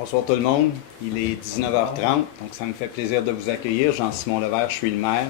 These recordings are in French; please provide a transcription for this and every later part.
Bonsoir tout le monde. Il est 19h30, donc ça me fait plaisir de vous accueillir. Jean-Simon Levert, je suis le maire.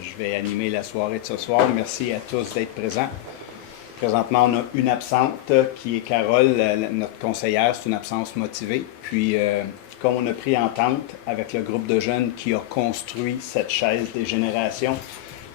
Je vais animer la soirée de ce soir. Merci à tous d'être présents. Présentement, on a une absente qui est Carole, notre conseillère. C'est une absence motivée. Puis, comme on a pris entente avec le groupe de jeunes qui a construit cette chaise des générations,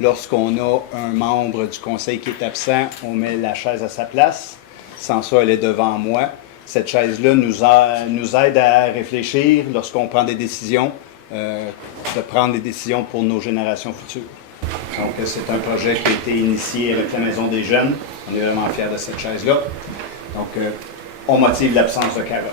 lorsqu'on a un membre du conseil qui est absent, on met la chaise à sa place. Sans ça, elle est devant moi. Cette chaise-là nous aide à réfléchir lorsqu'on prend des décisions, de prendre des décisions pour nos générations futures. Donc, c'est un projet qui a été initié avec la Maison des Jeunes. On est vraiment fiers de cette chaise-là. Donc, on motive l'absence de Carole.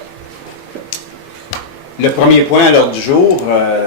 Le premier point à l'ordre du jour,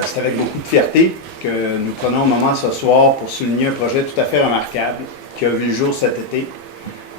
c'est avec beaucoup de fierté que nous prenons un moment ce soir pour souligner un projet tout à fait remarquable qui a vu le jour cet été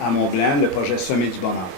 à Mont-Blanc, le projet Sommet du bonheur.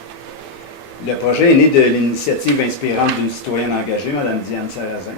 Le projet est né de l'initiative inspirante d'une citoyenne engagée, Mme Diane Sarrazin,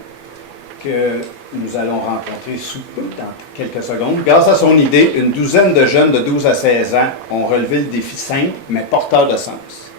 que nous allons rencontrer sous peu, dans quelques secondes. Grâce à son idée, une douzaine de jeunes de 12 à 16 ans ont relevé le défi simple, mais porteur de sens.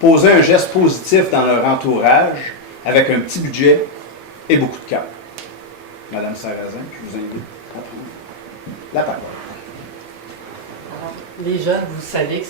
Poser un geste positif dans leur entourage, avec un petit budget et beaucoup de cœur. Mme Sarrazin, je vous invite à prendre la parole. Alors, les jeunes, vous savez que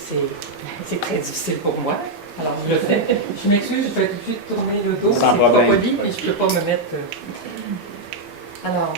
c'est très difficile pour moi. Alors, je le fais. Je m'excuse, je vais tout de suite tourner le dos. C'est pas poli, mais je ne peux pas me mettre... Alors,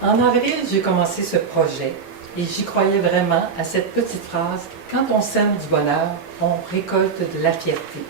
en avril, j'ai commencé ce projet et j'y croyais vraiment à cette petite phrase « Quand on sème du bonheur, on récolte de la fierté ».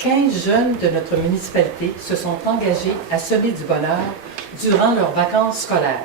15 jeunes de notre municipalité se sont engagés à semer du bonheur durant leurs vacances scolaires.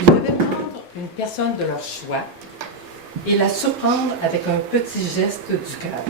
Ils devaient prendre une personne de leur choix et la surprendre avec un petit geste du cœur.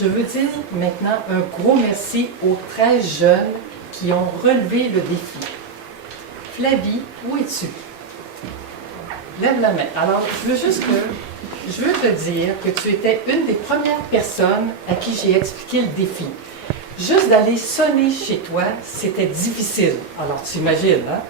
Je veux dire maintenant un gros merci aux 13 jeunes qui ont relevé le défi. Flavie, où es-tu? Lève la main. Alors, je veux te dire que tu étais une des premières personnes à qui j'ai expliqué le défi. Juste d'aller sonner chez toi, c'était difficile. Alors, tu imagines, hein?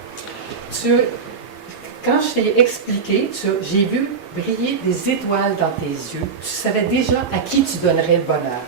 Quand je t'ai expliqué, j'ai vu briller des étoiles dans tes yeux. Tu savais déjà à qui tu donnerais le bonheur.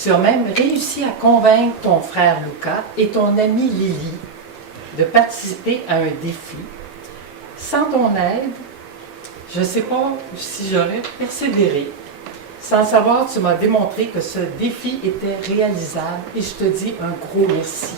Tu as même réussi à convaincre ton frère Lucas et ton amie Lily de participer à un défi. Sans ton aide, je ne sais pas si j'aurais persévéré. Sans le savoir, tu m'as démontré que ce défi était réalisable et je te dis un gros merci.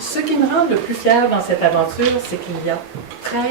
Ce qui me rend le plus fier dans cette aventure, c'est qu'il y a 13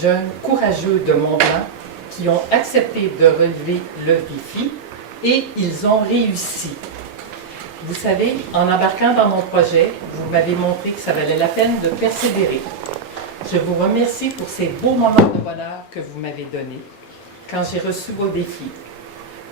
jeunes courageux de Mont-Blanc qui ont accepté de relever le défi et ils ont réussi. Vous savez, en embarquant dans mon projet, vous m'avez montré que ça valait la peine de persévérer. Je vous remercie pour ces beaux moments de bonheur que vous m'avez donnés quand j'ai reçu vos défis.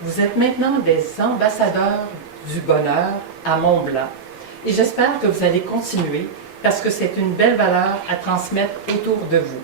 Vous êtes maintenant des ambassadeurs du bonheur à Mont-Blanc. Et j'espère que vous allez continuer parce que c'est une belle valeur à transmettre autour de vous.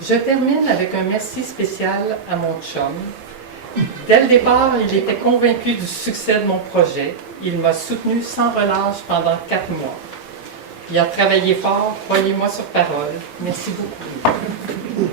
Je termine avec un merci spécial à mon chum. Dès le départ, il était convaincu du succès de mon projet. Il m'a soutenu sans relâche pendant 4 mois. Il a travaillé fort, croyez-moi sur parole. Merci beaucoup.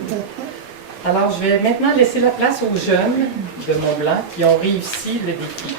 Alors, je vais maintenant laisser la place aux jeunes de Mont-Blanc qui ont réussi le défi.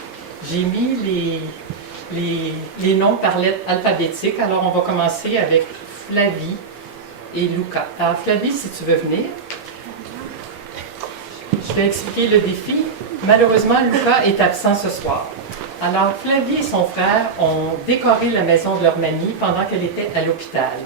J'ai mis les noms par lettres alphabétiques. Alors, on va commencer avec Flavie et Lucas. Alors, Flavie, si tu veux venir. Je vais expliquer le défi. Malheureusement, Lucas est absent ce soir. Alors, Flavie et son frère ont décoré la maison de leur mamie pendant qu'elle était à l'hôpital.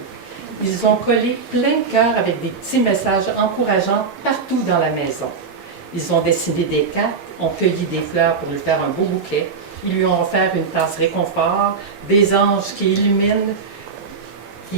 Ils ont collé plein de cœurs avec des petits messages encourageants partout dans la maison. Ils ont dessiné des cartes, ont cueilli des fleurs pour lui faire un beau bouquet. Ils lui ont offert une tasse réconfort, des anges qui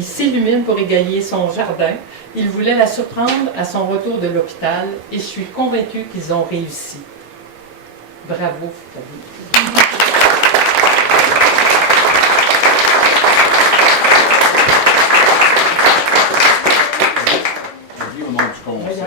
s'illuminent pour égayer son jardin. Ils voulaient la surprendre à son retour de l'hôpital et je suis convaincue qu'ils ont réussi. Bravo, Flavie.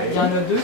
Il y en a deux,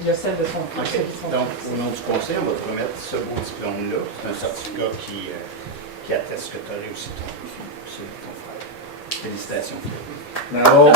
il y a celle de son frère. Okay. Donc, au nom du conseil, on va te remettre ce beau diplôme-là. C'est un certificat qui atteste que tu as réussi ton défi. C'est ton frère. Félicitations. Bravo.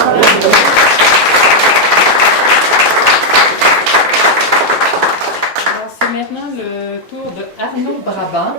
Alors, c'est maintenant le tour de Arnaud Brabant.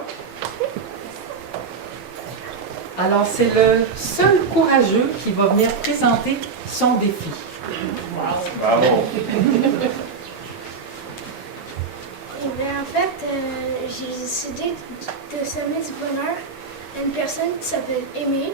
Alors, c'est le seul courageux qui va venir présenter son défi. Bravo! En fait, j'ai décidé de semer du bonheur à une personne qui s'appelle Aimée.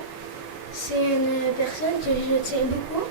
C'est une personne que je tiens beaucoup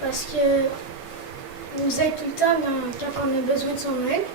parce que nous aide tout le temps quand on a besoin de son aide.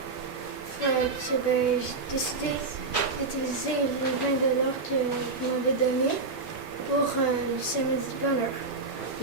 J'ai décidé d'utiliser les 20 $ que vous m'avez donnés pour semer du bonheur.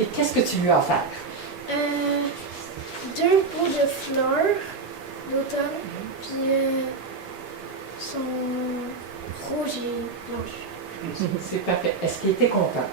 Et qu'est-ce que tu lui as offert? 2 pots de fleurs d'automne, puis sont rouges et blanches. C'est parfait. Est-ce qu'il était content?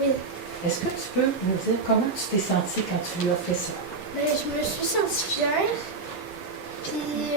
Oui. Est-ce que tu peux nous dire comment tu t'es senti quand tu lui as fait ça? Ben, je me suis sentie fière, puis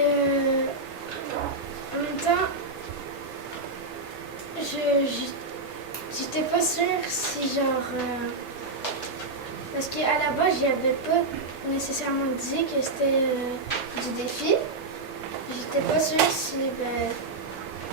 en même temps, j'étais pas sûre si parce qu'à la base, j'avais pas nécessairement dit que c'était du défi. J'étais pas sûre si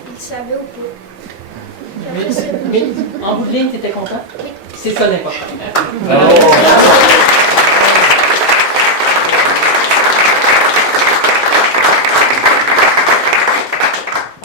il savait ou pas. Après, Mais en bout de ligne, tu étais content? Oui. C'est ça l'important.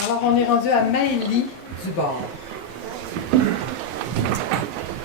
Alors, on est rendu à Maëlie Dubord.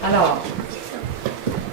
Alors,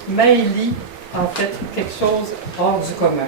Maëlie a fait quelque chose hors du commun.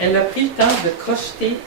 Elle a pris le temps de crocheter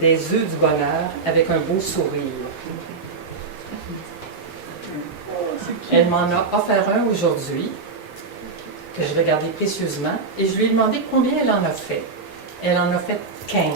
des œufs du bonheur avec un beau sourire. Elle m'en a offert un aujourd'hui, que je vais garder précieusement, et je lui ai demandé combien elle en a fait. Elle en a fait 15.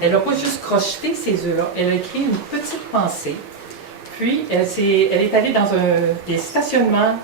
Elle n'a pas juste crocheté ces œufs-là, elle a écrit une petite pensée. Puis, elle est allée dans des stationnements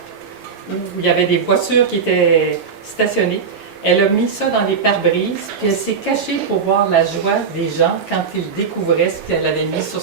où il y avait des voitures qui étaient stationnées. Elle a mis ça dans les pare-brises, puis elle s'est cachée pour voir la joie des gens quand ils découvraient ce qu'elle avait mis sur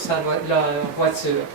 leur voiture.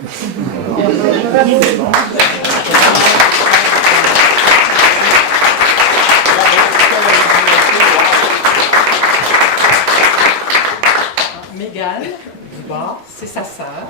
Mégane, du bas, c'est sa sœur.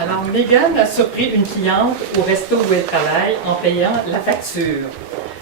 Alors, Mégane a surpris une cliente au resto où elle travaille en payant la facture.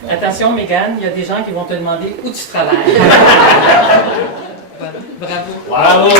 Attention, Mégane, il y a des gens qui vont te demander où tu travailles. Bravo. Bravo!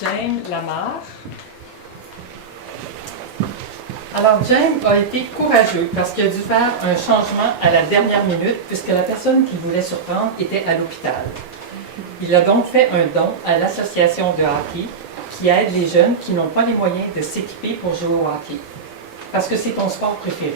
Jane Lamar. Alors, Jane a été courageux parce qu'il a dû faire un changement à la dernière minute puisque la personne qu'il voulait surprendre était à l'hôpital. Il a donc fait un don à l'association de hockey qui aide les jeunes qui n'ont pas les moyens de s'équiper pour jouer au hockey. Parce que c'est ton sport préféré.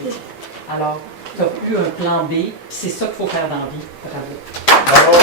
Alors, tu as eu un plan B, puis c'est ça qu'il faut faire dans la vie. Bravo. Bravo!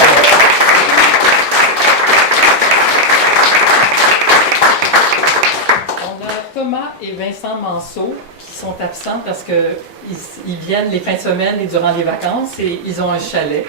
Thomas et Vincent Manceau qui sont absents parce qu'ils viennent les fins de semaine et durant les vacances et ils ont un chalet.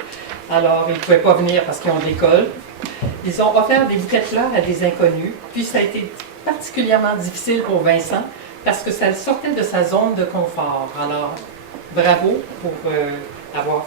Alors, ils ne pouvaient pas venir parce qu'ils ont de l'école. Ils ont offert des bouquets de fleurs à des inconnus. Puis, ça a été particulièrement difficile pour Vincent parce que ça le sortait de sa zone de confort. Alors, bravo pour avoir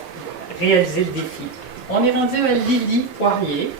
réalisé le défi. On est rendu à Lily Poirier.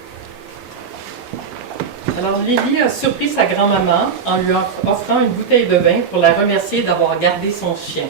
Alors, Lily a surpris sa grand-maman en lui offrant une bouteille de vin pour la remercier d'avoir gardé son chien.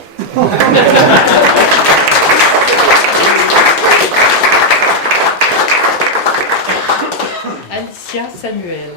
Alicia Samuel.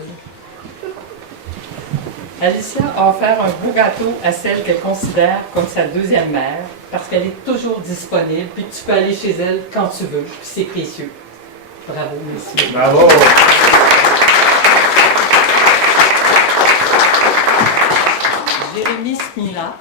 Alicia a offert un beau gâteau à celle qu'elle considère comme sa deuxième mère parce qu'elle est toujours disponible puis tu peux aller chez elle quand tu veux. C'est précieux. Bravo, messieurs. Bravo! Jérémy Smila.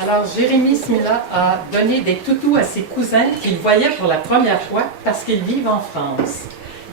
Alors, Jérémy Smila a donné des toutous à ses cousins qu'il voyait pour la première fois parce qu'ils vivent en France.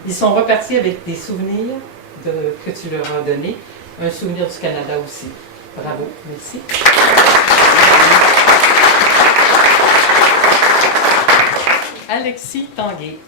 Ils sont repartis avec des souvenirs que tu leur as donnés, un souvenir du Canada aussi. Bravo, merci. Alexis Tanguay.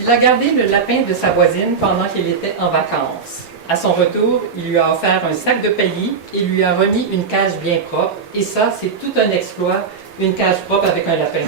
Il a gardé le lapin de sa voisine pendant qu'il était en vacances. À son retour, il lui a offert un sac de paillis et lui a remis une cage bien propre. Et ça, c'est tout un exploit une cage propre avec un lapin. Et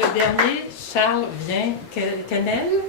le dernier, Charles Canel.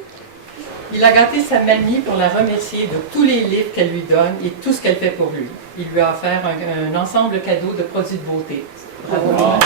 Il a gâté sa mamie pour la remercier de tous les livres qu'elle lui donne et tout ce qu'elle fait pour lui. Il lui a offert un ensemble cadeau de produits de beauté. Bravo.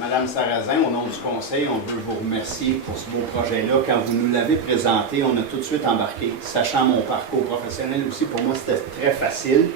Madame Sarrazin, au nom du conseil, on veut vous remercier pour ce beau projet-là. Quand vous nous l'avez présenté, on a tout de suite embarqué. Sachant mon parcours professionnel aussi, pour moi, c'était très facile.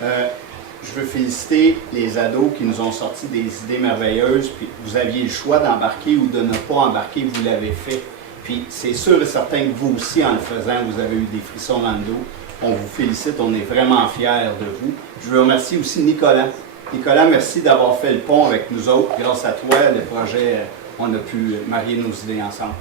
Je veux féliciter les ados qui nous ont sorti des idées merveilleuses. Puis vous aviez le choix d'embarquer ou de ne pas embarquer, vous l'avez fait. Puis c'est sûr et certain que vous aussi, en le faisant, vous avez eu des frissons dans le dos. On vous félicite, on est vraiment fiers de vous. Je veux remercier aussi Nicolas. Nicolas, merci d'avoir fait le pont avec nous autres. Grâce à toi, le projet, on a pu marier nos idées ensemble.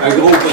Un gros bravo.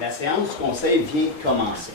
La séance du conseil vient de commencer.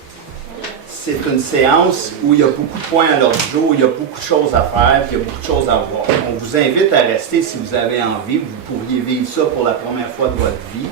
C'est une séance où il y a beaucoup de points à l'ordre du jour, il y a beaucoup de choses à faire, il y a beaucoup de choses à voir. On vous invite à rester si vous avez envie. Vous pourriez vivre ça pour la première fois de votre vie.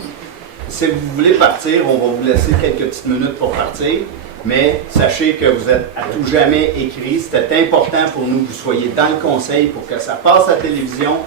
Si vous voulez partir, on va vous laisser quelques petites minutes pour partir, mais sachez que vous êtes à tout jamais écrit. C'était important pour nous que vous soyez dans le conseil pour que ça passe à la télévision,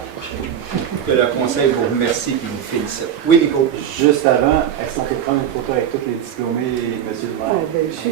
que le conseil vous remercie et vous félicite. Oui, Nico? Juste avant, est-ce qu'on peut prendre une photo avec tous les diplômés, monsieur le maire?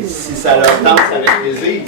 Si ça leur tente, c'est avec plaisir.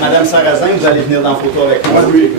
Madame Sarrazin, vous allez venir dans la photo avec moi. Oui.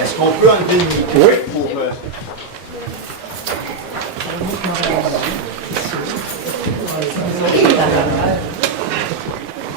Est-ce qu'on peut enlever le micro pour...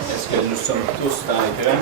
Est-ce que nous sommes tous dans l'écran?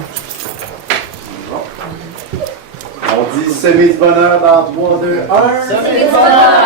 On dit semis de bonheur dans 3, 2, 1. Semis de bonheur!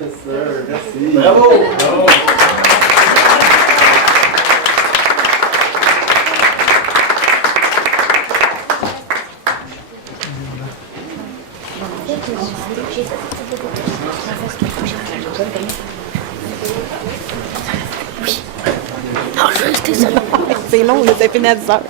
Yes, sir. Merci. Bravo! Bravo! C'est long, on était fini à 10 heures.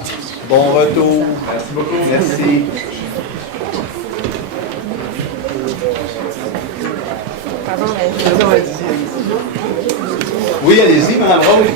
Bon retour. Merci beaucoup. Merci. Oui, allez-y, Mme Rose.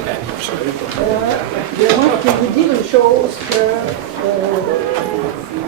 Moi, je peux vous dire une chose, que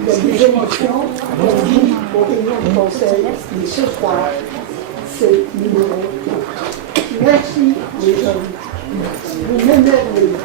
il y a des émotions qu'on vit au réunion du conseil, mais ce soir, c'est numéro 1. Merci, les jeunes. Vous m'émerveillez.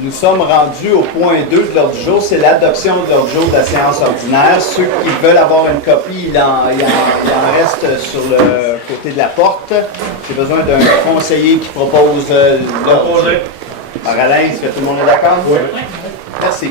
Nous sommes rendus au point 2 de l'ordre du jour, c'est l'adoption de l'ordre du jour de la séance ordinaire. Ceux qui veulent avoir une copie, il en reste sur le côté de la porte. J'ai besoin d'un conseiller qui propose l'ordre. Alors Alain, est-ce que tout le monde est d'accord? Oui. Merci.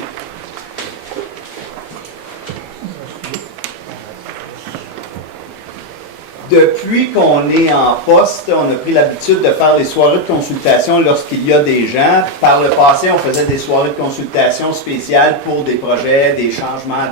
Depuis qu'on est en poste, on a pris l'habitude de faire des soirées de consultation lorsqu'il y a des gens. Par le passé, on faisait des soirées de consultation spéciales pour des projets, des changements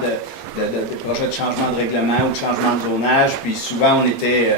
des projets de changement de règlement ou de changement de zonage. Puis souvent, on était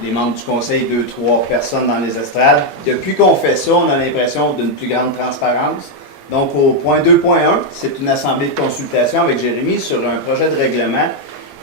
les membres du conseil, 2, 3 personnes dans les estrades. Depuis qu'on fait ça, on a l'impression d'une plus grande transparence. Donc, au point 2.1, c'est une assemblée de consultation avec Jérémy sur un projet de règlement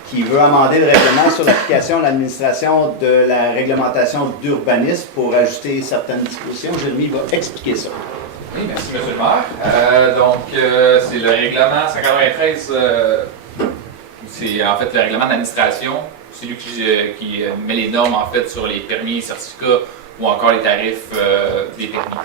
qui veut amender le règlement sur l'application de l'administration de la réglementation d'urbanisme pour ajuster certaines dispositions. Jérémy va expliquer ça. Oui, merci, M. le maire. C'est le règlement 193, c'est en fait le règlement d'administration. C'est lui qui met les normes en fait sur les permis, certificats ou encore les tarifs des permis.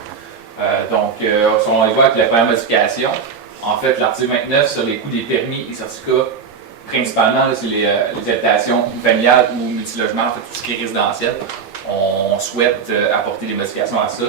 Si on les voit avec la première modification, en fait, l'article 29 sur les coûts des permis et certificats, principalement, c'est les habitations familiales ou multilogements, en fait, tout ce qui est résidentiel. On souhaite apporter des modifications à ça.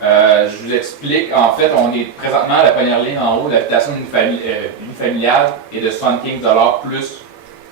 Je vous explique, en fait, on est présentement à la première ligne en haut, l'habitation unifamiliale est de 75 $ plus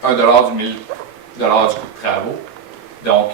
1 $ du 1000 $ du coût de travaux. Donc,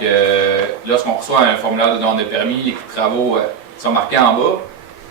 lorsqu'on reçoit un formulaire de demande de permis, les coûts de travaux sont marqués en bas.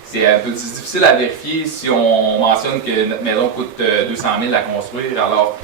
C'est un peu difficile à vérifier si on mentionne que notre maison coûte 200 000 à construire, alors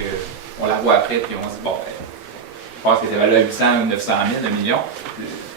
qu'on la voit après, puis on se dit, bon, ben, je pense que c'est évalué à 800 ou 900 000, 1 million.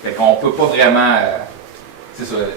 Fait qu'on ne peut pas vraiment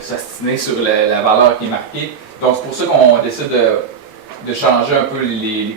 s'astiner sur la valeur qui est marquée. Donc, c'est pour ça qu'on décide de changer un peu les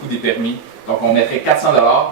coûts des permis. Donc, on mettrait 400 $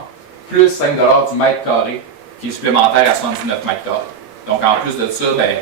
plus 5 $ du mètre carré, qui est supplémentaire à 79 mètres carrés. Donc, en plus de ça, ben,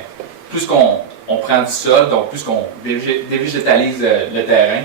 plus qu'on prend du sol, donc plus qu'on dévégétalise le terrain,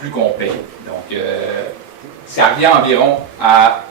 plus qu'on paye. Donc, ça revient environ à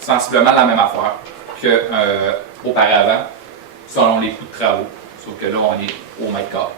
sensiblement la même affaire qu'auparavant, selon les coûts de travaux. Sauf que là, on est au mètre carré.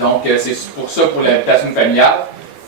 Donc, c'est pour ça pour l'habitation familiale.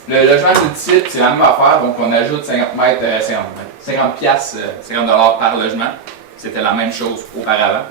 Le logement multiple, c'est la même affaire, donc on ajoute 50 $ par logement. C'était la même chose auparavant.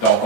Donc,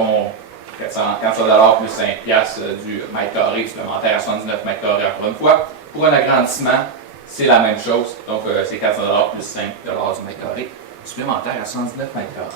400 $ plus 5 $ du mètre carré supplémentaire à 79 mètres carrés encore une fois. Pour un agrandissement, c'est la même chose. Donc, c'est 400 $ plus 5 $ du mètre carré supplémentaire à 79 mètres carrés.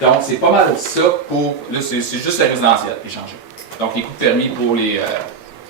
Donc, c'est pas mal ça pour... Là, c'est juste le résidentiel qui est changé. Donc, les coûts de permis pour les...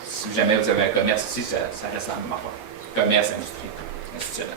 si jamais vous avez un commerce ici, ça reste la même affaire. Commerce, industrie, institutionnel.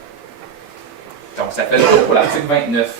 Donc, ça fait le tour pour l'article 29.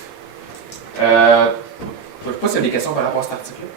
Je ne sais pas s'il y a des questions par rapport à cet article-là.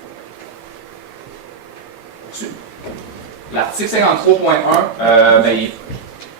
L'article 53.1,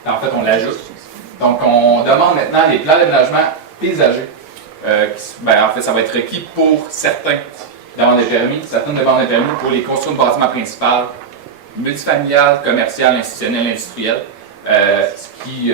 en fait, on l'ajoute. Donc, on demande maintenant les plans d'aménagement paysager. En fait, ça va être requis pour certaines demandes de permis pour les constructions de bâtiments principales, multifamiliales, commerciales, institutionnelles, industrielles. Ce qui,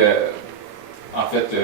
en fait,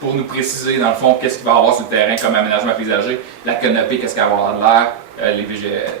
pour nous préciser, dans le fond, qu'est-ce qu'il va y avoir sur le terrain comme aménagement paysager, la canopée, qu'est-ce qu'il va y avoir de l'air,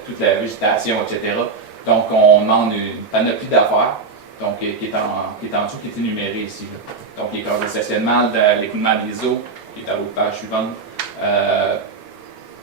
toute la végétation, etc. Donc, on demande une panoplie d'affaires, donc, qui est en dessous, qui est énumérée ici. Là. Donc, les corps de stationnement, l'écoulement des eaux, qui est à l'autre page suivante.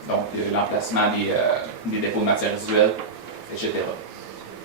Donc, l'emplacement des dépôts de matières visuelles, etc.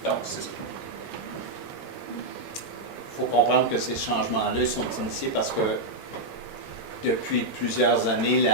Donc, c'est ça. Il faut comprendre que ces changements-là sont initiés parce que depuis plusieurs années,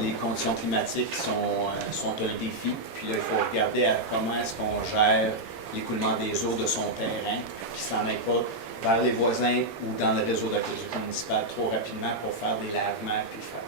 les conditions climatiques sont un défi. Puis là, il faut regarder à comment est-ce qu'on gère l'écoulement des eaux de son terrain, qui ne s'en aille pas vers les voisins ou dans le réseau d'aqueduc municipal trop rapidement pour faire des lavements puis faire.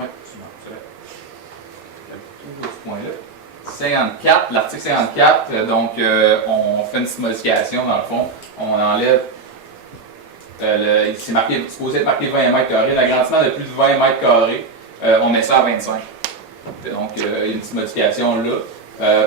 Oui, c'est vrai. Tout ce point-là. 54, l'article 54, donc on fait une petite modification dans le fond. On enlève, c'est supposé être marqué 20 mètres carrés. L'agrandissement de plus de 20 mètres carrés, on met ça à 25. Donc il y a une petite modification là.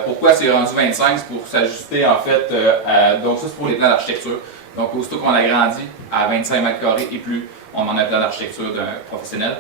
Pourquoi c'est rendu 25? C'est pour s'ajuster en fait, donc ça c'est pour les plans d'architecture. Donc aussitôt qu'on agrandit à 25 mètres carrés et plus, on demande un plan d'architecture d'un professionnel.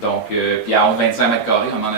Donc, puis à 25 mètres carrés, on demande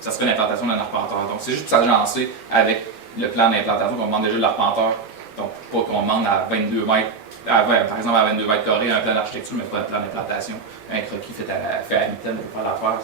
ça serait l'implantation d'un arpenteur. Donc, c'est juste pour s'agencer avec le plan d'implantation qu'on demande déjà de l'arpenteur. Donc, pas qu'on demande à 22 mètres, par exemple à 22 mètres carrés, un plan d'architecture, mais pas un plan d'implantation, un croquis fait à l'ITEM pour faire l'affaire.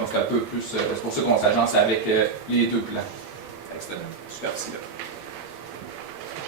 Donc, c'est un peu plus. C'est pour ça qu'on s'agence avec les deux plans. Avec cette superficie-là.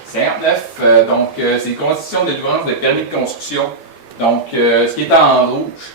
59, donc, c'est les conditions de délivrance de permis de construction. Donc, ce qui est en rouge,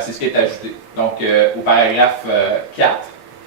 c'est ce qui est ajouté. Donc, au paragraphe 4,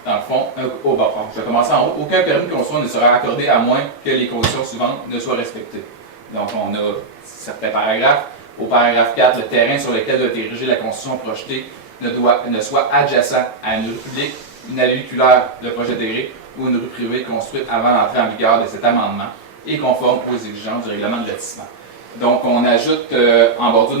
dans le fond, je vais commencer en haut. Aucun permis de construire ne sera accordé à moins que les conditions suivantes ne soient respectées. Donc, on a certains paragraphes. Au paragraphe 4, le terrain sur lequel doit être érigée la construction projetée ne soit adjacent à une rue publique, une allée véhiculaire de projet intégré ou une rue privée construite avant l'entrée en vigueur de cet amendement et conforme aux exigences du règlement de lotissement. Donc, on ajoute en bordure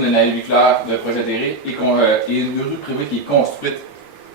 d'une allée véhiculaire de projet intégré et une rue privée qui est construite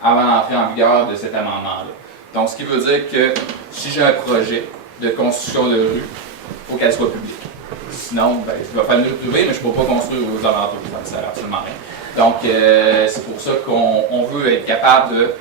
avant l'entrée en vigueur de cet amendement-là. Donc, ce qui veut dire que si j'ai un projet de construction de rue, il faut qu'elle soit publique. Sinon, je vais faire une rue privée, mais je ne peux pas construire aux alentours. Ça ne sert absolument rien. Donc, c'est pour ça qu'on veut être capable de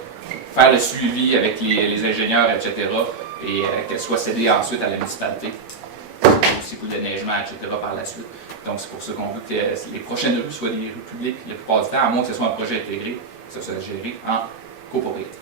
faire le suivi avec les ingénieurs, etc., et qu'elle soit cédée ensuite à la municipalité. Aussi pour le déneigement, etc. par la suite. Donc, c'est pour ça qu'on veut que les prochaines rues soient des rues publiques la plupart du temps, à moins que ce soit un projet intégré, que ça soit géré en copropriété.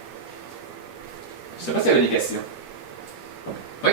Je sais pas s'il y avait des questions. Oui?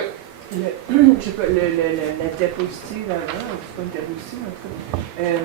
Je sais pas, la diapositive avant, c'est pas une diapositive en tout cas.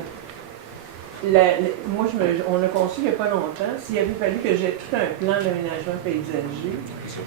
Moi, on a conçu il n'y a pas longtemps, s'il avait fallu que j'ai tout un plan d'aménagement paysager,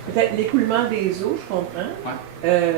peut-être l'écoulement des eaux, je comprends. Ouais.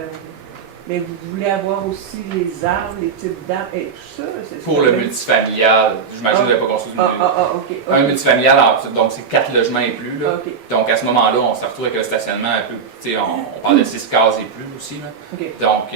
Mais vous voulez avoir aussi les arbres, les types d'arbres et tout ça? Pour le multifamilial, j'imagine que vous n'avez pas construit OK. un multifamilial, donc c'est 4 logements et plus. Là. OK. Donc à ce moment-là, on se retrouve avec le stationnement un peu, tu sais, on parle de 6 cases et plus aussi. Là. OK. Donc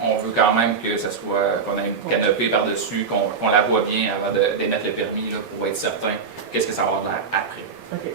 on veut quand même que ça soit, qu'on ait une canopée par-dessus, qu'on la voit bien avant d'émettre le permis là, pour être certain qu'est-ce que ça va avoir l'air après. OK.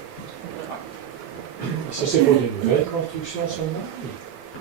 Ça, c'est pour les nouvelles constructions seulement?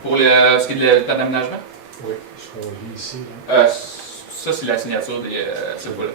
Pour ce qui est de plan d'aménagement? Oui, ce qu'on lit ici. Là. Ça, c'est la signature des. C'est pas là.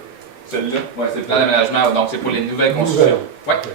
Celle-là? Oui, c'est le plan d'aménagement, donc c'est pour les nouvelles constructions. Oui. Okay.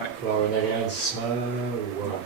Il faut avoir un agrandissement ou non.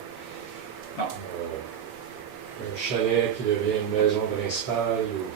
Un chalet qui devient une maison principale ou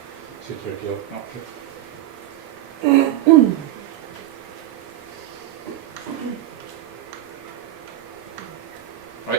ces trucs-là. Non. Oui.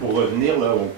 Pour revenir là, au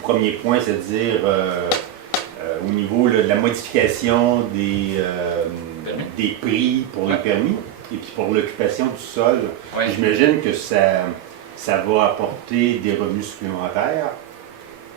premier point, c'est-à-dire au niveau là, de la modification des prix pour les permis et puis pour l'occupation du sol, Oui. j'imagine que ça va apporter des revenus supplémentaires.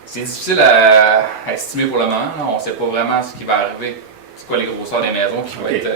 C'est difficile à estimer pour le moment. Là. On ne sait pas vraiment ce qui va arriver. C'est quoi les grosseurs des maisons qui vont être.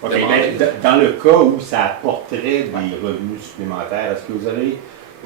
Okay, mais dans le cas où ça apporterait des revenus supplémentaires, est-ce que vous avez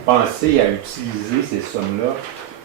pensé à utiliser ces sommes-là,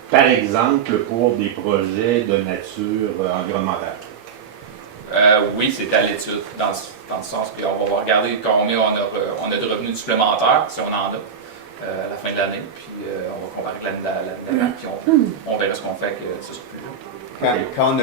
par exemple, pour des projets de nature environnementale? Oui, c'est à l'étude, dans le sens qu'on va regarder combien on a de revenus supplémentaires, si on en a, à la fin de l'année, puis on va comparer l'année d'avant, puis on verra ce qu'on fait avec ce surplus-là. Quand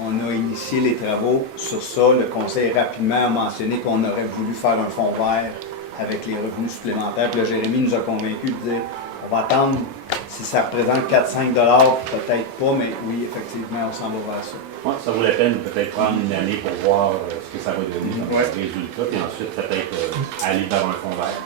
on a initié les travaux sur ça, le conseil rapidement a mentionné qu'on aurait voulu faire un fonds vert avec les revenus supplémentaires. Puis là, Jérémy nous a convaincus de dire on va attendre si ça représente 4-5 $, peut-être pas, mais oui, effectivement, on s'en va vers ça. Ouais, ça vaut la peine peut-être prendre une année pour voir ce que ça va donner comme résultat, puis ensuite peut-être aller vers un fonds vert.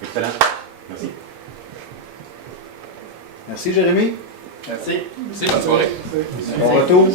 Excellent. Merci. Merci, Jérémy. Merci. Merci, bonne soirée. Bon retour.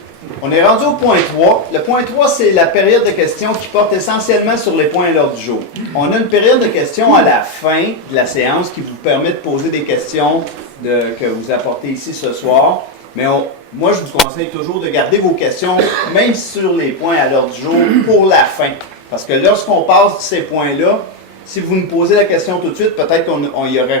On est rendu au point 3. Le point 3, c'est la période de questions qui porte essentiellement sur les points à l'ordre du jour. On a une période de questions à la fin de la séance qui vous permet de poser des questions que vous apportez ici ce soir. Mais moi, je vous conseille toujours de garder vos questions, même sur les points à l'ordre du jour, pour la fin. Parce que lorsqu'on passe ces points-là, si vous nous posez la question tout de suite, peut-être qu'on y aurait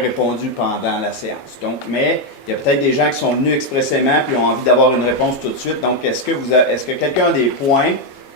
répondu pendant la séance. Donc, mais il y a peut-être des gens qui sont venus expressément et ont envie d'avoir une réponse tout de suite. Donc, est-ce que quelqu'un a des points,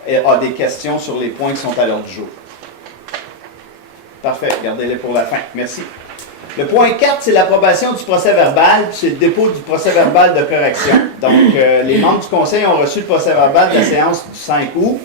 a des questions sur les points qui sont à l'ordre du jour? Parfait, gardez-les pour la fin. Merci. Le point 4, c'est l'approbation du procès-verbal, puis c'est le dépôt du procès-verbal de correction. Donc, les membres du conseil ont reçu le procès-verbal de la séance du 5 août.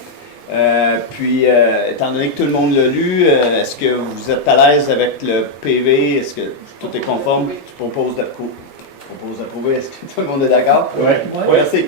Étant donné que tout le monde l'a lu, est-ce que vous êtes à l'aise avec le PV? Est-ce que tout est conforme? Je propose d'approuver. Est-ce que tout le monde est d'accord? Oui. Merci.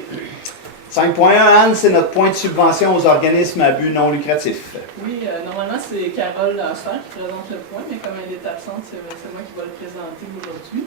5.1, Anne, c'est notre point de subvention aux organismes à but non lucratif. Oui, normalement, c'est Carole Lasser qui présente le point, mais comme elle est absente, c'est moi qui vais le présenter aujourd'hui.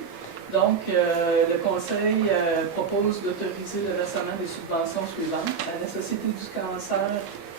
Donc, le Conseil propose d'autoriser le versement des subventions suivantes. À la Société du cancer,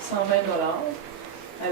120 $. À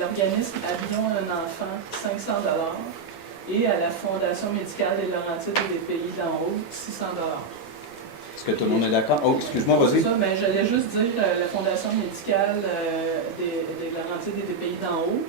l'organisme Avions un enfant, 500 $. Et à la Fondation médicale des Laurentides et des Pays d'en haut, 600 $. Est-ce que tout le monde est d'accord? Oh, excuse-moi, vas-y. Mais j'allais juste dire, la Fondation médicale des Laurentides et des Pays d'en haut,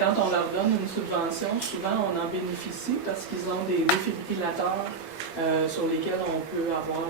quand on leur donne une subvention, souvent on en bénéficie parce qu'ils ont des défibrillateurs sur lesquels on peut avoir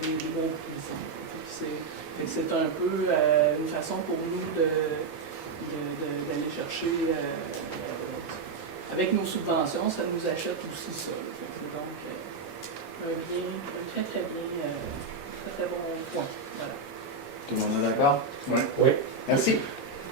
des bons prix. C'est un peu une façon pour nous d'aller chercher, avec nos subventions, ça nous achète aussi ça. Donc, un très bon point. Voilà. Tout le monde est d'accord? Oui. Merci.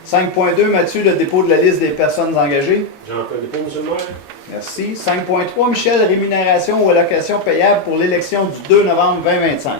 5.2, Mathieu, le dépôt de la liste des personnes engagées. J'en fais le dépôt, M. le maire. Merci. 5.3, Michel, rémunération ou allocation payable pour l'élection du 2 novembre 2025.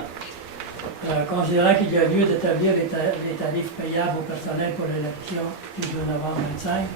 Considérant qu'il y a lieu d'établir les tarifs payables au personnel pour l'élection du 2 novembre 25,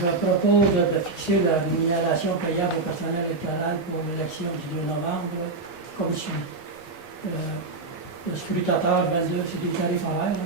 je propose de fixer la rémunération payable au personnel électoral pour l'élection du 2 novembre comme suit. Le scrutateur 22, c'est du tarif horaire.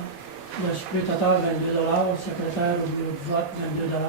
Le scrutateur 22 $, secrétaire au bureau de vote 22 $,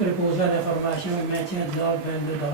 préposé à l'information et maintien de l'ordre 22 $,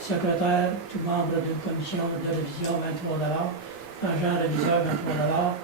secrétaire, tout membre d'une commission de révision 23 $, agent réviseur 23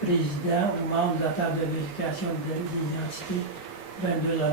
$, président ou membre de la table de vérification d'identité 22 $.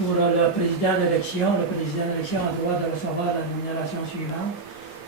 Pour le président d'élection a le droit de recevoir la rémunération suivante.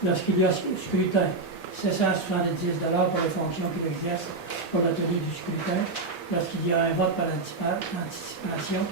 Lorsqu'il y a scrutin, 770 $ pour les fonctions qu'il exerce pour la tenue du scrutin. Lorsqu'il y a un vote par anticipation,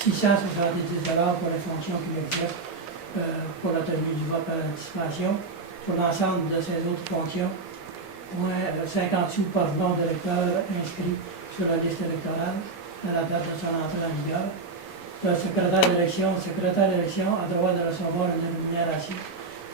670 $ pour les fonctions qu'il exerce pour la tenue du vote par anticipation. Pour l'ensemble de ces autres fonctions, 50 sous par nom d'électeur inscrit sur la liste électorale à la date de son entrée en vigueur. Le secrétaire d'élection a droit de recevoir une rémunération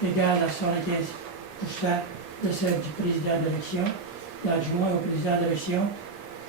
égale à 75% de celle du président d'élection. L'adjoint au président d'élection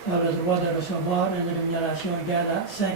a le droit de recevoir une rémunération égale à 50%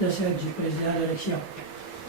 de celle du président d'élection.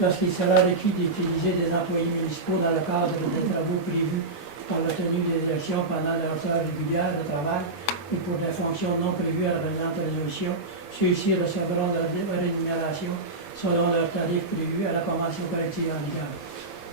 Lorsqu'il sera requis d'utiliser des employés municipaux dans le cadre des travaux prévus par la tenue des élections pendant leurs heures régulières de travail et pour des fonctions non prévues à la présente résolution, ceux-ci recevront leur rémunération selon leurs tarifs prévus à la convention collective en vigueur.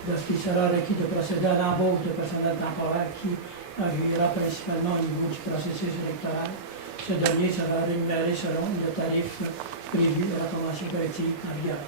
Lorsqu'il sera requis de procéder à l'embauche de personnel temporaire qui agira principalement au niveau du processus électoral, ce dernier sera rémunéré selon le tarif prévu à la convention collective en vigueur.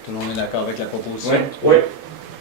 Tout le monde est d'accord avec la proposition? Oui.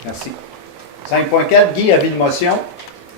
Merci. 5.4, Guy, avis de motion.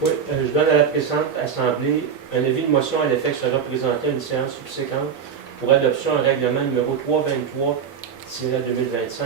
Oui, je donne à la présente Assemblée un avis de motion à l'effet que sera présenté à une séance subséquente pour adoption un règlement numéro 323-2025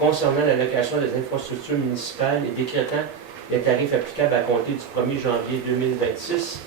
concernant l'allocation des infrastructures municipales et décrétant les tarifs applicables à compter du 1er janvier 2026.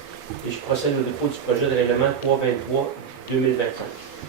Et je procède au dépôt du projet de règlement 323-2025.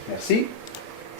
Merci.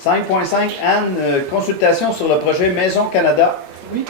5.5, Anne, consultation sur le projet Maison Canada. Oui.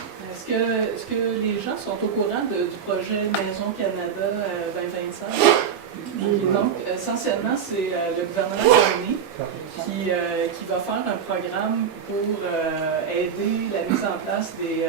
Est-ce que les gens sont au courant du projet Maison Canada 2025? Donc, essentiellement, c'est le gouvernement Carney qui va faire un programme pour aider la mise en place des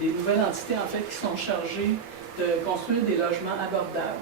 nouvelles entités en fait, qui sont chargées de construire des logements abordables.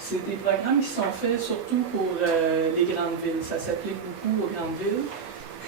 C'est des programmes qui sont faits surtout pour les grandes villes. Ça s'applique beaucoup aux grandes villes.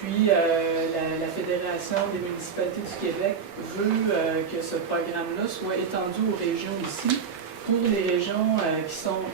Puis la Fédération des municipalités du Québec veut que ce programme-là soit étendu aux régions ici, pour les régions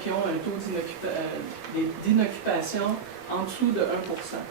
qui ont un taux d'inoccupation en dessous de 1 %.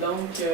Donc, c'est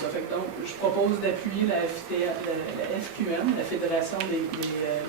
ça. Donc, je propose d'appuyer la FQM, la Fédération des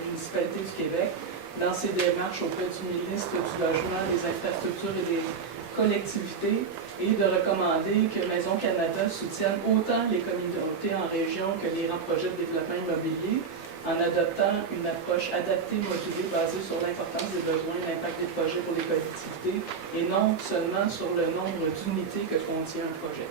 municipalités du Québec, dans ses démarches auprès du ministre du Logement, des Infrastructures et des collectivités, et de recommander que Maison Canada soutienne autant les communautés en région que les grands projets de développement immobilier en adoptant une approche adaptée, modulée, basée sur l'importance des besoins et l'impact des projets pour les collectivités et non seulement sur le nombre d'unités que contient un projet.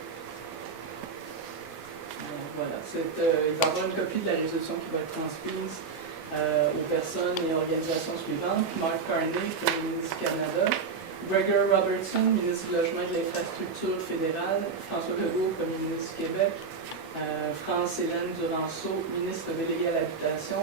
Voilà. Il va y avoir une copie de la résolution qui va être transmise aux personnes et organisations suivantes. Mark Carney, Premier ministre du Canada, Gregor Robertson, ministre du Logement et de l'Infrastructure fédérale, François Legault, Premier ministre du Québec, France-Hélène Duranceau, ministre délégué à l'habitation,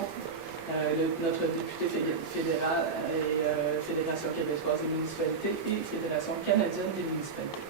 notre député fédéral et Fédération québécoise des municipalités et Fédération canadienne des municipalités.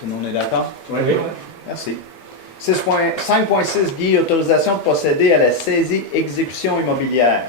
Tout le monde est d'accord? Oui. Merci. 5.6, Guy, autorisation de procéder à la saisie-exécution immobilière.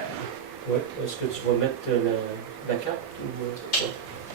Oui. Est-ce que tu vas mettre la carte ou...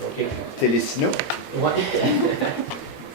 OK. Télésino. Oui.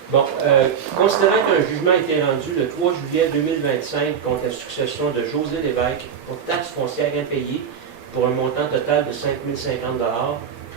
Bon, considérant qu'un jugement a été rendu le 3 juillet 2025 contre la succession de José Lévesque pour taxes foncières impayées pour un montant total de 5 050 $,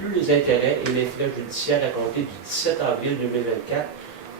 plus les intérêts et les frais judiciaires à compter du 17 avril 2024,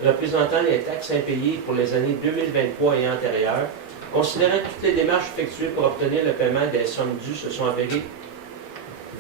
représentant les taxes impayées pour les années 2023 et antérieures, considérant que toutes les démarches effectuées pour obtenir le paiement des sommes dues se sont avérées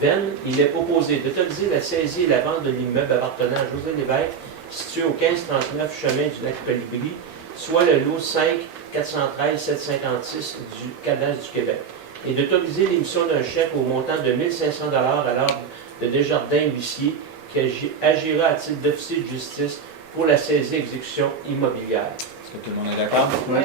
vaines, il est proposé d'autoriser la saisie et la vente de l'immeuble appartenant à José Lévesque, situé au 1539 chemin du lac Colibri, soit le lot 5 413 756 du cadastre du Québec. et d'autoriser l'émission d'un chèque au montant de 1 500 $ à l'ordre de Desjardins huissier qui agira à titre d'officier de justice pour la saisie exécution immobilière. Est-ce que tout le monde est d'accord? Oui.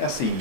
Merci.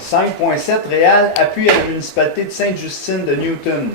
5.7, Réal, appui à la municipalité de Sainte-Justine de Newton.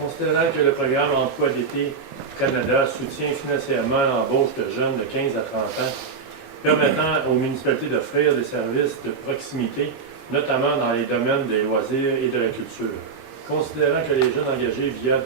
Considérant que le programme Emploi d'été Canada soutient financièrement l'embauche de jeunes de 15 à 30 ans, permettant aux municipalités d'offrir des services de proximité, notamment dans les domaines des loisirs et de la culture. Considérant que les jeunes engagés via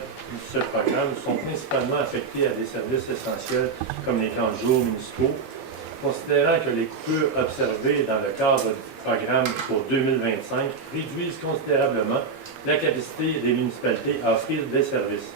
ce programme sont principalement affectés à des services essentiels comme les camps de jour municipaux, considérant que les coupures observées dans le cadre du programme pour 2025 réduisent considérablement la capacité des municipalités à offrir des services,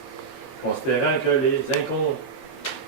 considérant que les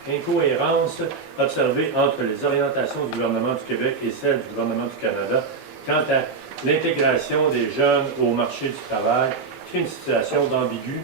incohérences observées entre les orientations du gouvernement du Québec et celles du gouvernement du Canada quant à l'intégration des jeunes au marché du travail crée une situation d'ambigu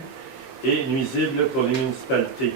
et nuisible pour les municipalités.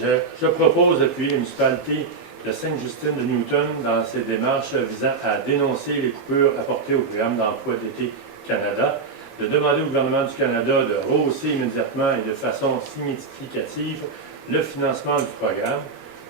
Je propose d'appuyer les municipalités de Sainte-Justine de Newton dans ses démarches visant à dénoncer les coupures apportées au programme d'emploi d'été Canada, de demander au gouvernement du Canada de rehausser immédiatement et de façon significative le financement du programme,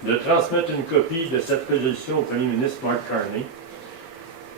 de transmettre une copie de cette résolution au premier ministre Mark Carney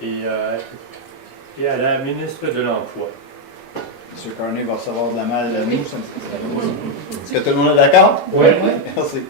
et à la ministre de l'Emploi. M. Carney va recevoir de la malle de nous. Est-ce que tout le monde est d'accord? Oui. Merci.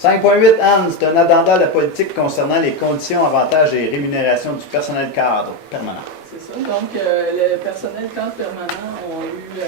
5.8, Anne, c'est un addenda à la politique concernant les conditions, avantages et rémunérations du personnel cadre permanent. C'est ça. Donc, le personnel cadre permanent ont eu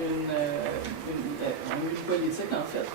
une politique, en fait,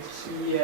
qui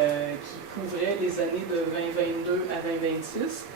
couvrait les années de 2022 à 2026,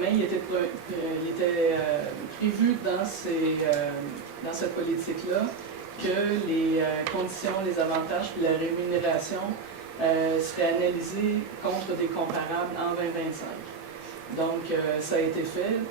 mais il était prévu dans cette politique-là que les conditions, les avantages et la rémunération seraient analysés contre des comparables en 2025. Donc, ça a été fait.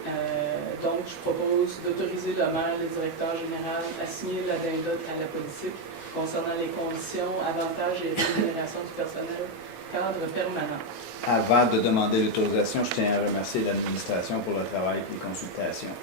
Donc, je propose d'autoriser le maire et le directeur général à signer l'addenda à la politique concernant les conditions, avantages et rémunérations du personnel cadre permanent. Avant de demander l'autorisation, je tiens à remercier l'administration pour le travail et les consultations.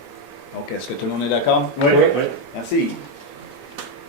Donc, est-ce que tout le monde est d'accord? Oui. Merci.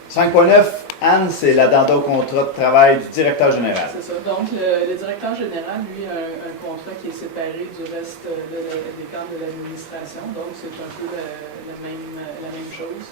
5.9, Anne, c'est l'addenda au contrat de travail du directeur général. C'est ça. Donc, le directeur général, lui, a un contrat qui est séparé du reste des cadres de l'administration. Donc, c'est un peu la même chose.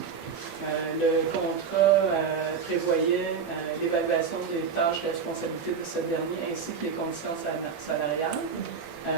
Le contrat prévoyait l'évaluation des tâches et responsabilités de ce dernier ainsi que les conditions salariales.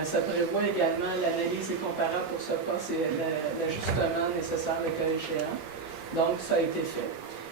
Ça prévoit également l'analyse des comparables pour ce poste et l'ajustement nécessaire avec l'échéant. Donc, ça a été fait.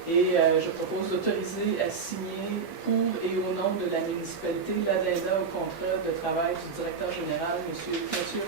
Et je propose d'autoriser à signer pour et au nom de la municipalité l'addenda au contrat de travail du directeur général, M.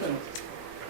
Renaud.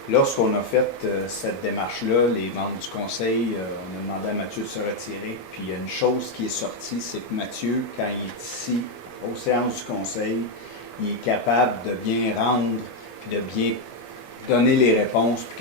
Lorsqu'on a fait cette démarche-là, les membres du conseil, on a demandé à Mathieu de se retirer. Puis il y a une chose qui est sortie, c'est que Mathieu, quand il est ici, aux séances du conseil, il est capable de bien rendre, puis de bien donner les réponses. Puis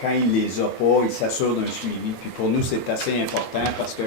quand il les a pas, il s'assure d'un suivi. Puis pour nous, c'est assez important parce que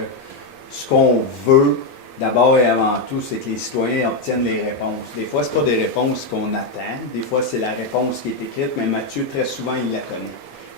ce qu'on veut, d'abord et avant tout, c'est que les citoyens obtiennent les réponses. Des fois, ce n'est pas des réponses qu'on attend. Des fois, c'est la réponse qui est écrite, mais Mathieu, très souvent, il la connaît.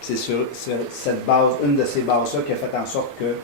C'est sur cette base, une de ces bases-là qui a fait en sorte que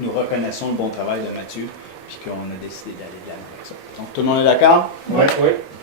nous reconnaissons le bon travail de Mathieu, puis qu'on a décidé d'aller de l'avant avec ça. Donc, tout le monde est d'accord? Oui.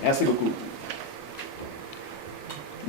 Merci beaucoup.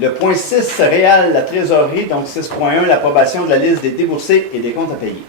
Le point 6, Réal, la trésorerie, donc 6.1, l'approbation de la liste des déboursés et des comptes à payer.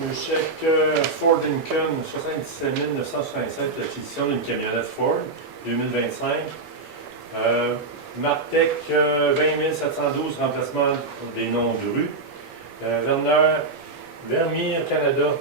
Le chèque Ford Lincoln 77 967, l'acquisition d'une camionnette Ford 2025. Martec 20 712, remplacement des noms de rue. Vermeer Canada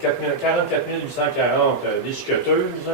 44 840, déchiqueteuse.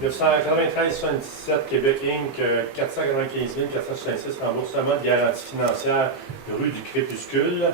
993,77 Québec Inc. 495 466, remboursement de garantie financière rue du Crépuscule.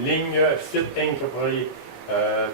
Ligne Fit Inc.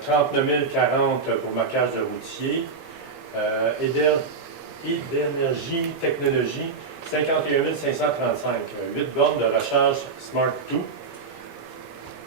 39 040 pour marquage de routier. Énergie Technologie 51 535. 8 bornes de recharge Smart 2.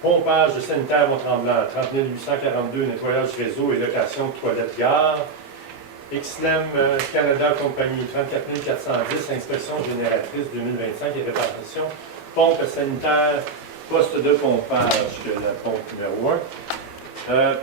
Pompage de sanitaire Mont-Tremblant 30 842. Nettoyage réseau et location de toilettes gare. XLEM Canada Compagnie, 34 410, inspection génératrice 2025 et réparation, pompe sanitaire, poste de pompage de la pompe numéro 1.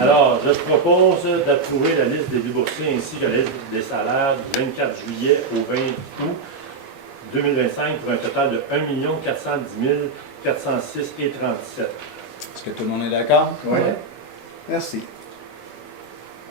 Alors, je propose d'approuver la liste des déboursés ainsi que la liste des salaires du 24 juillet au 20 août 2025 pour un total de 1 410 406 et 37. Est-ce que tout le monde est d'accord? Oui. Merci.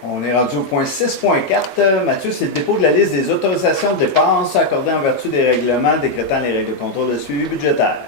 On est rendu au point 6.4. Mathieu, c'est le dépôt de la liste des autorisations de dépenses accordées en vertu des règlements décrétant les règles de contrôle de suivi budgétaire.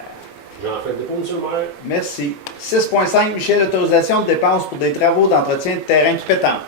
J'en fais le dépôt, M. le maire. Merci. 6.5, Michel, autorisation de dépenses pour des travaux d'entretien de terrain de pétanque.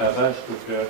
Avant, je trouve que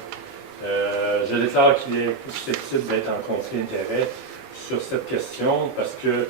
je déclare qu'il est susceptible d'être en conflit d'intérêt sur cette question parce que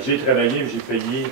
j'ai travaillé, j'ai payé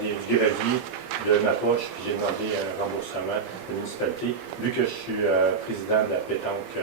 du gravier de ma poche, puis j'ai demandé un remboursement de la municipalité, vu que je suis président de la pétanque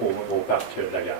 au parc de la Gare.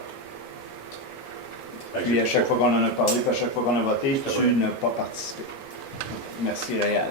Puis à chaque fois qu'on en a parlé, puis à chaque fois qu'on a voté, tu n'as pas participé. Merci, Réal.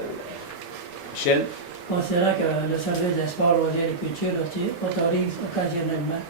Michel? Considérant que le service des sports, loisirs et culture autorise occasionnellement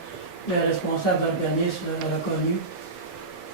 les responsables d'organismes reconnus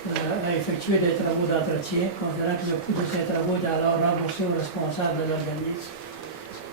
à effectuer des travaux d'entretien, considérant que le coût de ces travaux est alors remboursé aux responsables de l'organisme.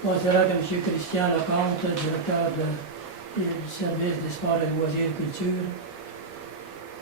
Considérant que M. Christian Lecomte, directeur du service des sports et loisirs et culture,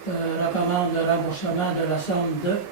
recommande le remboursement de la somme de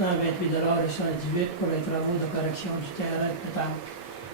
128,78 $ pour les travaux de correction du terrain de pétanque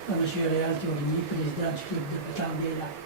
à M. Réal Tourigny, président du club de pétanque des Lacs.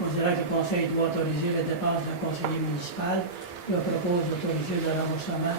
Considérant que le Conseil doit autoriser les dépenses d'un conseiller municipal, je propose d'autoriser le remboursement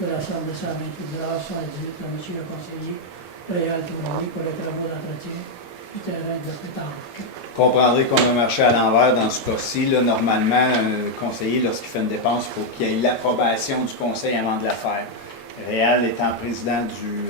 de la somme de 128,78 $ à M. le conseiller Réal Tourigny pour les travaux d'entretien du terrain de pétanque. Vous comprendrez qu'on a marché à l'envers dans ce cas-ci. Là, normalement, un conseiller, lorsqu'il fait une dépense, il faut qu'il y ait l'approbation du conseil avant de la faire. Réal étant président du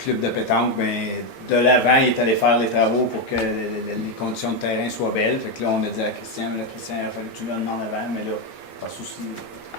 club de pétanque, bien, de l'avant, il est allé faire les travaux pour que les conditions de terrain soient belles. Fait que là, on a dit à Christian, mais là, Christian, il a fallu que tu le demandes avant, mais là, pas de souci.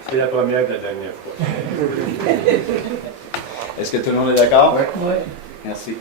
C'est la première de la dernière fois. Est-ce que tout le monde est d'accord? Oui. Merci.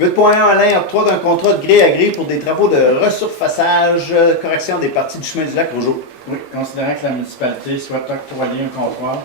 8.1, Alain, octroi d'un contrat de gré à gré pour des travaux de resurfaçage, correction des parties du chemin du lac Rougeau. Oui, considérant que la municipalité souhaite octroyer un contrat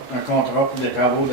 pour des travaux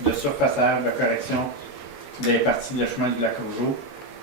de surfaçage, de correction des parties du chemin du lac Rougeau,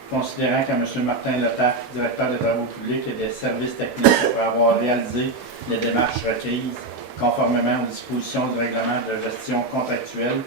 considérant que M. Martin Letac, directeur des travaux publics et des services techniques, pour avoir réalisé les démarches requises conformément aux dispositions du règlement de gestion contractuelle,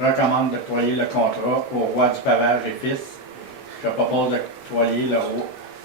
recommande d'octroyer le contrat au roi du pavage et fils. Je propose d'octroyer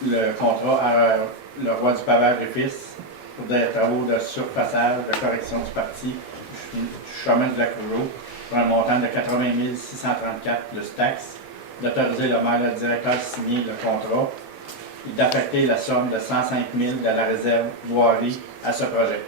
le contrat à le roi du pavage et fils pour des travaux de surfaçage, de correction du parti du chemin du lac Rougeau pour un montant de 80 634 plus taxes, d'autoriser le maire et le directeur de signer le contrat et d'affecter la somme de 105 000 de la réserve voirie à ce projet.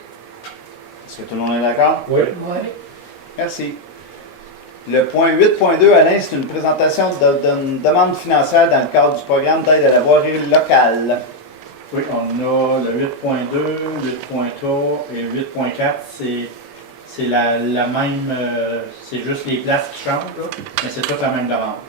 Est-ce que tout le monde est d'accord? Oui. Oui. Merci. Le point 8.2, Alain, c'est une présentation d'une demande financière dans le cadre du programme d'aide à la voirie locale. Oui, on a le 8.2, 8.3 et 8.4, c'est la même, c'est juste les places qui changent, là, mais c'est toute la même demande.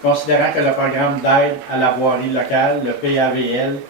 Considérant que le programme d'aide à la voirie locale, le PAVL,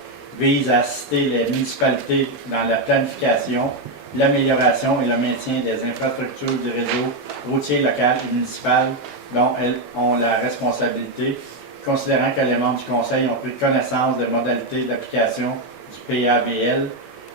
vise à assister les municipalités dans la planification, l'amélioration et le maintien des infrastructures du réseau routier local et municipal dont elles ont la responsabilité, considérant que les membres du Conseil ont pris connaissance des modalités d'application du PAVL,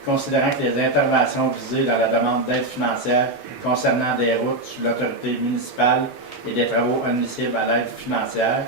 considérant que les interventions visées dans la demande d'aide financière concernant des routes sous l'autorité municipale et des travaux admissibles à l'aide financière,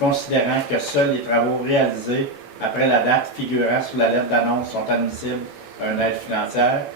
considérant que seuls les travaux réalisés après la date figurant sous la lettre d'annonce sont admissibles à une aide financière,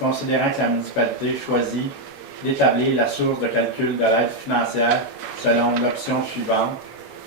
considérant que la municipalité choisit d'établir la source de calcul de l'aide financière selon l'option suivante,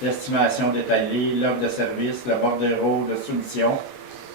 l'estimation détaillée, l'offre de service, le bordereau de soumission,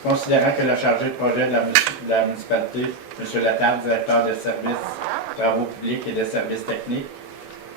considérant que le chargé de projet de la municipalité, M. Latable, directeur des services, travaux publics et des services techniques,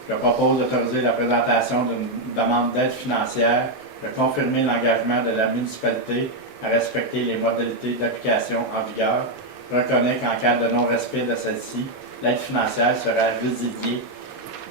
je propose d'autoriser la présentation d'une demande d'aide financière, de confirmer l'engagement de la municipalité à respecter les modalités d'application en vigueur, reconnaît qu'en cas de non-respect de celle-ci, l'aide financière sera résiliée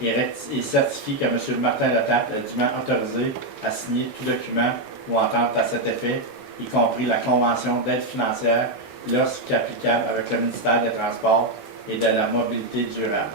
et certifie que M. Martin Letape est dûment autorisé à signer tout document ou entente à cet effet, y compris la convention d'aide financière lorsqu'applicable avec le ministère des Transports et de la Mobilité durable.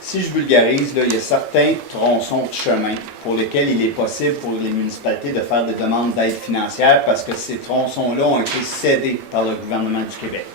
Si je vulgarise, là, il y a certains tronçons de chemin pour lesquels il est possible pour les municipalités de faire des demandes d'aide financière parce que ces tronçons-là ont été cédés par le gouvernement du Québec.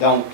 Donc,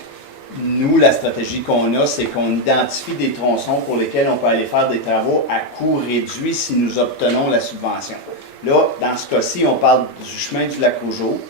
nous, la stratégie qu'on a, c'est qu'on identifie des tronçons pour lesquels on peut aller faire des travaux à coût réduit si nous obtenons la subvention. Là, dans ce cas-ci, on parle du chemin du lac Rougeau,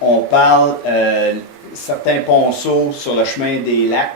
on parle certains ponceaux sur le chemin des lacs,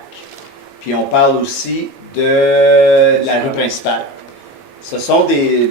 puis on parle aussi de la rue principale. Ce sont des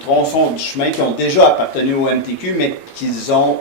tronçons du chemin qui ont déjà appartenu au MTQ, mais qu'ils ont,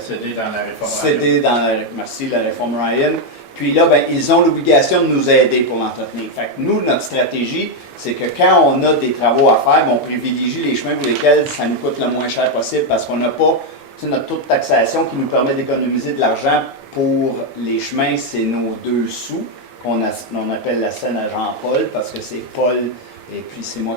cédés dans la réforme cédés dans la réforme Ryan. Puis là, ben, ils ont l'obligation de nous aider pour l'entretenir. Fait que nous, notre stratégie, c'est que quand on a des travaux à faire, on privilégie les chemins pour lesquels ça nous coûte le moins cher possible parce qu'on n'a pas notre taux de taxation qui nous permet d'économiser de l'argent pour les chemins, c'est nos 2 sous qu'on appelle la scène à Jean-Paul parce que c'est Paul et puis c'est moi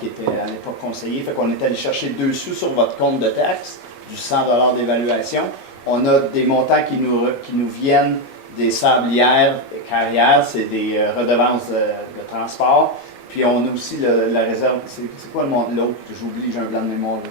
qui étais à l'époque conseiller. Fait qu'on est allé chercher 2 sous sur votre compte de taxe, du 100 $ d'évaluation. On a des montants qui nous viennent des sablières, des carrières, c'est des redevances de transport. Puis on a aussi la réserve, c'est quoi le nom de l'autre? J'oublie, j'ai un blanc de mémoire là.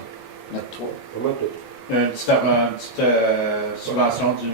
Notre 3. Une petite subvention du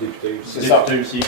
député. C'est ça. Aussi.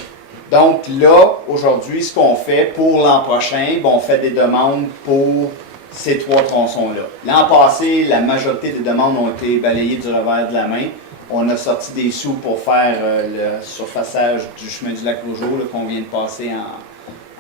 Donc là, aujourd'hui, ce qu'on fait pour l'an prochain, on fait des demandes pour ces 3 tronçons-là. L'an passé, la majorité des demandes ont été balayées du revers de la main. On a sorti des sous pour faire le surfaçage du chemin du lac Rougeau qu'on vient de passer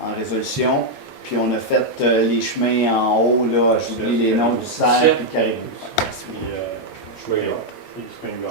en résolution. Puis on a fait les chemins en haut, là, j'oublie les noms du Cerf et du Caribou.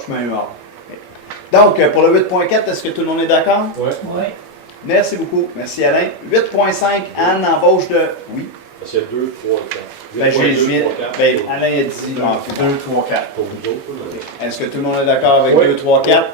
Chemin Nord. Donc, pour le 8.4, est-ce que tout le monde est d'accord? Oui. Merci beaucoup. Merci Alain. 8.5, Anne, embauche de... Oui. Parce qu'il y a 2, 3, 4. Alain a dit 2, 3, 4 pour vous autres. Est-ce que tout le monde est d'accord avec 2, 3, 4?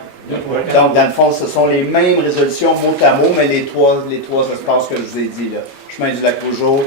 Donc, dans le fond, ce sont les mêmes résolutions mot à mot, mais les trois espaces que je vous ai dit, là. Chemin du lac Rougeau,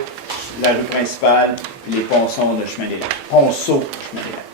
la rue principale, puis les ponceaux de chemin des lacs. Ponceaux de chemin des lacs.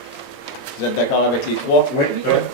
Vous êtes d'accord avec les 3? Oui.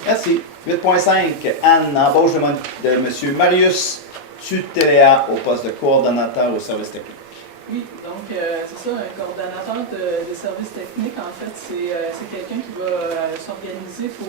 Merci. 8.5, Anne, embauche de M. Marius Tutéa au poste de coordonnateur au service technique. Oui, donc c'est ça, un coordonnateur de services techniques, en fait, c'est quelqu'un qui va s'organiser pour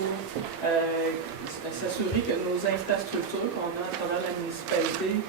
s'assurer que nos infrastructures qu'on a à travers la municipalité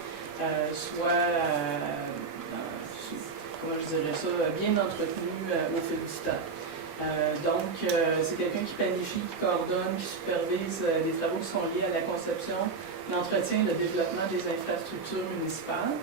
soient, comment je dirais ça, bien entretenues au fil du temps. Donc, c'est quelqu'un qui planifie, qui coordonne, qui supervise les travaux qui sont liés à la conception, l'entretien et le développement des infrastructures municipales.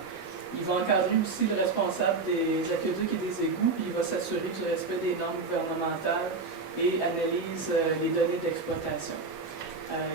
Il va encadrer aussi le responsable des aqueducs et des égouts, puis il va s'assurer du respect des normes gouvernementales et analyse les données d'exploitation.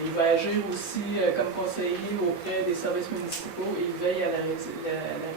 Il va agir aussi comme conseiller auprès des services municipaux et il veille à la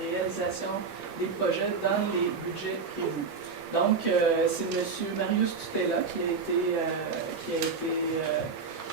réalisation des projets dans les budgets prévus. Donc, c'est M. Marius Tutela qui a été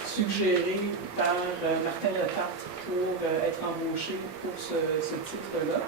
suggéré par Martin Letarte pour être embauché pour ce titre-là.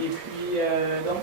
Et puis, donc,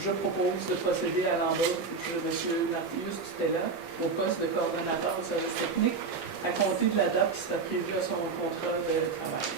je propose de procéder à l'embauche de M. Marius Tutela au poste de coordonnateur au service technique à compter de la date qui sera prévue à son contrat de travail.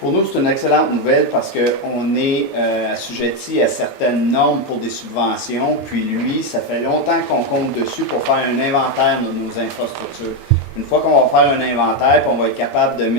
Pour nous, c'est une excellente nouvelle parce qu'on est assujetti à certaines normes pour des subventions. Puis lui, ça fait longtemps qu'on compte dessus pour faire un inventaire de nos infrastructures. Une fois qu'on va faire un inventaire, puis on va être capable de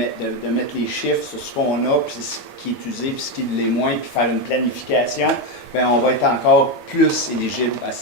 mettre les chiffres sur ce qu'on a, puis ce qui est usé, puis ce qui l'est moins, puis faire une planification, bien, on va être encore plus éligible à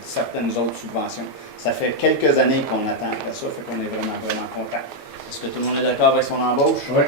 certaines autres subventions. Ça fait quelques années qu'on attend après ça, fait qu'on est vraiment, vraiment content. Est-ce que tout le monde est d'accord avec son embauche? Oui.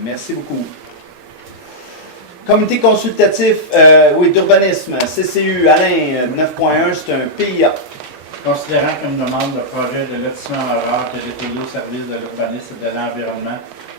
Merci beaucoup. Comité consultatif d'urbanisme, CCU, Alain, 9.1, c'est un PIA. Considérant qu'une demande de projet de lotissement horaire qui est déposée au service de l'urbanisme et de l'environnement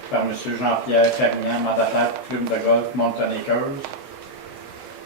par M. Jean-Pierre Carignan, mandataire pour Club de golf Mountain Acres,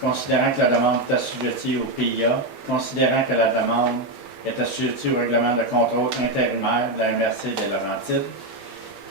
considérant que la demande est assujettie au PIA, considérant que la demande est assujettie au règlement de contrôle intérimaire de la MRC des Laurentides,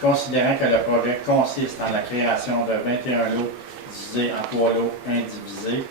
considérant que le projet consiste en la création de 21 lots divisés en 3 lots indivisés,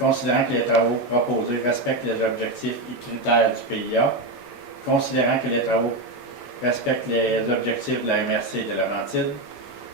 considérant que les travaux proposés respectent les objectifs et critères du PIA, considérant que les travaux respectent les objectifs de la MRC et de la Laurentide,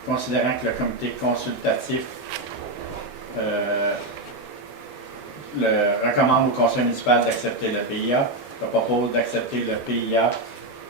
considérant que le comité consultatif recommande au conseil municipal d'accepter le PIA, je propose d'accepter le PIA,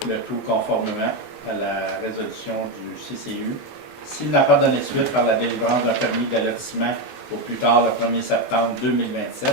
le tout conformément à la résolution du CCU. S'il n'a pas donné suite par la délivrance d'un permis de lotissement au plus tard le 1er septembre 2027,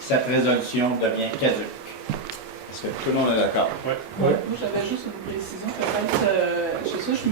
cette résolution devient caduque. Est-ce que tout le monde est d'accord? Oui. Moi, j'avais juste une précision. Peut-être, je sais ça,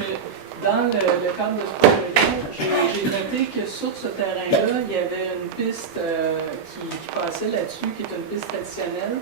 dans le cadre de ce projet, j'ai noté que sur ce terrain-là, il y avait une piste qui passait là-dessus, qui est une piste traditionnelle,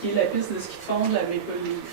qui est la piste de ski de fond de la Maple Leaf.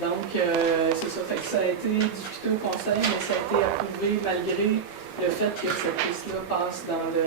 Donc, c'est ça. Fait que ça a été discuté au conseil, mais ça a été approuvé malgré le fait que cette piste-là passe dans le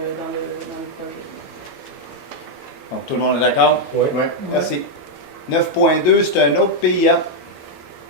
projet. Donc, tout le monde est d'accord? Oui. Merci. 9.2, c'est un autre PIA.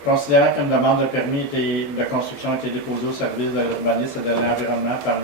Considérant qu'une demande de permis de construction a été déposée au service de l'urbanisme et de l'environnement par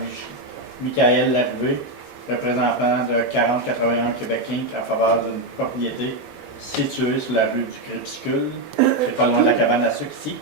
Michael Larrivée, représentant de 4081 Québec Inc. en faveur d'une propriété située sur la rue du Crépuscule, c'est pas loin de la cabane à sucre ici.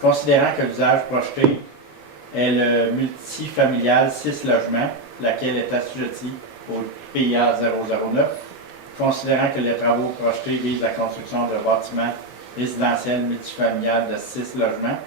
Considérant que l'usage projeté est le multifamilial 6 logements, laquelle est assujettie au PIA 009, considérant que les travaux projetés visent la construction de bâtiments résidentiels multifamilial de 6 logements,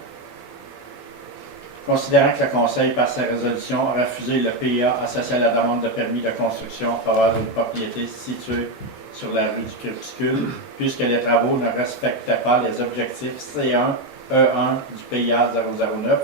considérant que le Conseil, par sa résolution, a refusé le PIA associé à la demande de permis de construction en faveur d'une propriété située sur la rue du Crépuscule, puisque les travaux ne respectaient pas les objectifs C1, E1 du PIA 009,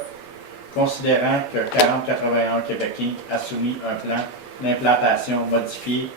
considérant que 4081 Québec Inc. a soumis un plan d'implantation modifié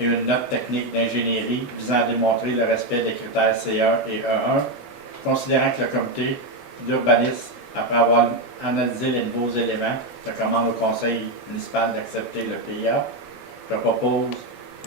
et une note technique d'ingénierie visant à démontrer le respect des critères C1 et E1, considérant que le comité d'urbanisme, après avoir analysé les nouveaux éléments, recommande au conseil municipal d'accepter le PIA. Je propose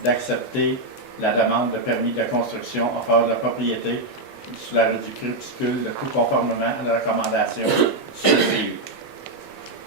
d'accepter la demande de permis de construction en faveur de la propriété sur la rue du Crépuscule, le tout conformément à la recommandation du CCU.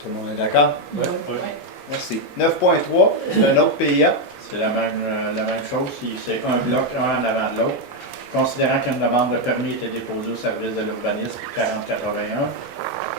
Tout le monde est d'accord? Oui. Merci. 9.3, c'est un autre PIA. C'est la même chose, c'est un bloc, un en avant de l'autre. Considérant qu'une demande de permis était déposée au service de l'urbanisme 4081,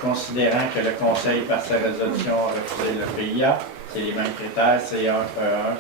considérant que le Conseil, par sa résolution, a refusé le PIA, c'est les mêmes critères, C1, E1,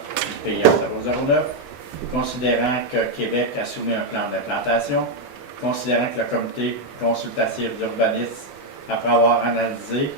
du PIA 009, considérant que Québec a soumis un plan d'implantation, considérant que le comité consultatif d'urbanisme, après avoir analysé,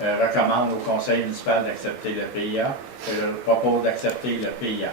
recommande au Conseil municipal d'accepter le PIA, et je propose d'accepter le PIA.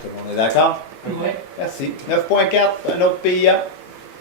Tout le monde est d'accord? Oui. Merci. 9.4, un autre PIA.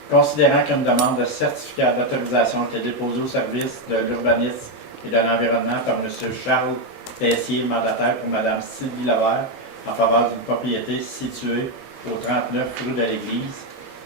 Considérant qu'une demande de certificat d'autorisation a été déposée au service de l'urbanisme et de l'environnement par M. Charles Tessier, mandataire pour Mme Sylvie Levert, en faveur d'une propriété située au 39 rue de l'Église,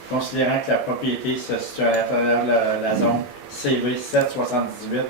considérant que la propriété se situe à l'intérieur de la zone CV 778,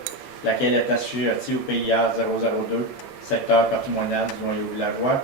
laquelle est assujettie au PIA 002, secteur patrimonial du noyau villageois,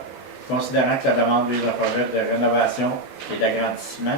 considérant que la demande vise un projet de rénovation et d'agrandissement,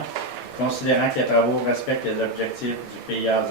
considérant que les travaux respectent les objectifs du PIA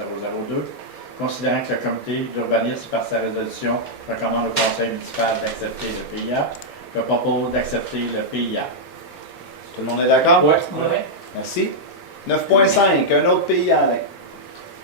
002, considérant que le comité d'urbanisme, par sa résolution, recommande au conseil municipal d'accepter le PIA, je propose d'accepter le PIA. Tout le monde est d'accord? Oui. Merci. 9.5, un autre PIA, Alain.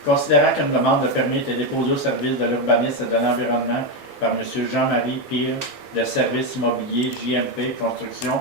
Considérant qu'une demande de permis était déposée au service de l'urbanisme et de l'environnement par M. Jean-Marie Pire, de Services immobiliers JMP Construction,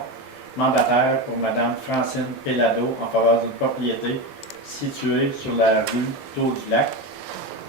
mandataire pour Mme Francine Pellado en faveur d'une propriété située sur la rue Taux-du-Lac,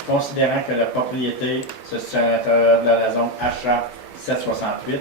considérant que la propriété se situe à l'intérieur de la zone HA 768,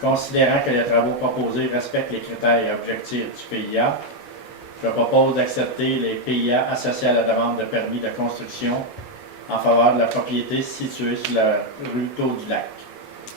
considérant que les travaux proposés respectent les critères et objectifs du PIA, je propose d'accepter les PIA associés à la demande de permis de construction en faveur de la propriété située sur la rue Taux-du-Lac.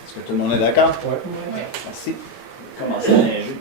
Est-ce que tout le monde est d'accord? Oui. Merci. Commencez à neiger.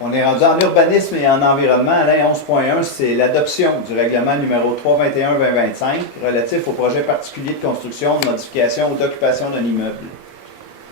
On est rendu en urbanisme et en environnement. Alain, 11.1, c'est l'adoption du règlement numéro 321-2025 relatif au projet particulier de construction, de modification ou d'occupation d'un immeuble.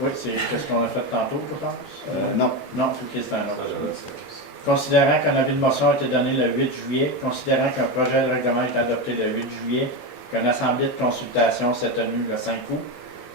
Oui, c'est ce qu'on a fait tantôt, je pense. Non. Non, c'est un autre. Considérant qu'un avis de motion a été donné le 8 juillet, considérant qu'un projet de règlement est adopté le 8 juillet, qu'une assemblée de consultation s'est tenue le 5 août,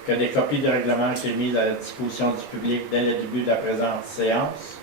que des copies de règlement ont été mises à la disposition du public dès le début de la présente séance.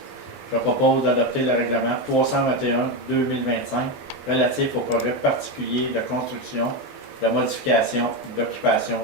Je propose d'adopter le règlement 321-2025 relatif au projet particulier de construction, de modification, d'occupation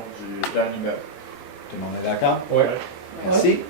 d'un immeuble. Tout le monde est d'accord? Oui. Merci.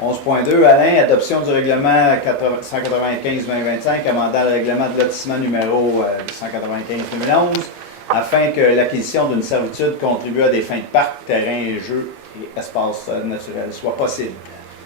11.2, Alain, adoption du règlement 195-2025, amendant le règlement de lotissement numéro 195-2011, afin que l'acquisition d'une servitude contribue à des fins de parc, terrain et jeux et espaces naturels soit possible.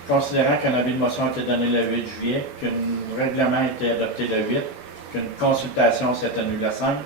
Considérant qu'un avis de motion a été donné le 8 juillet, qu'un règlement a été adopté le 8, qu'une consultation s'est tenue le 5,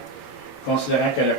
considérant que le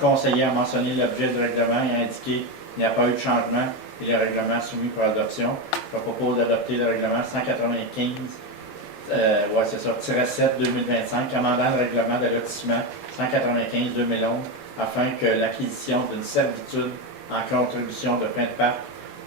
conseiller a mentionné l'objet du règlement et a indiqué qu'il n'y a pas eu de changement et le règlement soumis pour adoption, je propose d'adopter le règlement 195-7-2025, amendant le règlement de lotissement 195-2011, afin que l'acquisition d'une servitude en contribution de fin de parc,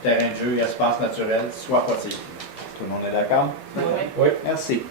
terrain de jeu et espace naturel soit possible. Tout le monde est d'accord? Oui. Merci.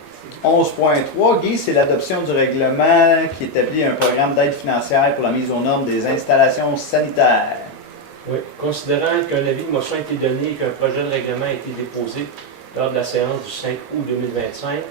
11.3, Guy, c'est l'adoption du règlement qui établit un programme d'aide financière pour la mise aux normes des installations sanitaires. Oui. Considérant qu'un avis de motion a été donné et qu'un projet de règlement a été déposé lors de la séance du 5 août 2025,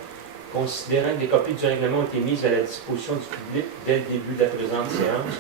considérant que des copies du règlement ont été mises à la disposition du public dès le début de la présente séance,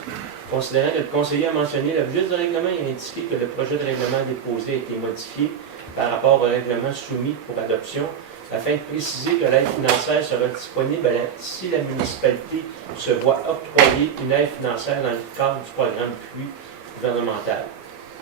considérant que le conseiller a mentionné l'objet du règlement et a indiqué que le projet de règlement déposé a été modifié par rapport au règlement soumis pour adoption, afin de préciser que l'aide financière sera disponible si la municipalité se voit octroyer une aide financière dans le cadre du programme PUI gouvernemental.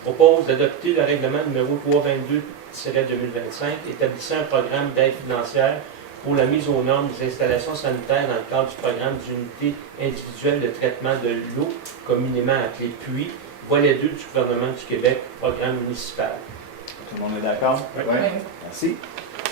Propose d'adopter le règlement numéro 322-2025 établissant un programme d'aide financière pour la mise aux normes des installations sanitaires dans le cadre du programme d'unité individuelle de traitement de l'eau, communément appelé PUI, volet 2 du gouvernement du Québec, programme municipal. Tout le monde est d'accord? Oui. Merci.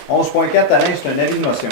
11.4, Alain, c'est un avis de motion.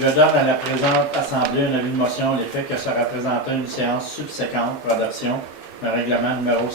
Je donne à la présente Assemblée un avis de motion à l'effet que sera présentée une séance subséquente pour adoption d'un règlement numéro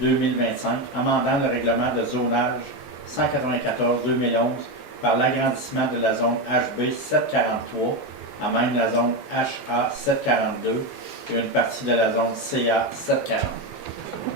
194-79-2025, amendant le règlement de zonage 194-2011 par l'agrandissement de la zone HB 743 à même la zone HA 742 et une partie de la zone CA 740.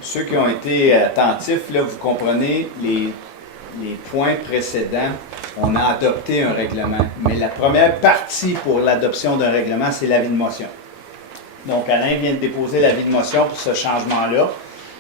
Ceux qui ont été attentifs, là, vous comprenez les points précédents. On a adopté un règlement, mais la première partie pour l'adoption d'un règlement, c'est l'avis de motion. Donc, Alain vient de déposer l'avis de motion pour ce changement-là.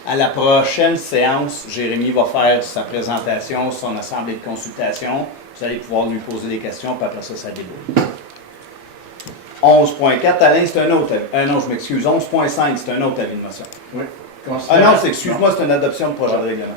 À la prochaine séance, Jérémy va faire sa présentation, son assemblée de consultation. Vous allez pouvoir lui poser des questions, puis après ça, ça déboule. 11.4, Alain, c'est un autre avis. Non, je m'excuse. 11.5, c'est un autre avis de motion. Oui. Ah non, excuse-moi, c'est une adoption de projet de règlement.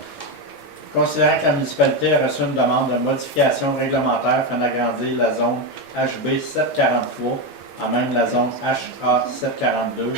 Considérant que la municipalité a reçu une demande de modification réglementaire afin d'agrandir la zone HB 743 à même la zone HA 742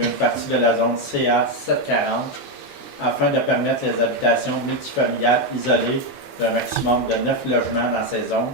et une partie de la zone CA 740 afin de permettre les habitations multifamiliales isolées d'un maximum de 9 logements dans ces zones,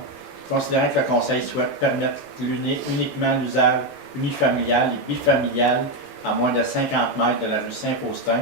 considérant que le Conseil souhaite permettre uniquement l'usage unifamilial et bifamilial à moins de 50 mètres de la rue Saint-Faustin,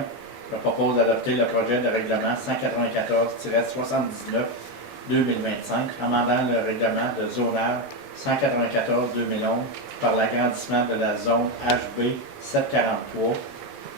je propose d'adopter le projet de règlement 194-79-2025, amendant le règlement de zonage 194-2011 par l'agrandissement de la zone HB 743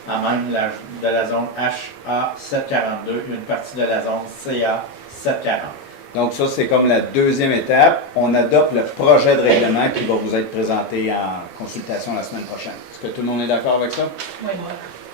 à même de la zone HA 742 et une partie de la zone CA 740. Donc ça, c'est comme la deuxième étape. On adopte le projet de règlement qui va vous être présenté en consultation la semaine prochaine. Est-ce que tout le monde est d'accord avec ça? Oui.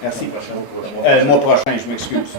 Merci. Le mois prochain, je m'excuse.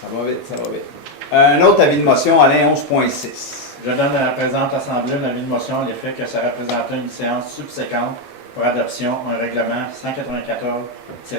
Ça va vite, ça va vite. Un autre avis de motion, Alain, 11.6. Je donne à la présente Assemblée un avis de motion à l'effet que ça représentait une séance subséquente pour adoption un règlement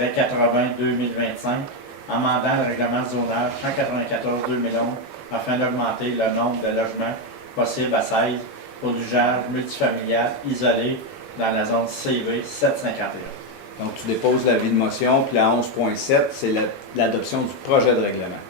194-80-2025, amendant le règlement de zonage 194-2011 afin d'augmenter le nombre de logements possibles à 16 pour l'usage multifamilial isolé dans la zone CV 751. Donc, tu déposes l'avis de motion, puis la 11.7, c'est l'adoption du projet de règlement.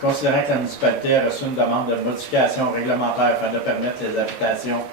Considérant que la municipalité a reçu une demande de modification réglementaire afin de permettre les habitations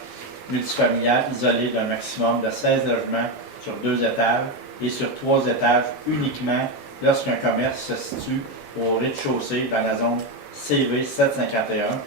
multifamiliales isolées d'un maximum de 16 logements sur 2 étages et sur 3 étages uniquement lorsqu'un commerce se situe au rez-de-chaussée dans la zone CV 751.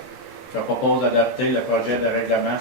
Je propose d'adopter le projet de règlement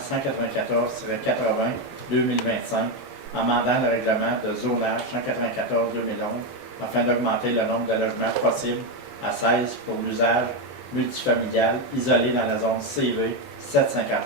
194-80-2025 amendant le règlement de zonage 194-2011 afin d'augmenter le nombre de logements possibles à 16 pour l'usage multifamilial isolé dans la zone CV 751.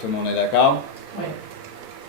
Tout le monde est d'accord? Oui.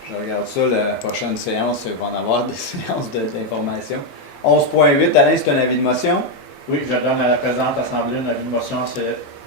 Je regarde ça, la prochaine séance, il va en avoir des séances d'information. 11.8, Alain, c'est un avis de motion? Oui, je donne à la présente Assemblée un avis de motion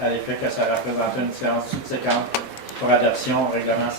à l'effet que ça représente une séance subséquente pour adoption au règlement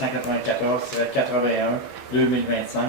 194-81-2025,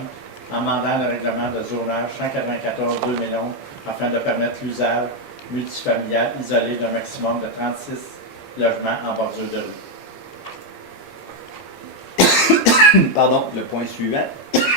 amendant le règlement de zonage 194-2011 afin de permettre l'usage multifamilial isolé d'un maximum de 36 logements en bordure de rue. Pardon, le point suivant,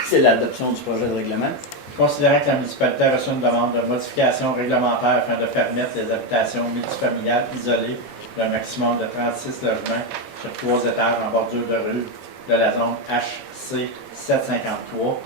c'est l'adoption du projet de règlement. Considérant que la municipalité a reçu une demande de modification réglementaire afin de permettre les habitations multifamiliales isolées d'un maximum de 36 logements sur 3 étages en bordure de rue de la zone HC 753,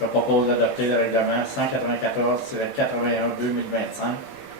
je propose d'adopter le règlement 194-81-2025,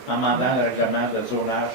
amendant le règlement de zonage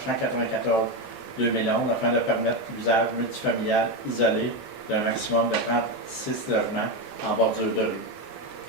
194-2011 afin de permettre l'usage multifamilial isolé d'un maximum de 36 logements en bordure de rue.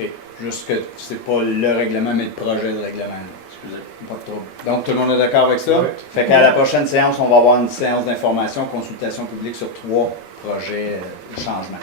OK. Juste que c'est pas le règlement, mais le projet de règlement. Excusez. Pas de trouble. Donc, tout le monde est d'accord avec ça? Oui. Fait qu'à la prochaine séance, on va avoir une séance d'information, consultation publique sur 3 projets de changement.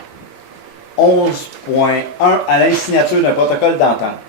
11.1, Alain, signature d'un protocole d'entente.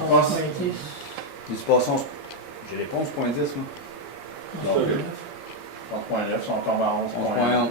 11.10. Il se passe 11... J'ai les 11.10, moi. 11.9, on tombe à 11.11. 11.11.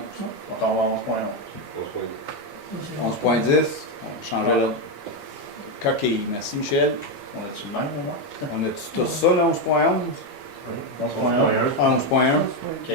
On tombe à 11.11. 11.10. On va changer l'autre. Coquille. Merci, Michel. On a-tu le même, au moins? On a-tu tout ça, là, 11.11? 11.1. 11.1. OK.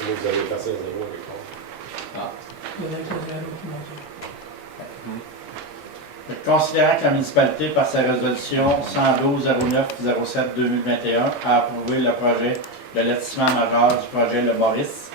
Vous allez passer à 0 avec moi. Ah. Il y en a que zéro qui m'ont dit. Considérant que la municipalité, par sa résolution 112-09-07-2021, a approuvé le projet de lotissement majeur du projet Le Maurice,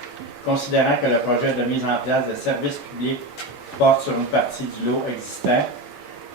considérant que le projet de mise en place de services publics porte sur une partie du lot existant,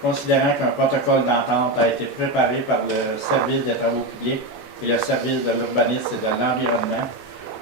considérant qu'un protocole d'entente a été préparé par le service des travaux publics et le service de l'urbanisme et de l'environnement,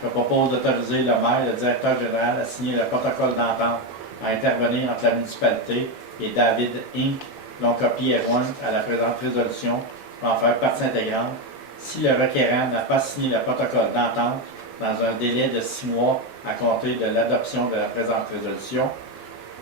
je propose d'autoriser le maire et le directeur général à signer le protocole d'entente à intervenir entre la municipalité et David Inc., dont copie est jointe à la présente résolution pour en faire partie intégrante, si le requérant n'a pas signé le protocole d'entente dans un délai de 6 mois à compter de l'adoption de la présente résolution,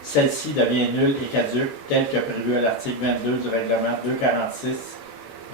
celle-ci devient nulle et caduque, tel que prévu à l'article 22 du règlement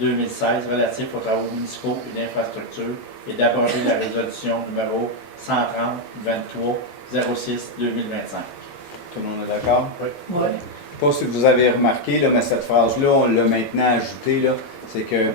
246-2016 relatif aux travaux municipaux et d'infrastructures et d'abroger la résolution numéro 130-23-06-2025. Tout le monde est d'accord? Oui. Je ne sais pas si vous avez remarqué, là, mais cette phrase-là, on l'a maintenant ajoutée, là, c'est que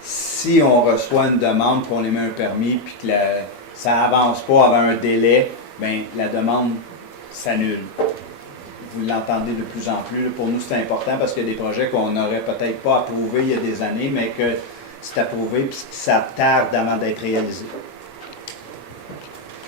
si on reçoit une demande, qu'on émet un permis, puis que ça n'avance pas avant un délai, bien, la demande s'annule. Vous l'entendez de plus en plus. Là. Pour nous, c'est important parce qu'il y a des projets qu'on n'aurait peut-être pas approuvés il y a des années, mais que c'est approuvé puis que ça tarde avant d'être réalisé.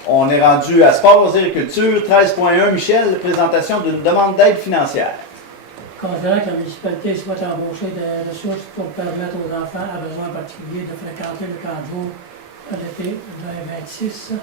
On est rendu à Sport et Agriculture, 13.1. Michel, présentation d'une demande d'aide financière. Considérant que la municipalité souhaite embaucher des ressources pour permettre aux enfants à besoins particuliers de fréquenter le camp de jour à l'été 2026,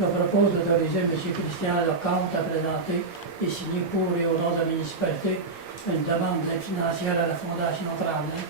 je propose d'autoriser M. Christian Lecomte à présenter et signer pour et au nom de la municipalité une demande d'aide financière à la Fondation Tremblay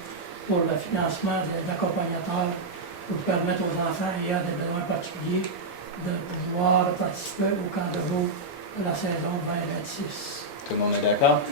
pour le financement des accompagnateurs pour permettre aux enfants ayant des besoins particuliers de pouvoir participer au camp de jour de la saison 2026. Tout le monde est d'accord?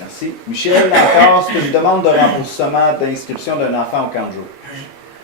Merci. Michel, encore, c'est une demande de remboursement d'inscription d'un enfant au camp de jour.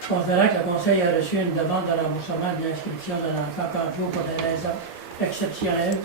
Considérant que le Conseil a reçu une demande de remboursement de l'inscription d'un enfant au camp de jour pour des raisons exceptionnelles,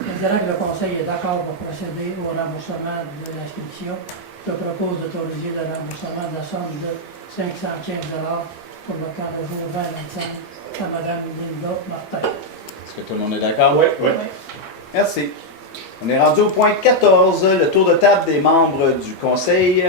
considérant que le Conseil est d'accord pour procéder au remboursement de l'inscription, je propose d'autoriser le remboursement de la somme de 515 $ pour le camp de jour 2025 à Mme Linda Martin. Est-ce que tout le monde est d'accord? Oui. Oui. Merci. On est rendu au point 14, le tour de table des membres du Conseil.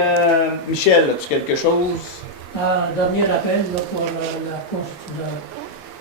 Michel, as-tu quelque chose? Un dernier rappel là, pour la course de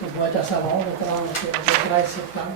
boîte à savon, le 13 septembre.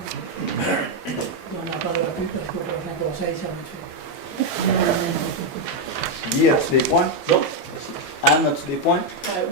On n'en parlera plus parce qu'au prochain Conseil, ça va être fait. Guy, as-tu des points? Non. Anne, as-tu des points?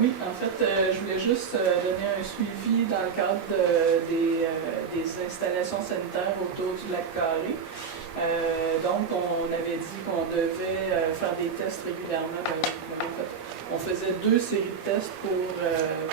Oui, en fait, je voulais juste donner un suivi dans le cadre des installations sanitaires autour du lac Carré. Donc, on avait dit qu'on devait faire des tests régulièrement. On faisait 2 séries de tests pour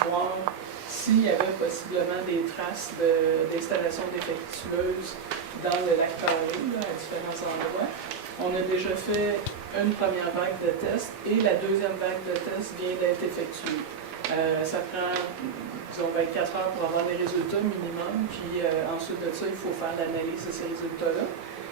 voir s'il y avait possiblement des traces d'installations défectueuses dans le lac Carré, à différents endroits. On a déjà fait une première vague de tests et la deuxième vague de tests vient d'être effectuée. Ça prend, disons, 24 heures pour avoir les résultats minimum, puis ensuite de ça, il faut faire l'analyse de ces résultats-là.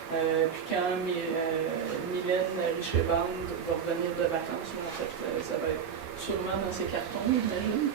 Puis quand Mylène Richeband va revenir de vacances, en fait, ça va être sûrement dans ses cartons, j'imagine.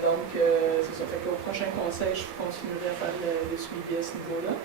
Donc, c'est ça. Fait qu'au prochain conseil, je continuerai à faire le suivi à ce niveau-là.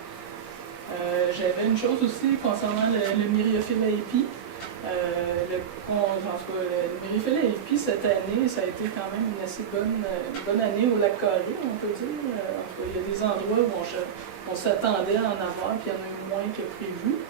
J'avais une chose aussi concernant le myriophylle à épis. Le myriophylle à épis, cette année, ça a été quand même une assez bonne année au lac Carré, on peut dire. Il y a des endroits où on s'attendait à en avoir, puis il y en a eu moins que prévu.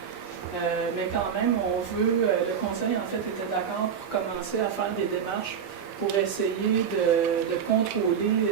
Mais quand même, le conseil, en fait, était d'accord pour commencer à faire des démarches pour essayer de contrôler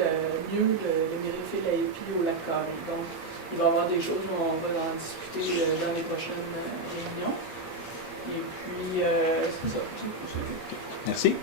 mieux le myriophylle à épis au lac Carré. Donc, il va y avoir des choses où on va en discuter dans les prochaines réunions. Et puis, c'est ça. Merci.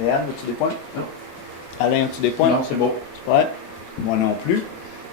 Réal, as-tu des points? Non. Alain, as-tu des points? Non, c'est beau. Ouais. Moi non plus.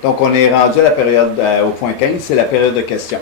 Donc, on est rendu à la période, au point 15, c'est la période de questions.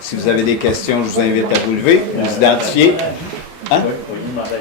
Si vous avez des questions, je vous invite à vous lever, vous identifier. Hein?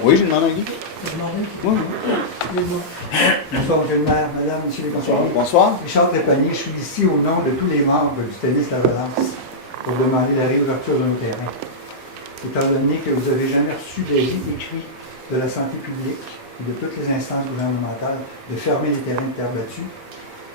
Oui, j'ai demandé à Guy. Oui. Bonsoir, M. le maire, Madame, M. les conseillers. Bonsoir. Richard Trépanier, je suis ici au nom de tous les membres du tennis La Relance pour demander la réouverture de nos terrains. Étant donné que vous n'avez jamais reçu d'avis écrit de la santé publique et de toutes les instances gouvernementales de fermer les terrains de terre battue,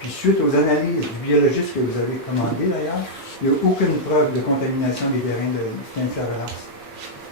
puis suite aux analyses du biologiste que vous avez commandé d'ailleurs, il n'y a aucune preuve de contamination des terrains de tennis La Relance.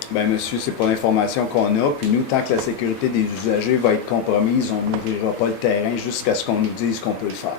Bien, monsieur, c'est pas l'information qu'on a. Puis nous, tant que la sécurité des usagers va être compromise, on n'ouvrira pas le terrain jusqu'à ce qu'on nous dise qu'on peut le faire.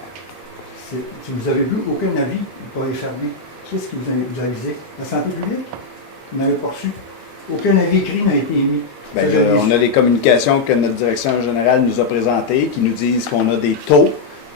Vous avez vu aucun avis pour les fermer. Qu'est-ce qui vous a avisé? La santé publique? Vous n'avez pas reçu. Aucun avis écrit n'a été émis. Bien, on a des communications que notre direction générale nous a présentées qui nous disent qu'on a des taux,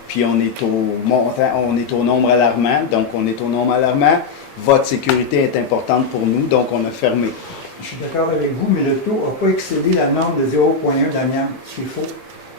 puis on est au nombre alarmant. Donc, on est au nombre alarmant. Votre sécurité est importante pour nous, donc on a fermé. Je suis d'accord avec vous, mais le taux n'a pas excédé la norme de 0,1 d'amiante. C'est faux.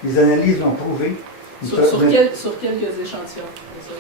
Les analyses l'ont prouvé. Sur quelques échantillons.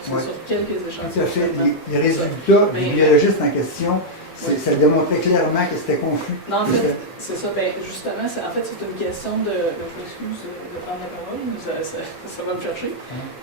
Sur quelques échantillons. Tout à fait. Les résultats du biologiste en question, ça démontrait clairement que c'était confus. Non, en fait, c'est ça. Ben, justement, c'est une question de... Excuse de prendre la parole, mais ça va me chercher.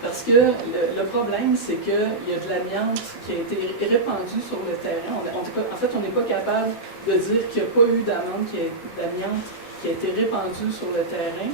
Parce que le problème, c'est qu'il y a de l'amiante qui a été répandue sur le terrain. En fait, on n'est pas capable de dire qu'il n'y a pas eu d'amiante qui a été répandue sur le terrain.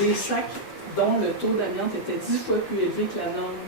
Des sacs dont le taux d'amiante était 10 fois plus élevé que la norme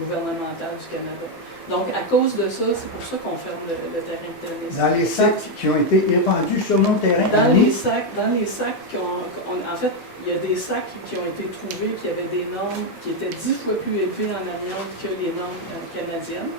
gouvernementale du Canada. Donc, à cause de ça, c'est pour ça qu'on ferme le terrain de tennis. Dans les sacs qui ont été répandus sur nos terrains? Dans les sacs en fait, il y a des sacs qui ont été trouvés qui avaient des normes qui étaient 10 fois plus élevées en amiante que les normes canadiennes.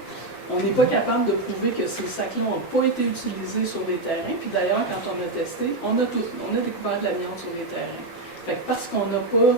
On n'est pas capable de prouver que ces sacs-là n'ont pas été utilisés sur les terrains. Puis d'ailleurs, quand on a testé, on a découvert de l'amiante sur les terrains. Fait que parce qu'on n'a pas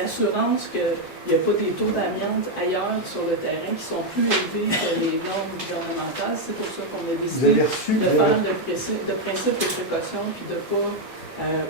l'assurance qu'il n'y a pas des taux d'amiante ailleurs sur le terrain qui sont plus élevés que les normes gouvernementales, c'est pour ça qu'on a décidé de faire le principe de précaution puis de ne pas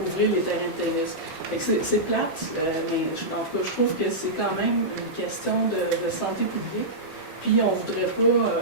ouvrir les terrains de tennis. C'est plate, mais en tout cas, je trouve que c'est quand même une question de santé publique. Puis on ne voudrait pas,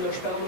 là je parle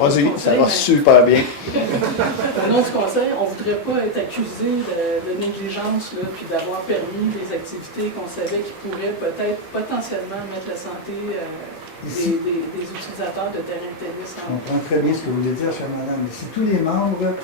vas-y, ça va super bien. Un autre conseil, on ne voudrait pas être accusé de négligence, là, puis d'avoir permis des activités qu'on savait qui pourraient peut-être potentiellement mettre la santé des utilisateurs de terrain de tennis en... On comprend très bien ce que vous voulez dire, chère madame, mais si tous les membres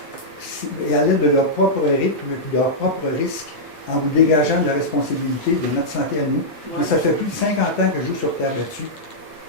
allaient de leur propre rythme, de leur propre risque, en vous dégageant de la responsabilité de notre santé à nous, mais ça fait plus de 50 ans que je joue sur terre battue.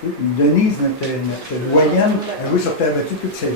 Denise, notre doyenne, a joué sur terre battue toute sa vie.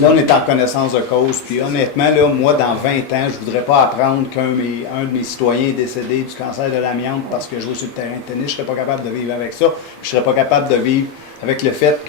Là, on est en connaissance de cause. Puis honnêtement, là, moi, dans 20 ans, je ne voudrais pas apprendre qu'un de mes citoyens est décédé du cancer de l'amiante parce que je joue sur le terrain de tennis. Je ne serais pas capable de vivre avec ça. Je ne serais pas capable de vivre avec le fait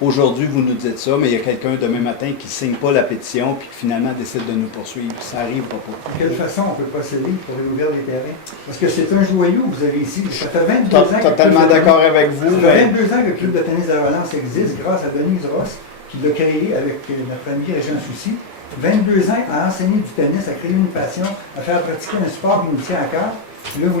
aujourd'hui vous nous dites ça, mais il y a quelqu'un demain matin qui ne signe pas la pétition puis qui finalement décide de nous poursuivre. Ça n'arrivera pas. De quelle façon on peut procéder pour réouvrir les terrains? Parce que c'est un joyau que vous avez ici. Ça fait 22 ans que Totalement d'accord avec vous. Ça fait 22 ans que le club de tennis de la Relance existe grâce à Denise Ross, qui l'a créé avec notre ami Régent Soucy. 22 ans à enseigner du tennis, à créer une passion, à faire pratiquer un sport qui nous tient à cœur. Là, vous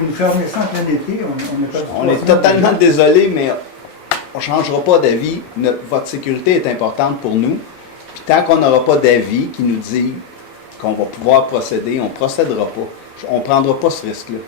nous fermez ça en plein été. On est totalement désolé, mais on ne changera pas d'avis. Votre sécurité est importante pour nous. Puis tant qu'on n'aura pas d'avis qui nous dit qu'on va pouvoir procéder, on ne procédera pas. On ne prendra pas ce risque-là.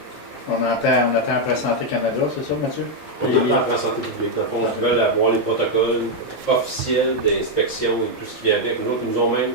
On attend après Santé Canada, c'est ça, Mathieu? On attend après Santé publique. Dans le fond, ils veulent avoir les protocoles officiels d'inspection et tout ce qui vient avec. Nous autres, nous ont même...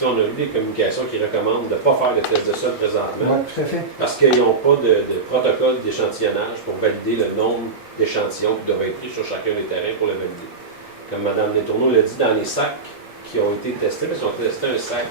On a eu des communications qui recommandent de ne pas faire de test de sol présentement. Oui, tout à fait. Parce qu'ils n'ont pas de protocole d'échantillonnage pour valider le nombre d'échantillons qui doivent être pris sur chacun des terrains pour le valider. Comme Mme Letourneau l'a dit, dans les sacs qui ont été testés, parce qu'ils ont testé un sac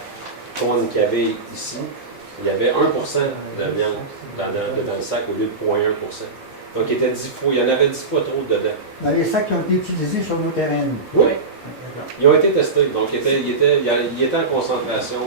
qu'il y avait ici, il y avait 1% de viande dans le sac au lieu de 0,1%. Donc il y en avait 10 fois trop dedans. Dans les sacs qui ont été utilisés sur nos terrains. Oui. Ils ont été testés, donc ils étaient en concentration,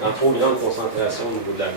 en trop grande concentration au niveau de l'argent.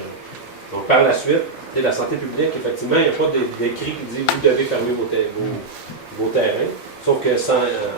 Donc par la suite, la santé publique, effectivement, il n'y a pas d'écrit qui dit vous devez fermer vos terrains. Sauf que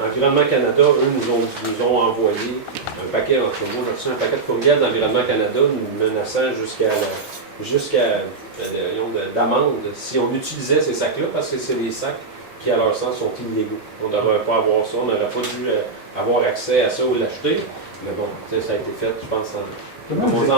Environnement Canada, eux, nous ont envoyé un paquet, entre moi, j'ai reçu un paquet de courriels d'Environnement Canada nous menaçant jusqu'à d'amende si on utilisait ces sacs-là, parce que c'est des sacs qui, à leur sens, sont illégaux. On ne devrait pas avoir ça, on n'aurait pas dû avoir accès à ça ou l'acheter. Mais bon, ça a été fait, je pense, en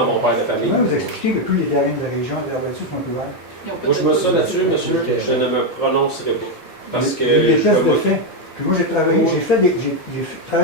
mon père de famille. Comment vous expliquez que tous les terrains de la région de l'Herbatus sont ouverts? Moi, je me sens là-dessus, monsieur, que je ne me prononcerai pas. Parce que des tests de fait. Puis moi, j'ai travaillé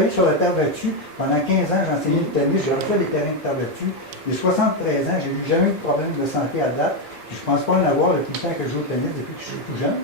sur la terre battue. Pendant 15 ans, j'ai enseigné le tennis, j'ai refait des terrains de terre battue. J'ai 73 ans, j'ai jamais eu de problème de santé à date. Puis je ne pense pas en avoir depuis le temps que je joue au tennis, depuis que je suis tout jeune.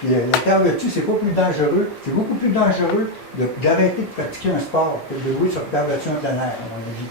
Puis la terre battue, c'est pas plus dangereux. C'est beaucoup plus dangereux d'arrêter de pratiquer un sport que de jouer sur terre battue en plein air, à mon avis.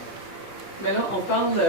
Mais là, on parle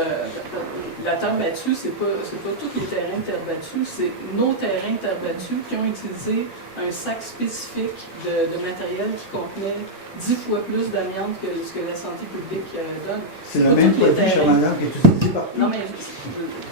la terre battue, c'est pas tous les terrains de terre battue, c'est nos terrains de terre battue qui ont utilisé un sac spécifique de matériel qui contenait 10 fois plus d'amiante que ce que la santé publique donne. C'est le même produit, cher madame, qui est utilisé partout. Non, mais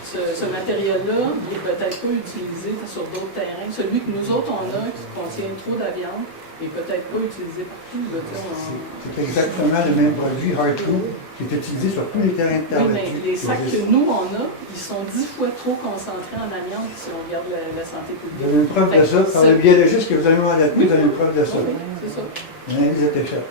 ce matériel-là, il n'est peut-être pas utilisé sur d'autres terrains. Celui que nous autres, on a, qui contient trop d'amiante, n'est peut-être pas utilisé partout. C'est exactement le même produit, Hardcool, qui est utilisé sur tous les terrains de terre battue. Oui, mais les sacs que nous, on a, ils sont 10 fois trop concentrés en amiante si on regarde la santé publique. Vous avez une preuve de ça. Par le biologiste que vous allez voir là-dessus, vous avez une preuve de ça. Oui, c'est ça. L'analyse était faite.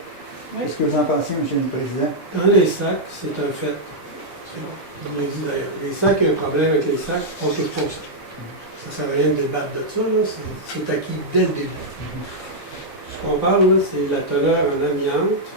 Qu'est-ce que vous en pensez, M. le Président? Dans les sacs, c'est un fait. Comme on dit d'ailleurs. Les sacs, il y a un problème avec les sacs, on touche pas ça. Ça ne sert à rien de débattre de ça, c'est acquis dès le début. Ce qu'on parle, c'est la teneur en amiante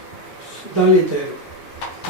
dans les terrains.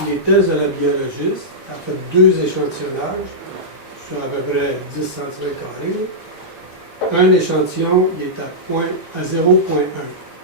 Les tests de la biologiste a fait 2 échantillonnages sur à peu près 10 cm². Un échantillon, il est à 0,1,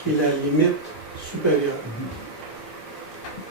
qui est la limite supérieure,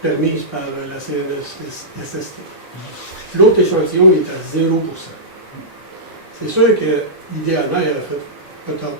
permise par la CNSST. L'autre échantillon est à 0%. C'est sûr que, idéalement, il aurait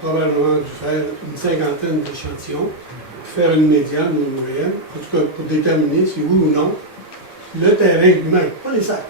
probablement dû faire une 50aine d'échantillons, faire une médiane ou une moyenne, en tout cas pour déterminer si oui ou non, le terrain lui-même, pas les sacs,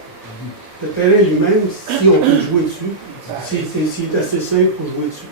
le terrain lui-même, si on peut jouer dessus, s'il est assez simple pour jouer dessus.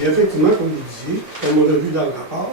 Et effectivement, comme vous disiez, comme on l'a vu dans le rapport,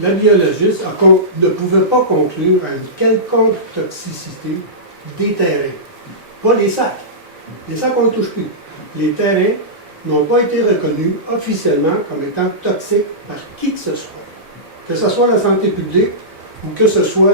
la biologiste ne pouvait pas conclure à une quelconque toxicité des terrains. Pas les sacs. Les sacs, on ne touche plus. Les terrains n'ont pas été reconnus officiellement comme étant toxiques par qui que ce soit. Que ce soit la santé publique ou que ce soit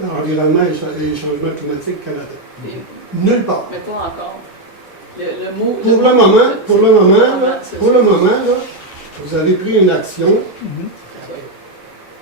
l'Environnement et les changements climatiques Canada. Nulle part. Mais pas encore. Le mot, pour le moment, là, vous avez pris une action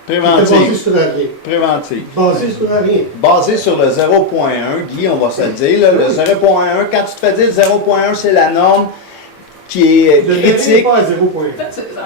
préventive. Basée sur rien. Préventive. Basée sur rien. Basée sur le 0.1, Guy, on va se le dire. Là, le 0.1, quand tu te fais dire 0.1, c'est la norme qui est le critique. n'est pas à 0.1. En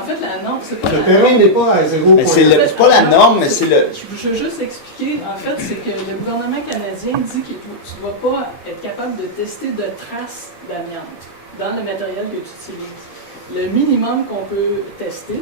fait, la norme, c'est pas le terrain n'est pas à 0.1. C'est pas la norme, mais c'est le... Je veux juste expliquer, en fait, c'est que le gouvernement canadien dit que tu ne vas pas être capable de tester de traces d'amiante dans le matériel que tu utilises. Le minimum qu'on peut tester,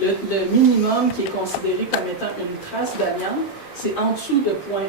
le minimum qui est considéré comme étant une trace d'amiante, c'est en dessous de 0,1%.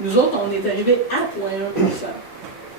Nous autres, on est arrivé à 0,1%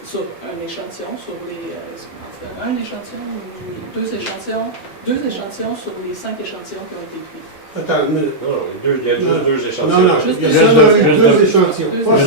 sur un échantillon, un échantillon ou deux échantillons sur les 5 échantillons qui ont été pris. Attends une minute. Non, il y a juste 2 échantillons. Non, il y a seulement eu 2 échantillons, pas 5.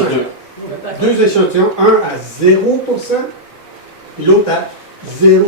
2 échantillons, un à 0% et l'autre à 0,1.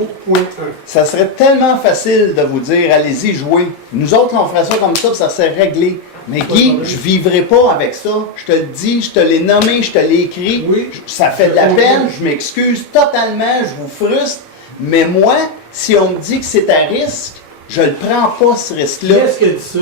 Ça serait tellement facile de vous dire, allez-y, jouez. Nous autres, on ferait ça comme ça, puis ça serait réglé. Mais Guy, je ne vivrai pas avec ça. Je te le dis, je te l'ai nommé, je te l'ai écrit. Oui, ça fait de la peine, je m'excuse totalement, je vous frustre. Mais moi, si on me dit que c'est à risque, je ne le prends pas, ce risque-là. Qui est-ce qui a dit ça?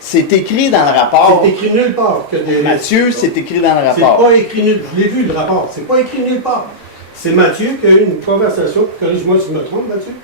C'est écrit dans le rapport. C'est écrit nulle part que des... Mathieu, c'est écrit dans le rapport. C'est pas écrit nulle part. Je l'ai vu, le rapport. C'est pas écrit nulle part. C'est Mathieu qui a eu une conversation, corrige-moi si je me trompe, Mathieu,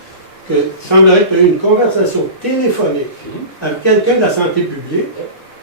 il semblerait que tu as eu une conversation téléphonique avec quelqu'un de la santé publique,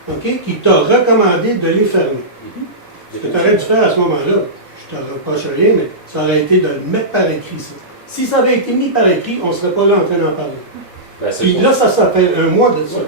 OK, qui t'a recommandé de les fermer. Ce que tu aurais dû faire à ce moment-là, je ne te reproche rien, mais ça aurait été de le mettre par écrit, ça. Si ça avait été mis par écrit, on ne serait pas là en train d'en parler. Puis là, ça s'appelle un mois de ça.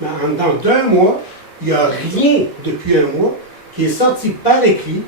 Mais dans 2 mois, il n'y a rien depuis 1 mois qui est sorti par écrit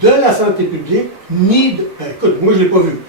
de la santé publique, ni de... Ben, écoute, moi, je ne l'ai pas vu.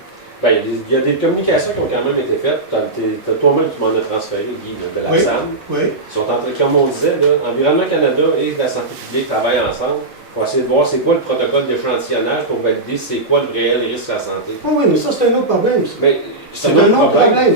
Ben, il y a des communications qui ont quand même été faites. Toi-même, tu m'en as transféré, Guy, de la SAM. Oui. Ils sont en train, comme on disait, là, Environnement Canada et la santé publique travaillent ensemble pour essayer de voir c'est quoi le protocole d'échantillonnage pour valider c'est quoi le réel risque à la santé. Ah oui, mais ça, c'est un autre problème. Mais c'est un autre problème.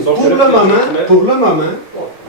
Pour le moment,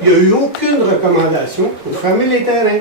il n'y a eu aucune recommandation pour fermer les terrains.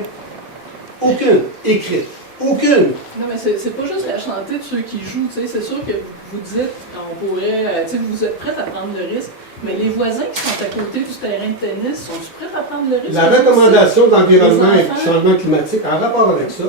Aucune. Écrite. Aucune. Non, mais c'est pas juste la santé de ceux qui jouent. C'est sûr que vous dites, on pourrait, vous êtes prêts à prendre le risque, mais les voisins qui sont à côté du terrain de tennis, sont-ils prêts à prendre le risque? La recommandation d'environnement et de changement climatique, en rapport avec ça,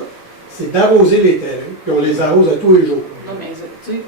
c'est d'arroser les terrains, puis on les arrose à tous les jours. Non, mais tu sais,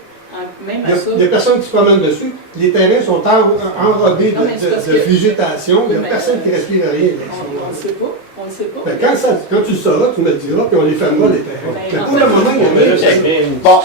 même à ça... Les personnes qui se promènent dessus, les terrains sont enrobés de végétation, il n'y a personne qui respire rien. On ne sait pas. On ne sait pas. Ben, quand tu le sauras, tu me le diras, puis on les fermera les terrains. Mais pour le moment, il y a rien. Bon,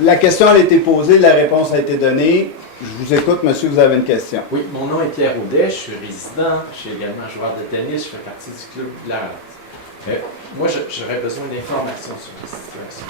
la question a été posée, la réponse a été donnée. Je vous écoute, monsieur, vous avez une question. Oui, mon nom est Pierre Audet, je suis résident, je suis également joueur de tennis, je fais partie du club de la Relance. Moi, j'aurais besoin d'informations sur la situation.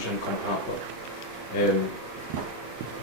Je ne comprends pas.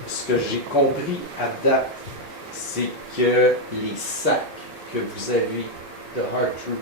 Ce que j'ai compris à date, c'est que les sacs que vous avez de Hard-True,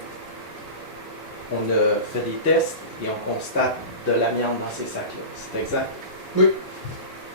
on a fait des tests et on constate de l'amiante dans ces sacs-là. C'est exact? Oui.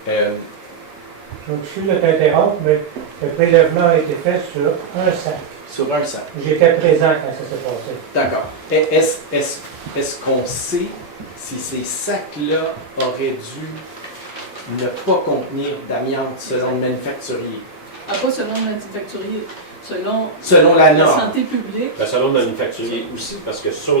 Je me suis de t'interrompre, mais le prélèvement a été fait sur un sac. Sur un sac. J'étais présent quand ça s'est passé. D'accord. Est-ce qu'on sait si ces sacs-là auraient dû ne pas contenir d'amiante selon le manufacturier? Ah, pas selon le manufacturier, selon la norme. santé publique. Ben, selon le manufacturier aussi, parce que sur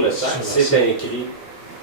le sac, c'est écrit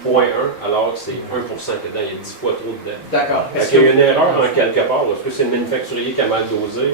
0,1, alors que c'est 1% dedans, il y a 10 fois trop dedans. D'accord. Est-ce qu'il y a une erreur en quelque part? Est-ce que c'est le manufacturier qui a mal dosé?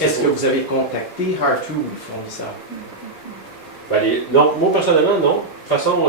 Est-ce que vous avez contacté Hard-True ou le fournisseur? Non, moi personnellement, non. De toute façon,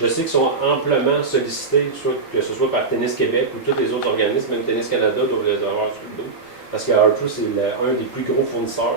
je sais qu'ils sont amplement sollicités, que ce soit par Tennis Québec ou tous les autres organismes, même Tennis Canada doivent les avoir sur le dos. Parce que Hard-True, c'est un des plus gros fournisseurs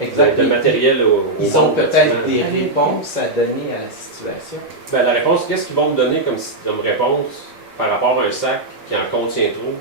de matériel Ils ont peut-être des réponses à donner à la situation. Ben, la réponse, qu'est-ce qu'ils vont me donner comme réponse par rapport à un sac qui en contient trop?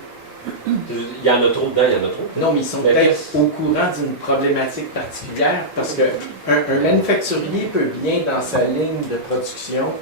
Il y en a trop dedans, il y en a trop. Non, mais ils sont peut-être au courant d'une problématique particulière parce qu'un manufacturier peut bien, dans sa ligne de production,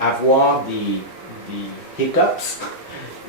avoir des hiccups.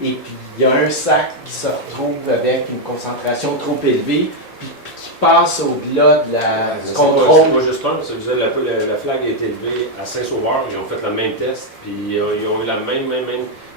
Et puis, il y a un sac qui se retrouve avec une concentration trop élevée, puis qui passe au-delà de du contrôle. C'est pas juste un, c'est que la flag a été élevée à Saint-Sauveur, ils ont fait le même test, puis ils ont eu la même.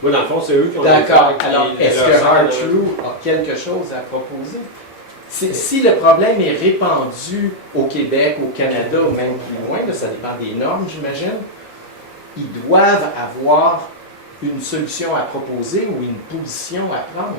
Moi, dans le fond, c'est eux qui ont D'accord. Alors, est-ce que Hard-True a quelque chose à proposer? Si le problème est répandu au Québec, au Canada, ou même plus loin, là, ça dépend des normes, j'imagine, ils doivent avoir une solution à proposer ou une position à prendre.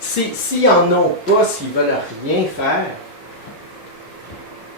S'ils n'en ont pas, s'ils ne veulent rien faire,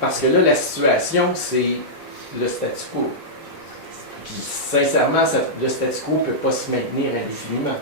parce que là, la situation, c'est le statu quo. Puis, sincèrement, le statu quo ne peut pas se maintenir indéfiniment.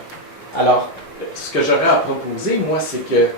Alors, ce que j'aurais à proposer, moi, c'est que,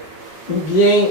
ou bien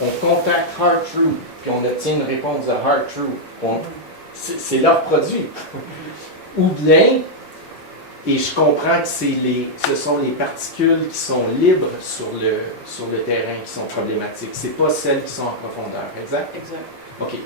on contacte Hard-True, puis on obtient une réponse de Hard-True, c'est leur produit. Ou bien, et je comprends que ce sont les particules qui sont libres sur le terrain qui sont problématiques. C'est pas celles qui sont en profondeur, exact? Exact. OK.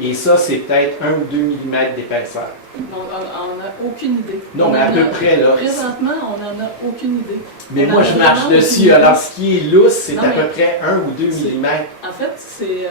Et ça, c'est peut-être 1 ou 2 mm d'épaisseur. On n'a aucune idée. Non, mais à peu près, là. Présentement, on n'en a aucune idée. Mais moi, je marche dessus. Alors, ce qui est lousse, c'est à peu près 1 ou 2 mm. En fait, c'est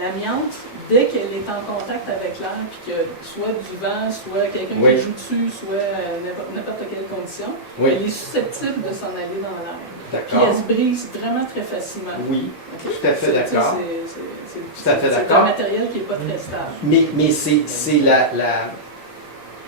l'amiante, dès qu'elle est en contact avec l'air, puis que soit du vent, soit quelqu'un qui joue dessus, soit n'importe quelle condition, elle est susceptible de s'en aller dans l'air. Puis elle se brise vraiment très facilement. Oui, okay? Tout à fait d'accord. C'est un matériel qui n'est pas très stable. Mais c'est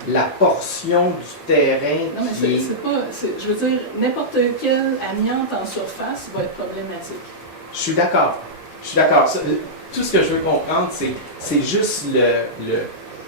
la portion du terrain non, mais c'est pas... Je veux dire, n'importe quelle amiante en surface va être problématique. Je suis d'accord. Tout ce que je veux comprendre, c'est juste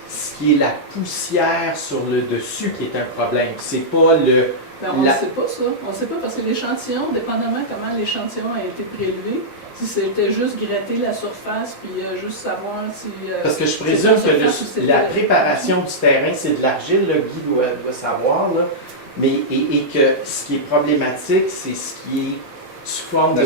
ce qui est la poussière sur le dessus qui est un problème. C'est pas le... Ben, on ne sait pas ça. On ne sait pas parce que l'échantillon, dépendamment comment l'échantillon a été prélevé, si c'était juste gratter la surface puis juste savoir si... parce que je présume que la préparation du terrain, c'est de l'argile, le Guy doit savoir, là, mais, et que ce qui est problématique, c'est ce qui est sous forme de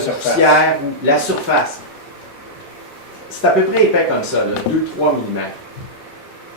poussière ou la surface. C'est à peu près épais comme ça, 2-3 mm.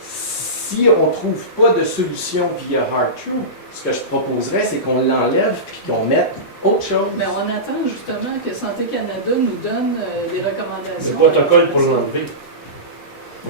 Si on ne trouve pas de solution via Hard-True, ce que je proposerais, c'est qu'on l'enlève et qu'on mette autre chose. Mais on attend justement que Santé Canada nous donne des recommandations. Le protocole pour l'enlever.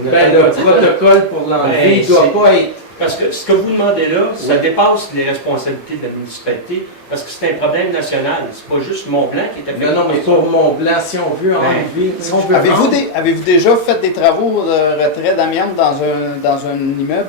Le protocole pour l'enlever ne doit pas être... Parce que ce que vous demandez là, ça dépasse les responsabilités de la municipalité, parce que c'est un problème national. C'est pas juste Mont-Blanc qui est affecté. Non, mais pour Mont-Blanc, si on veut enlever... Si on veut avez-vous déjà fait des travaux de retrait d'amiante dans un immeuble?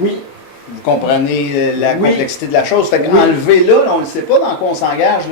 Oui. Vous comprenez la complexité de la chose. Fait qu'enlever là, on ne sait pas dans quoi on s'engage.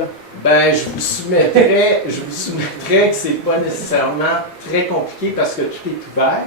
Ben, je vous soumettrais que c'est pas nécessairement très compliqué parce que tout est ouvert.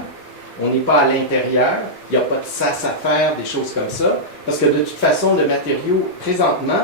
On n'est pas à l'intérieur. Il n'y a pas de sas à faire, des choses comme ça. Parce que de toute façon, le matériau, présentement,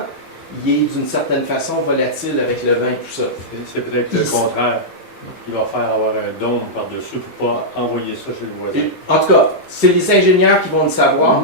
il est d'une certaine façon volatile avec le vent et tout ça. C'est peut-être le contraire. Il va faire avoir un dôme par-dessus pour ne pas envoyer ça chez le voisin. En tout cas, c'est les ingénieurs qui vont le savoir.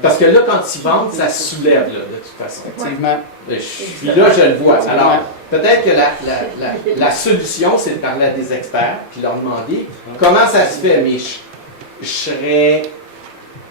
Parce que là, quand ils vendent, ça se soulève, là, de toute façon. Effectivement. Puis là, je le vois. Alors, peut-être que la solution, c'est de parler à des experts, puis leur demander comment ça se fait. Mais je serais...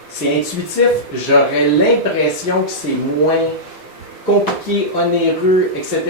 C'est intuitif. J'aurais l'impression que c'est moins compliqué, onéreux, etc.,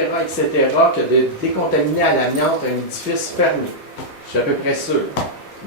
que de décontaminer à l'amiante un édifice fermé. Je suis à peu près sûr.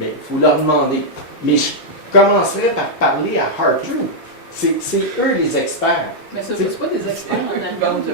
Mais il faut leur demander. Mais je commencerai par parler à Hard-True. C'est eux les experts. Mais ce ne sont pas des experts en amiante.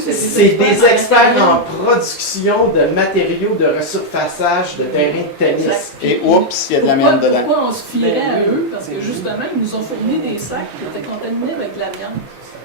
C'est des experts en production de matériaux de resurfaçage de terrain de tennis. Et oups, il y a de l'amiante dedans. Pourquoi on se fierait à eux? Parce que justement, ils nous ont fourni des sacs qui étaient contaminés avec de l'amiante.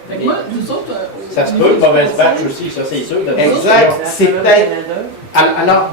Fait que moi, nous autres... ça se peut, une mauvaise batch aussi, ça c'est sûr. Exact, c'est peut-être... Alors,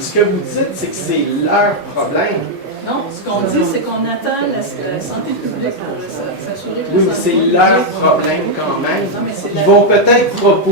ce que vous dites, c'est que c'est leur problème. Non, ce qu'on dit, c'est qu'on attend la santé publique pour s'assurer que oui, mais c'est leur problème quand même. Ils vont peut-être vous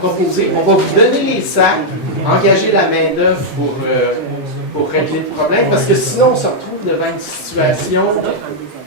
proposer, on va vous donner les sacs, engager la main-d'œuvre pour régler le problème, parce que sinon on se retrouve devant une situation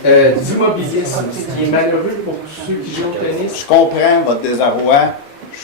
d'immobilisme, ce qui est malheureux pour ceux qui jouent au tennis. Je comprends votre désarroi.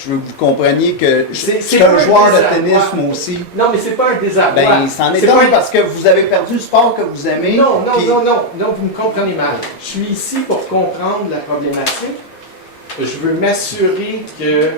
Je veux que vous compreniez que je suis un joueur de tennis, moi aussi. Non, mais c'est pas un désarroi. Ben, c'en est un parce que vous avez perdu le sport que vous aimez. Non, vous me comprenez mal. Je suis ici pour comprendre la problématique. Je veux m'assurer que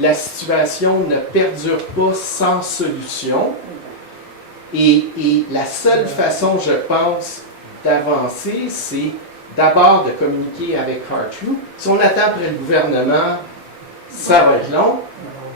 la situation ne perdure pas sans solution. Et la seule façon, je pense, d'avancer, c'est d'abord de communiquer avec Hard-True. Si on attend après le gouvernement, ça va être long,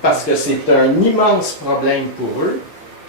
parce que c'est un immense problème pour eux,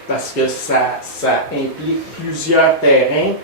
parce que ça implique plusieurs terrains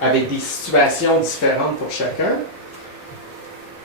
avec des situations différentes pour chacun.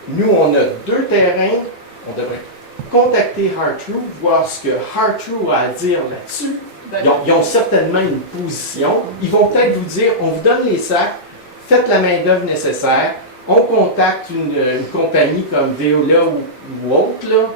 Nous, on a 2 terrains, on devrait contacter Hard-True, voir ce que Hard-True a à dire là-dessus. Ils ont certainement une position. Ils vont peut-être vous dire, on vous donne les sacs, faites la main-d'œuvre nécessaire, on contacte une compagnie comme Veolia ou autre, là,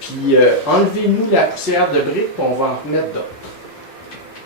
puis enlevez-nous la poussière de briques, puis on va en remettre d'autres.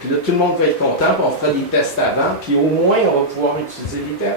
Puis là, tout le monde va être content, puis on fera des tests avant, puis au moins, on va pouvoir utiliser les terrains.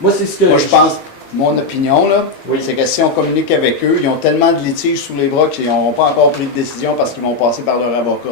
Moi, c'est ce que Moi, je pense, mon opinion, là, c'est que si on communique avec eux, ils ont tellement de litiges sous les bras qu'ils n'auront pas encore pris de décision parce qu'ils vont passer par leur avocat.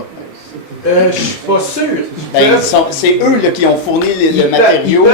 Je suis pas sûr. C'est eux là, qui ont fourni le matériau.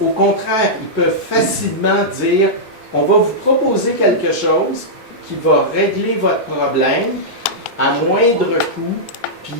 Au contraire, ils peuvent facilement dire on va vous proposer quelque chose qui va régler votre problème à moindre coût, puis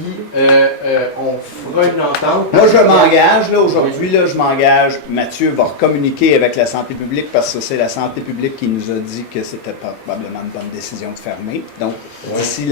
on fera une entente. Moi, je m'engage, là, aujourd'hui, là, je m'engage. Mathieu va communiquer avec la santé publique parce que c'est la santé publique qui nous a dit que c'était probablement une bonne décision de fermer. Donc, d'ici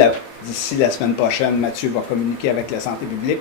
la semaine prochaine, Mathieu va communiquer avec la santé publique.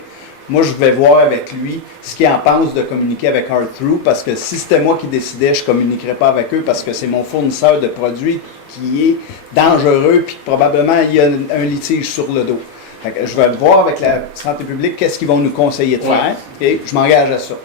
Moi, je vais voir avec lui ce qu'il en pense de communiquer avec Heart-Through parce que si c'était moi qui décidais, je ne communiquerais pas avec eux parce que c'est mon fournisseur de produits qui est dangereux puis probablement il y a un litige sur le dos. Fait que je vais le voir avec la santé publique, qu'est-ce qu'ils vont nous conseiller de faire, et je m'engage à ça.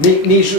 Mais je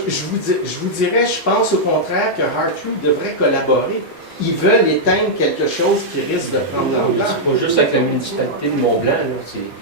vous dirais, je pense au contraire que Heart-Through devrait collaborer. Ils veulent éteindre quelque chose qui risque de prendre l'ampleur. C'est pas juste avec la municipalité de Mont-Blanc,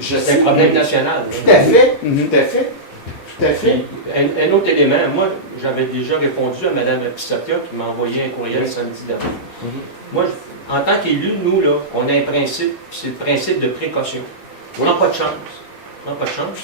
c'est un problème national. Tout à fait, tout à fait. Tout à fait. Un autre élément, moi, j'avais déjà répondu à Mme Pissotia qui m'a envoyé un courriel samedi dernier. Moi, en tant qu'élu, nous, là, on a un principe, c'est le principe de précaution. On n'a pas de chance. On n'a pas de chance.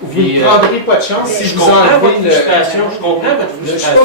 Vous ne prendrez pas de chance si vous enlevez votre frustration. Je comprends votre frustration.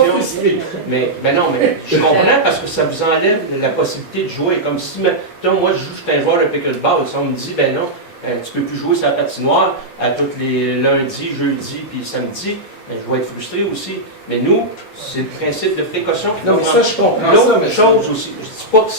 Mais non, mais je comprends parce que ça vous enlève la possibilité de jouer. Comme si, mettons, moi, je suis un joueur de pickleball. Si on me dit, ben non, tu ne peux plus jouer sur la patinoire à tous les lundis, jeudis, puis samedis, ben, je vais être frustré aussi. Mais nous, c'est le principe de précaution. Non, mais ça, je comprends ça. L'autre chose aussi, je ne dis pas que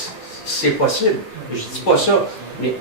c'est possible. Je ne dis pas ça. Mais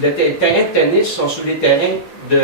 les terrains de tennis sont sur les terrains de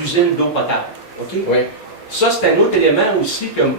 l'usine d'eau potable. OK? Oui. Ça, c'est un autre élément aussi qu'on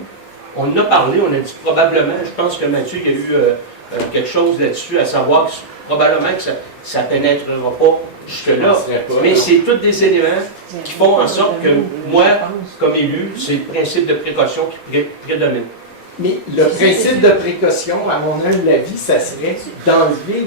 en a parlé, on a dit probablement, je pense que Mathieu, il y a eu quelque chose là-dessus, à savoir que probablement que ça ne pénétrera pas jusque-là. Mais c'est tous des éléments qui font en sorte que moi, comme élu, c'est le principe de précaution qui prédomine. Mais le principe de précaution, à mon humble avis, ça serait d'enlever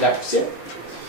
la poussière.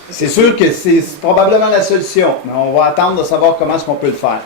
C'est sûr que c'est probablement la solution, mais on va attendre de savoir comment est-ce qu'on peut le faire.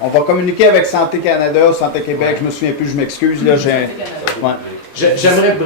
On va communiquer avec Santé Canada, Santé Québec, je me souviens plus, je m'excuse. Là, J'aimerais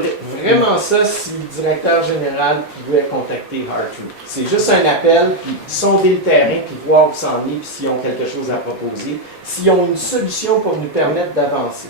vraiment ça si le directeur général pouvait contacter Heart-Through. C'est juste un appel, puis sonder le terrain, puis voir où ça en est, puis s'ils ont quelque chose à proposer, s'ils ont une solution pour nous permettre d'avancer.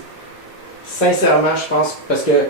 Sincèrement, je pense, parce que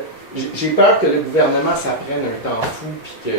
j'ai peur que le gouvernement, ça prenne un temps fou, puis que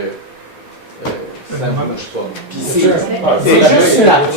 ça ne bouge pas. Puis c'est juste une appel.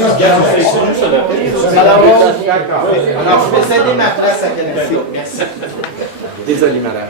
Alors, je vais céder ma place à quelqu'un. Merci. Désolé, madame.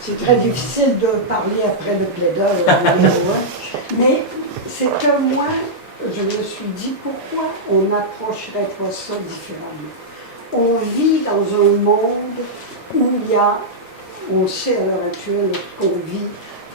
C'est très difficile de parler après le plaideur, mais c'est que moi, je me suis dit pourquoi on n'approcherait pas ça différemment. On vit dans un monde où il y a, on sait à l'heure actuelle qu'on vit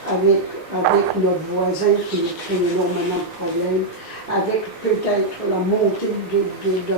avec notre voisin qui nous crée énormément de problèmes, avec peut-être la montée de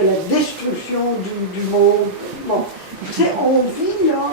la destruction du monde. Bon, tu sais, on vit là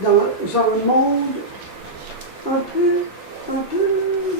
dans un monde un peu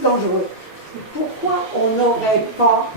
dangereux. Pourquoi on n'aurait pas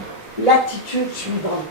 l'attitude suivante?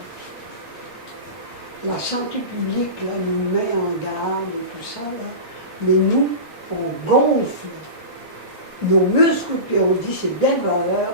La santé publique là, nous met en garde et tout ça, là, mais nous, on gonfle nos muscles, puis on dit c'est belle valeur,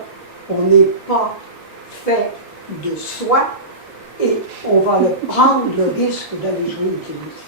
on n'est pas fait de soi et on va prendre le risque d'aller jouer au tennis.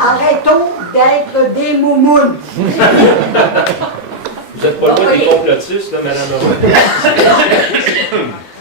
Arrêtons d'être des moumounes. Vous n'êtes pas loin des complotistes, là, Mme Leroy.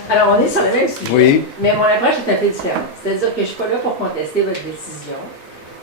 Alors, on est sur le même sujet, oui. Mais mon approche est un peu différente. C'est-à-dire que je ne suis pas là pour contester votre décision.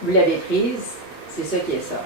Vous l'avez prise, c'est ça qui est ça.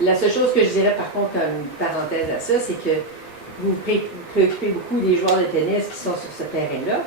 La seule chose que je dirais, par contre, comme parenthèse à ça, c'est que vous vous préoccupez beaucoup des joueurs de tennis qui sont sur ce terrain-là.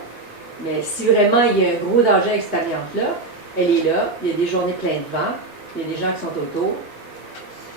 Mais si vraiment il y a un gros danger avec cette amiante-là, elle est là, il y a des journées pleines de vent, il y a des gens qui sont autour,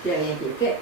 il n'y a rien qui est fait.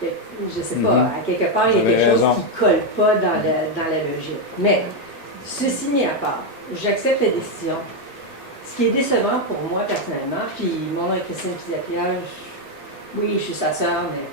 Je ne sais pas, à quelque part, il y a quelque chose qui ne colle pas dans la logique. Mais, ceci mis à part, j'accepte la décision Ce qui est décevant pour moi personnellement, puis mon nom est Christine Pisapierre, oui, je suis sa sœur, mais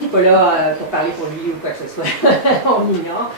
je ne suis pas là pour parler pour lui ou quoi que ce soit. On l'ignore.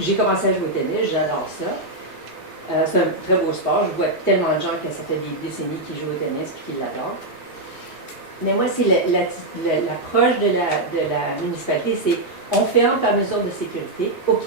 J'ai commencé à jouer au tennis, j'adore ça. C'est un très beau sport. Je vois tellement de gens que ça fait des décennies qui jouent au tennis et qui l'adorent. Mais moi, c'est l'approche de la municipalité, c'est on ferme par mesure de sécurité, OK.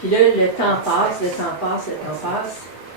Puis là, le temps passe,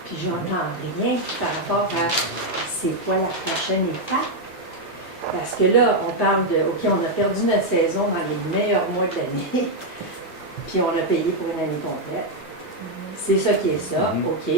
puis j'entends rien par rapport à c'est quoi la prochaine étape. Parce que là, on parle de, OK, on a perdu notre saison dans les meilleurs mois de l'année, puis on a payé pour une année complète. C'est ça qui est ça, OK.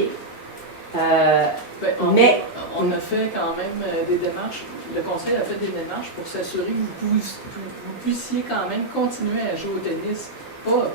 Mais on a fait quand même des démarches, le conseil a fait des démarches pour s'assurer que vous puissiez quand même continuer à jouer au tennis. Pas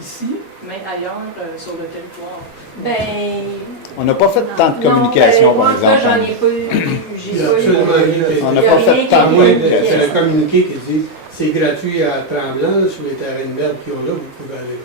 ici, mais ailleurs sur le territoire. On n'a pas fait tant de communication, par exemple. J'en ai pas eu. On n'a pas fait tant de communication. C'est le communiqué qui dit c'est gratuit à Tremblant, sur les terrains de merde qu'ils ont là, vous pouvez aller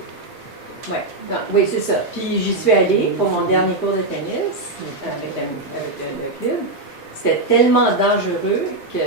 là. Oui, c'est ça. Puis j'y suis allée pour mon dernier cours de tennis avec le club. C'était tellement dangereux que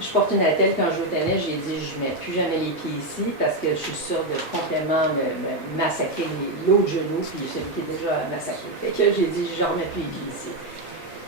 je porte une attelle quand je joue au tennis, j'ai dit je ne mets plus jamais les pieds ici parce que je suis sûre de complètement me massacrer l'autre genou, puis celui qui est déjà massacré. Fait que j'ai dit je ne remets plus les pieds ici.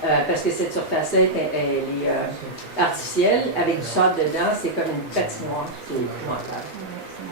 Parce que cette surface-là, elle est artificielle, avec du sable dedans, c'est comme une patinoire, c'est épouvantable.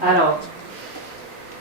Alors,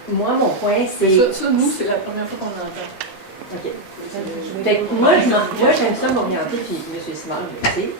moi, mon point, c'est... Ça, nous, c'est la première fois qu'on l'entend. OK. Fait que moi, j'aime ça m'orienter, puis M. Simard, je le sais,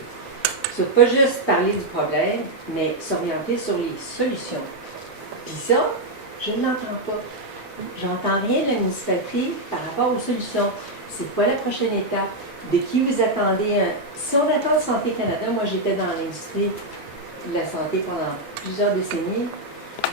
sur pas juste parler du problème, mais s'orienter sur les solutions. Puis ça, je ne l'entends pas. J'entends rien de la municipalité par rapport aux solutions. C'est quoi la prochaine étape? De qui vous attendez un... Si on attend Santé Canada, moi j'étais dans l'industrie de la santé pendant plusieurs décennies,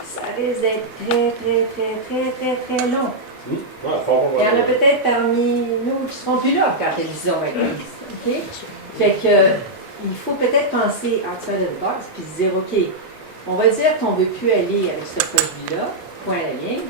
ça risque d'être très long. Il y en a peut-être parmi nous qui ne seront plus là quand ils ont été. Okay? Fait que il faut peut-être penser outside of the box puis se dire, OK, on va dire qu'on ne veut plus aller avec ce produit-là, point à la ligne,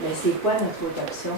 mais c'est quoi notre autre option?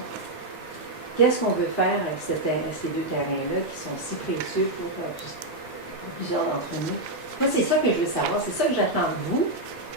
Qu'est-ce qu'on veut faire avec ces deux terrains-là qui sont si précieux pour plusieurs d'entre nous? Moi, c'est ça que je veux savoir, c'est ça que j'attends de vous.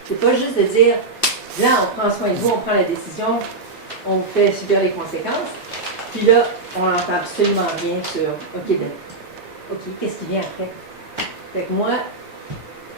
C'est pas juste de dire, là, on prend soin de vous, on prend la décision, on fait subir les conséquences, puis là, on n'entend absolument rien sur, OK, qu'est-ce qui vient après? Fait que moi,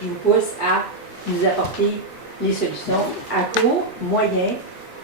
je vous pousse à nous apporter les solutions à court, moyen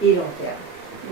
et long terme.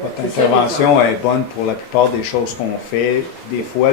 Votre intervention est bonne pour la plupart des choses qu'on fait. Des fois,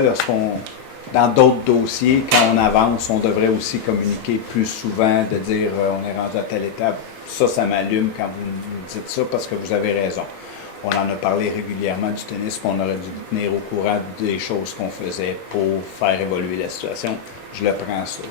dans d'autres dossiers, quand on avance, on devrait aussi communiquer plus souvent, de dire on est rendu à telle étape. Ça m'allume quand vous nous dites ça parce que vous avez raison. On en a parlé régulièrement du tennis, puis on aurait dû vous tenir au courant des choses qu'on faisait pour faire évoluer la situation. Je le prends ça,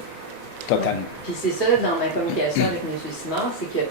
totalement. Puis c'est ça, dans ma communication avec M. Simard, c'est que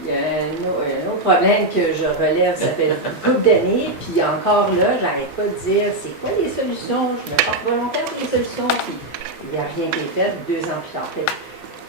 il y a un autre problème que je relève, ça fait une couple d'années, puis encore là, j'arrête pas de dire c'est quoi les solutions, je me porte volontaire pour les solutions, puis il n'y a rien qui est fait 2 ans plus tard.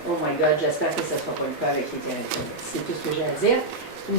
Oh my God, j'espère que ça ne sera pas le cas avec les Canadiens. C'est tout ce que j'ai à dire.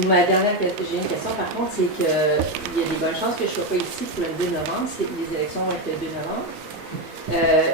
Ma dernière j'ai une question, par contre, c'est qu'il y a des bonnes chances que je ne sois pas ici pour le 2 novembre, les élections vont être le 2 novembre.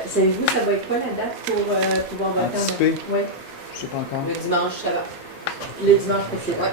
Savez-vous, ça va être quoi la date pour pouvoir voter? Anticiper? Oui. Je ne sais pas encore. Le dimanche, ça va. Le dimanche précédent?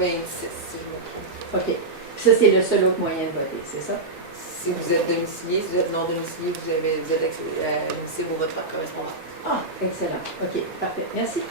Oui. 26, si je me trompe. OK. Ça, c'est le seul autre moyen de voter, c'est ça? Si vous êtes domicilié, si vous êtes non domicilié, vous êtes domicilié, vous votez par correspondance. Ah, excellent. OK, parfait. Merci.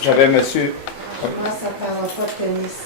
J'avais monsieur... Moi, ça ne parlera pas de tennis.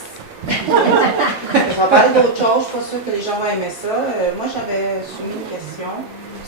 On va parler d'autre chose. Je ne suis pas sûre que les gens vont aimer ça. Moi, j'avais soumis une question.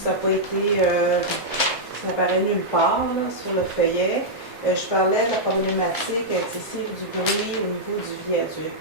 Ça n'a pas été... ça n'apparaît nulle part là, sur le feuillet. Je parlais de la problématique excessive du bruit au niveau du viaduc.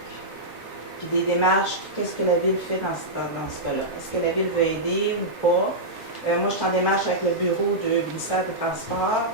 Puis des démarches, qu'est-ce que la Ville fait dans ce cas-là? Est-ce que la Ville veut aider ou pas? Moi, je suis en démarche avec le bureau du ministère des Transports,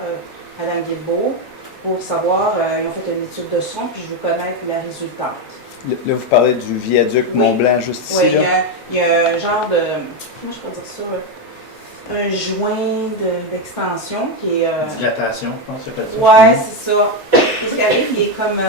Mme Guilbeault, pour savoir, ils ont fait une étude de son, puis je veux connaître la résultante. Là, vous parlez du viaduc Mont-Blanc, juste ici, oui, là? Il y a un genre de, comment je peux dire ça, un joint d'extension qui est... Dilatation, je pense que c'est pas ça. Oui, c'est ça. Ce qui arrive, il est comme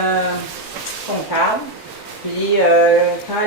concave. Puis quand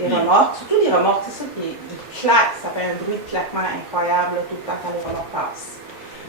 Les remorques, surtout les remorques, c'est ça qui claque, ça fait un bruit de claquement incroyable là, tout le temps quand les remorques passent.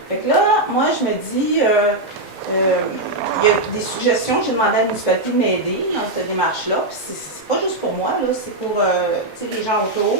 Fait que là, moi, je me dis, il y a des suggestions, j'ai demandé à la municipalité de m'aider dans cette démarche-là, puis c'est pas juste pour moi, là, c'est pour les gens autour.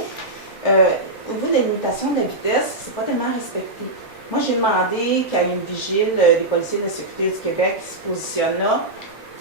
Au niveau des limitations de la vitesse, c'est pas tellement respecté. Moi, j'ai demandé qu'il y ait une vigile des policiers de la Sécurité du Québec qui se positionne là.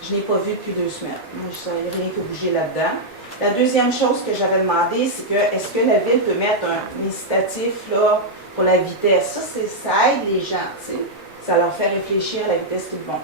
Je n'ai pas vu depuis 2 semaines. Moi, il n'y a rien qui a bougé là-dedans. La deuxième chose que j'avais demandé, c'est que est-ce que la ville peut mettre un incitatif là, pour la vitesse? Ça aide les gens, tu sais. Ça leur fait réfléchir à la vitesse qu'ils vont.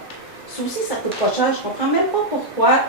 Ça aussi, ça coûte pas cher. Je comprends même pas pourquoi.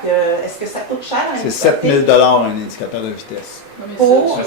Est-ce que ça coûte cher? C'est 7 000 $ un indicateur de vitesse.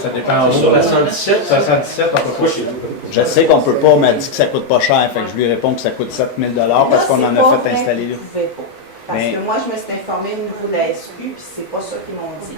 Ça dépend sur la 117. Ça, 117, on peut pas. Je sais qu'on peut pas, on m'a dit que ça coûte pas cher. Fait que je lui réponds que ça coûte 7 000 $ parce qu'on en a fait installer là. Parce que moi, je me suis informée au niveau de la SQ, puis c'est pas ça qu'ils m'ont dit.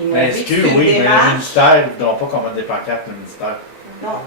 Ils m'ont La dit SQ, que c'est une oui, mais le démarche. ministère, ils ne voudront pas qu'on mette des pancartes, le ministère. Non.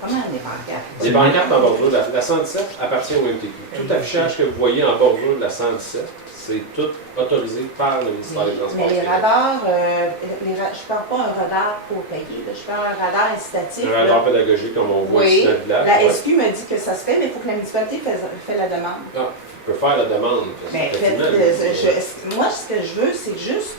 Comment des pancartes? Des pancartes en bordure de la 117 appartient au MTQ. Tout affichage que vous voyez en bordure de la 117, c'est tout autorisé par le ministère des Transports. Mais les radars, je ne parle pas un radar pour payer, là, je parle un radar incitatif. Un radar là. pédagogique comme on voit Oui, ici dans le village. la Ouais. SQ me dit que ça se fait, mais il faut que la municipalité fait la demande. Ah, on peut faire la demande. Mais effectivement. moi, ce que je veux, c'est juste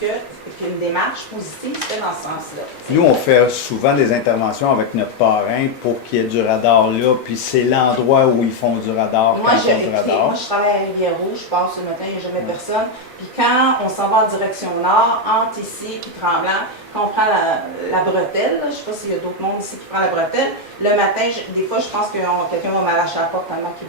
qu'une démarche positive se fait dans ce sens-là. Nous, on fait souvent des interventions avec notre parrain pour qu'il y ait du radar là, puis c'est l'endroit où ils font du radar Moi, quand ils font du radar. moi, je travaille à Rivière-Rouge, je passe le matin, il n'y a jamais personne. Puis quand on s'en va en direction nord, entre ici et Tremblant, quand on prend la bretelle, là, je ne sais pas s'il y a d'autres mondes ici qui prend la bretelle, le matin, des fois, je pense que quelqu'un va m'arracher la porte tellement qu'ils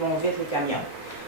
vont vite, les camions.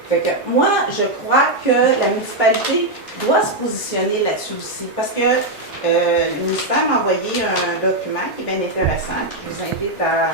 Fait que moi, je crois que la municipalité doit se positionner là-dessus aussi. Parce que le ministère m'a envoyé un document qui est bien intéressant. Je vous invite à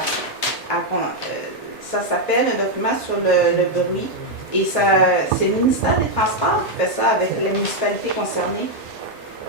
ça s'appelle un document sur le bruit. Et c'est le ministère des Transports qui fait ça avec les municipalités concernées.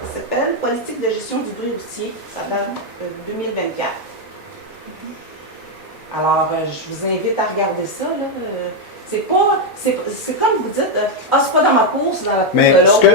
Ça s'appelle Politique de gestion du bruit routier. Ça date de 2024. Alors, je vous invite à regarder ça, là. C'est comme vous dites, c'est pas dans ma course, c'est dans la course Mais de l'autre.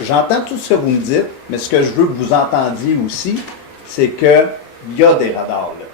j'entends tout ce que vous me dites, mais ce que je veux que vous entendiez aussi, c'est qu'il y a des radars là.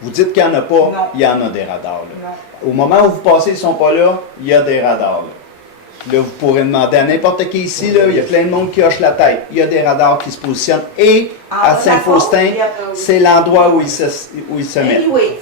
Vous dites qu'il n'y en a pas, Non. il y en a des radars là. Non. Au moment où vous passez, ils ne sont pas là, il y a des radars là. Là, vous pourrez demander à n'importe qui ici, là, il y a plein de monde qui hoche la tête. Il y a des radars qui se positionnent. Et à Saint-Faustin, c'est l'endroit où ils se mettent. Anyway,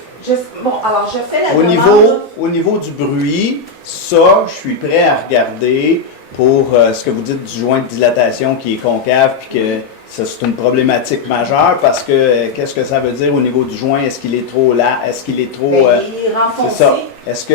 bon, alors je fais la Au demande. niveau du bruit, ça, je suis prêt à regarder pour ce que vous dites du joint de dilatation qui est concave, puis que ça, c'est une problématique majeure parce que qu'est-ce que ça veut dire au niveau du joint? Est-ce qu'il est trop là? Est-ce qu'il est trop. Il est renfoncé. C'est ça. Est-ce que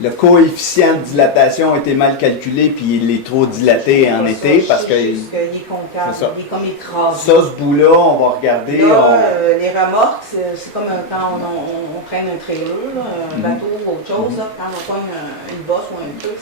le coefficient de dilatation a été mal calculé puis il est trop dilaté en été parce que. Il est concave, C'est ça. il est comme écrasé. Ça, ce bout-là, on va regarder. Là, les remorques, c'est comme quand on traîne un trailer, là, un bateau ou autre chose, là, quand on pogne une bosse ou un truc,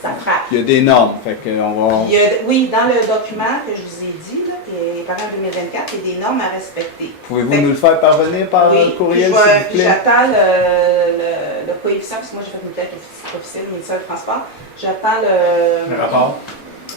ça frappe. Il y a des normes, fait qu'on va. Oui, dans le document que je vous ai dit, là, qui est paru en 2024, il y a des normes à respecter. Pouvez-vous nous le faire parvenir par courriel, s'il vous plaît? J'attends le coefficient, parce que moi j'ai fait une tête officielle du ministère du Transport. J'attends Le rapport.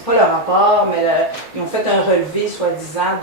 Pas le rapport, mais ils ont fait un relevé, soi-disant,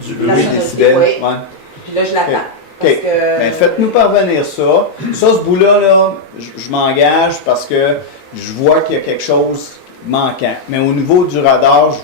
Du bruit décibel. Oui. Ouais. Puis là, je l'attends. OK. Ben, faites-nous parvenir ça. Ça, ce bout-là, là, je m'engage parce que je vois qu'il y a quelque chose manquant. Mais au niveau du radar,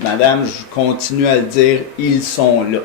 madame, je continue à le dire, ils sont là.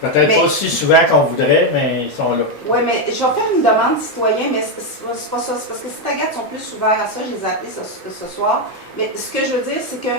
Peut-être pas aussi souvent qu'on voudrait, mais ils sont là. Oui, mais je vais faire une demande citoyen, mais c'est pas ça. C'est parce que si Agathe sont plus ouverts à ça, je les ai appelés ce soir. Mais ce que je veux dire, c'est que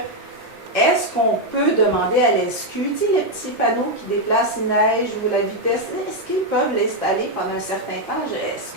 est-ce qu'on peut demander à l'SQ, tu sais, les petits panneaux qui déplacent une neige ou la vitesse, est-ce qu'ils peuvent l'installer pendant un certain temps?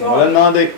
On va le demander.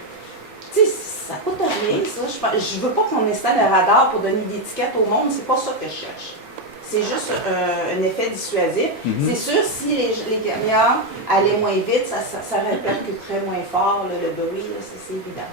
Tu sais, ça coûte rien, ça. Je veux pas qu'on installe un radar pour donner des étiquettes au monde, c'est pas ça que je cherche. C'est juste un effet dissuasif. C'est sûr, si les camions allaient moins vite, ça répercuterait moins fort là, le bruit, là, c'est évident.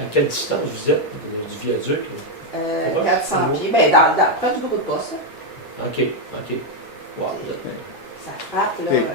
À quelle distance vous êtes du viaduc? 400 pieds, bien, près du gros de poste. OK. Wow, ça frappe, là. Okay.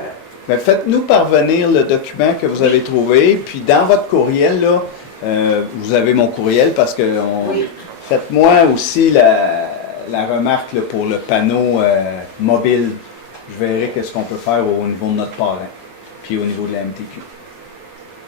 Ben, faites-nous parvenir le document que vous avez trouvé, puis dans votre courriel, là, vous avez mon courriel parce que faites-moi aussi la remarque là, pour le panneau mobile, je verrai qu'est-ce qu'on peut faire au niveau de notre parrain, puis au niveau de la MTQ.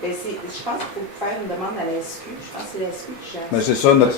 Ben, je pense qu'il faut faire une demande à la SQ. Je pense que c'est la SQ qui gère. Ben, c'est ça, notre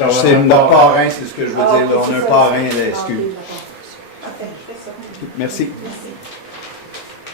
parrain, c'est ce que je veux dire. Là, on a un parrain à la SQ. Ok, je fais ça. Merci. Merci.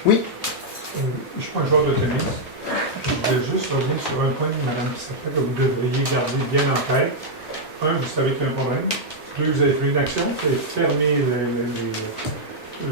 Oui? Je suis pas un joueur de tennis. Je voulais juste revenir sur un point, Mme Pissardet, que vous devriez garder bien en tête. Un, vous savez qu'il y a un problème. Deux, vous avez pris une action, c'est fermer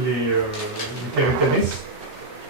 les terrains de tennis.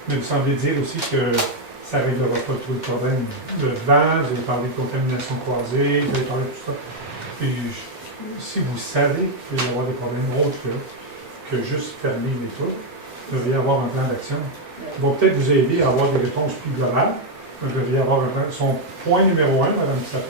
Mais vous semblez dire aussi que ça ne réglera pas tout le problème de vent, vous avez parlé de contamination croisée, vous avez parlé de tout ça. Puis, si vous savez qu'il va y avoir des problèmes autres que juste fermer les tours, vous devriez avoir un plan d'action. Il va peut-être vous aider à avoir des réponses plus globales. Vous devriez avoir un plan. Son point numéro 1, Mme Pissardet,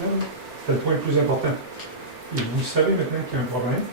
c'est le point le plus important. Et vous savez maintenant qu'il y a un problème.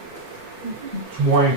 Du moins,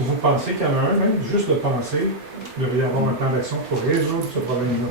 vous pensez qu'il y en a un, même juste de penser, vous devriez avoir un plan d'action pour résoudre ce problème-là.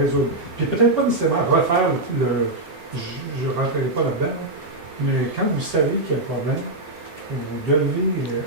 Résoudre. Puis peut-être pas nécessairement refaire je ne rentrerai pas là-dedans, mais quand vous savez qu'il y a un problème, vous devez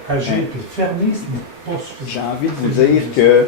agir puis fermer, ce n'est pas suffisant. J'ai envie de vous dire que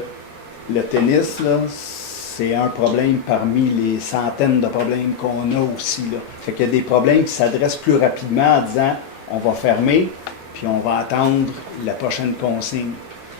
le tennis, là, c'est un problème parmi les centaines de problèmes qu'on a aussi. Là. Fait qu'il y a des problèmes qui s'adressent plus rapidement en disant on va fermer, puis on va attendre la prochaine consigne.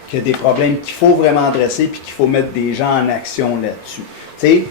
Qu'il y a des problèmes qu'il faut vraiment adresser, puis qu'il faut mettre des gens en action là-dessus. Tu sais,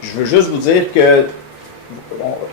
je veux juste vous dire que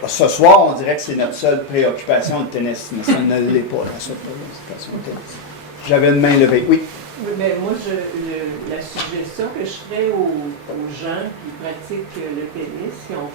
ce soir, on dirait que c'est notre seule préoccupation, le tennis, mais ça ne l'est pas, la seule préoccupation, le tennis. J'avais une main levée. Oui. Oui, mais moi, la suggestion que je ferais aux gens qui pratiquent le tennis, qui ont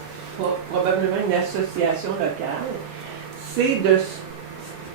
probablement une association locale, c'est de...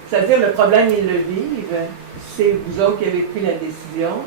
C'est-à-dire, le problème, ils le vivent, c'est vous autres qui avez pris la décision.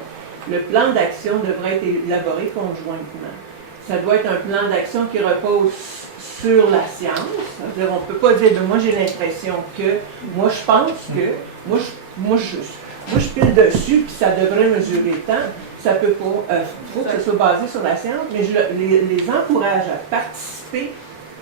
Le plan d'action devrait être élaboré conjointement. Ça doit être un plan d'action qui repose sur la science. C'est-à-dire, on ne peut pas dire, moi j'ai l'impression que, moi je pense que, moi je pile dessus, puis ça devrait mesurer tant. Ça peut pas, faut que ça soit basé sur la science, mais je les encourage à participer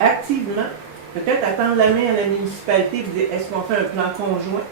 activement, peut-être à tendre la main à la municipalité et dire, est-ce qu'on fait un plan conjoint?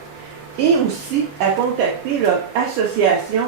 Et aussi à contacter leur association,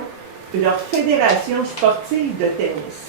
leur fédération sportive de tennis.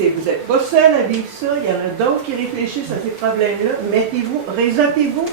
Et vous n'êtes pas seul à vivre ça, il y en a d'autres qui réfléchissent à ces problèmes-là. Mettez-vous, réseautez-vous,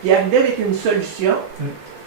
puis arrivez avec une solution.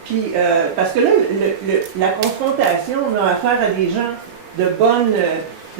Puis, parce que là, la confrontation, on a affaire à des gens de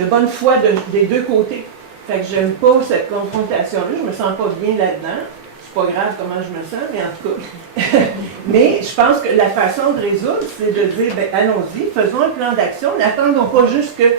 bonne foi des deux côtés. Fait que j'aime pas cette confrontation-là, je me sens pas bien là-dedans. C'est pas grave comment je me sens, mais en tout cas. Mais je pense que la façon de résoudre, c'est de dire, ben, allons-y, faisons un plan d'action, n'attendons pas juste que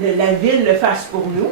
la ville le fasse pour nous.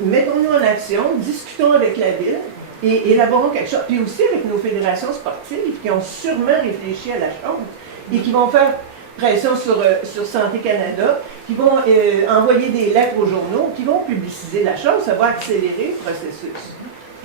Mettons-nous en action, discutons avec la ville et élaborons quelque chose. Puis aussi avec nos fédérations sportives qui ont sûrement réfléchi à la chose et qui vont faire pression sur Santé Canada, qui vont envoyer des lettres aux journaux, qui vont publiciser la chose. Ça va accélérer le processus.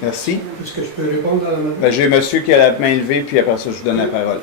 Merci. Est-ce que je peux répondre à la madame? J'ai monsieur qui a la main levée, puis après ça, je vous donne la parole.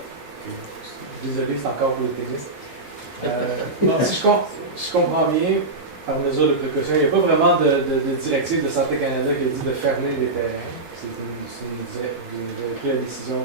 Désolé, c'est encore pour le tennis. Bon, si je comprends bien, par mesure de précaution, il n'y a pas vraiment de directive de Santé Canada qui a dit de fermer les terrains. Vous avez pris la décision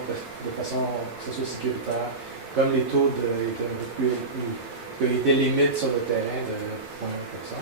de façon que ce soit sécuritaire, comme les taux étaient un peu plus élevés, qu'il y ait des limites sur le terrain de points comme ça.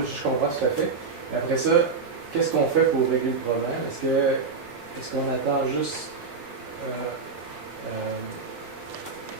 Je comprends tout à fait. Et après ça, qu'est-ce qu'on fait pour régler le problème? Est-ce qu'on attend juste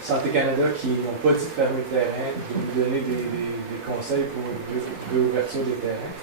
Santé Canada qui n'ont pas dit de fermer le terrain, de nous donner des conseils pour une réouverture des terrains?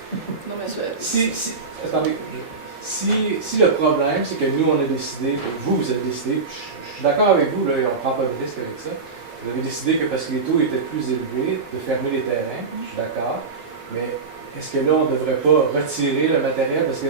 Non, mais attendez, si le problème, c'est que nous, on a décidé, vous avez décidé, je suis d'accord avec vous, là, on ne prend pas de risque avec ça. Vous avez décidé que parce que les taux étaient plus élevés, de fermer les terrains, je suis d'accord, mais est-ce que là, on ne devrait pas retirer le matériel? Parce que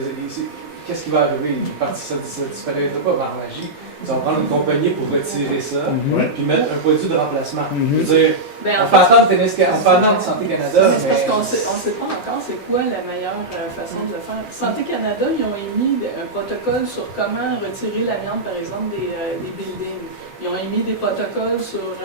qu'est-ce qui va arriver? Ça ne disparaîtra pas par magie. On va prendre une compagnie pour retirer ça, puis mettre un produit de remplacement. Je veux dire, on fait attendre Santé Canada. C'est parce qu'on ne sait pas encore c'est quoi la meilleure façon de le faire. Santé Canada, ils ont émis un protocole sur comment retirer l'amiante, par exemple, des buildings. Ils ont émis des protocoles sur,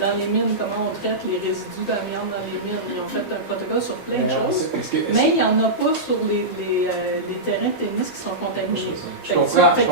dans les mines, comment on traite les résidus d'amiante dans les mines. Ils ont fait un protocole sur plein de choses. Mais il n'y en a pas sur les terrains de tennis qui sont contaminés. Je comprends. Fait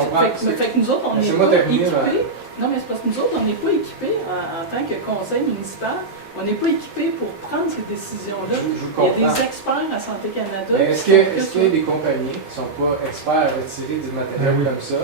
que nous autres, on n'est pas équipés. Non, mais c'est parce que nous autres, on n'est pas équipés en tant que conseil municipal. On n'est pas équipés pour prendre ces décisions-là. Il y a des experts à Santé Canada. Est-ce qu'il y a des compagnies qui ne sont pas experts à retirer du matériel comme ça?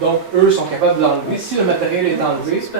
Donc, eux sont capables de l'enlever. Si le matériel est enlevé, si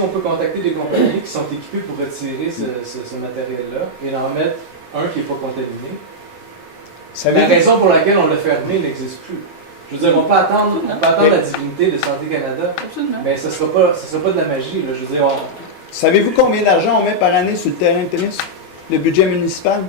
on peut contacter des compagnies qui sont équipées pour retirer ce matériel-là et en mettre un qui n'est pas contaminé, la raison pour laquelle on l'a fermé n'existe plus. Je veux dire, on peut attendre la divinité de Santé Canada, mais ce ne sera pas de la magie. Là. Je veux dire, Savez-vous combien d'argent on met par année sur le terrain de tennis? Le budget municipal?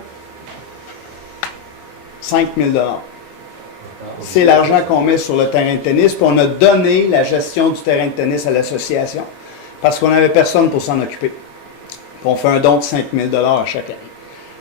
5 000 $. C'est l'argent qu'on met sur le terrain de tennis, puis on a donné la gestion du terrain de tennis à l'association, parce qu'on n'avait personne pour s'en occuper. Puis on fait un don de 5 000 $ à chaque année.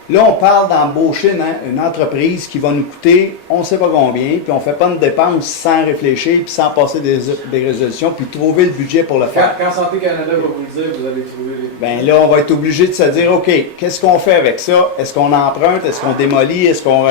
Là, on parle d'embaucher une entreprise qui va nous coûter on ne sait pas combien, puis on ne fait pas de dépenses sans réfléchir, puis sans passer des résolutions, puis trouver le budget pour le faire. Quand Santé Canada va vous le dire, vous allez trouver les... Bien là, on va être obligé de se dire, OK, qu'est-ce qu'on fait avec ça? Est-ce qu'on emprunte? Est-ce qu'on démolit? Est-ce qu'on...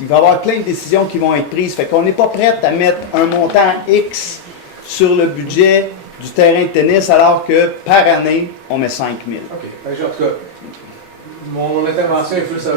il va y avoir plein de décisions qui vont être prises. Fait qu'on n'est pas prêt à mettre un montant X sur le budget du terrain de tennis, alors que par année, on met 5 000. OK. En tout cas, mon intervention est plus à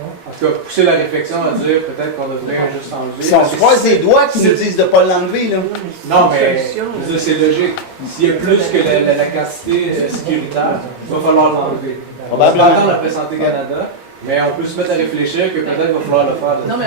en tout cas, pousser la réflexion à dire peut-être qu'on devrait juste enlever. Si on se croise les doigts qui nous disent de ne pas l'enlever, là. Non, mais c'est logique. S'il y a plus que la quantité sécuritaire, il va falloir l'enlever. On va attendre après Santé Canada, mais on peut se mettre à réfléchir que peut-être il va falloir le faire. Non, mais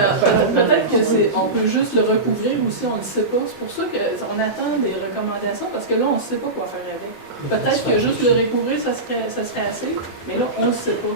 peut-être qu'on peut juste le recouvrir aussi, on ne le sait pas. C'est pour ça qu'on attend des recommandations, parce que là, on ne sait pas quoi faire avec. Peut-être que juste le recouvrir, ça serait assez, mais là, on ne sait pas.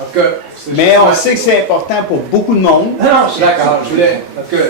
En tout cas, mais on sait que c'est important pour beaucoup de monde. Non, je suis d'accord. En tout cas,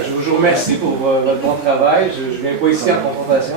je vous remercie pour votre bon travail. Je ne viens pas ici en confrontation,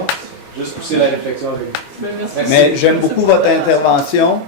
juste pousser la réflexion avec vous. Merci. Mais j'aime beaucoup votre intervention.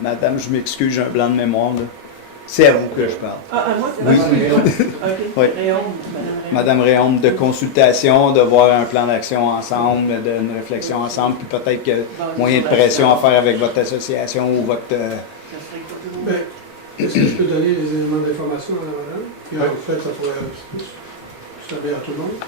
Madame, je m'excuse, j'ai un blanc de mémoire. Là. C'est à vous que je parle. Moi, c'est oui. Oui. Madame Réaume, de consultation, de voir un plan d'action ensemble, d'une réflexion ensemble, puis peut-être que moyen de pression à faire avec votre association ou votre... Ben, est-ce que je peux donner les éléments d'information à la madame? Puis en fait, ça pourrait servir à tout le monde.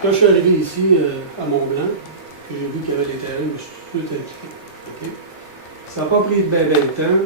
Quand je suis arrivé ici à Mont-Blanc, j'ai vu qu'il y avait des terrains, je me suis tout impliqué. Okay? Ça n'a pas pris de bien de temps.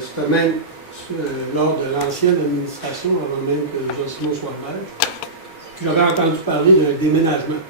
C'était même lors de l'ancienne administration, avant même que Jean-Simon soit maire, j'avais entendu parler d'un déménagement.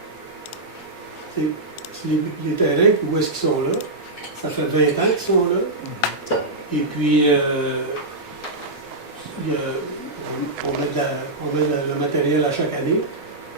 Les terrains, où est-ce qu'ils sont là? Ça fait 20 ans qu'ils sont là. Et puis, on met le matériel à chaque année,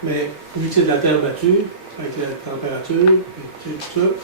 mais vu que c'est de la terre battue, avec la température, et tout ça, le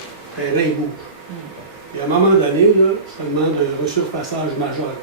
terrain il bouge. Et à un moment donné, là, ça demande un resurfaçage majeur.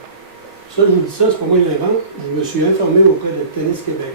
Ça, je vous dis ça, c'est pas moi qui l'invente. Je me suis informé auprès de Tennis Québec.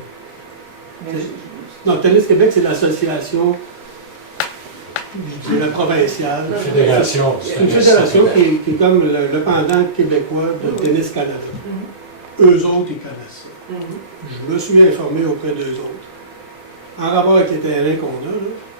Non, Tennis Québec, c'est l'association, je dirais, provinciale. Une fédération. C'est une fédération qui est comme le pendant québécois de Tennis Canada. Eux autres, ils connaissent ça. Je me suis informé auprès d'eux autres. En rapport avec les terrains qu'on a, là,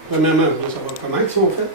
premièrement, je veux savoir comment ils sont faits.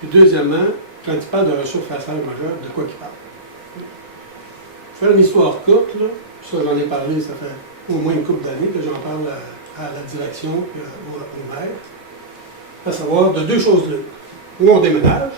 Puis deuxièmement, quand ils parlent de resurfaçage majeur, de quoi ils parlent. Je vais faire une histoire courte, là. Ça, j'en ai parlé, ça fait au moins une couple d'années que j'en parle à la direction et au maire. À savoir de deux choses là. Où on déménage,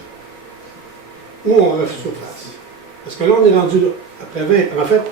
où on resurface. Parce que là, on est rendu là. Après 20 ans. En fait,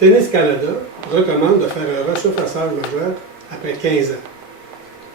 Tennis Canada recommande de faire un resurfaçage majeur après 15 ans.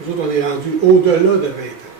Nous autres, on est rendu au-delà de 20 ans.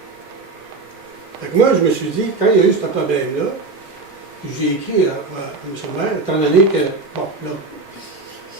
Fait que moi, je me suis dit, quand il y a eu ce problème-là, j'ai écrit à M. le maire, étant donné que, bon, là,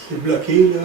c'est bloqué, là,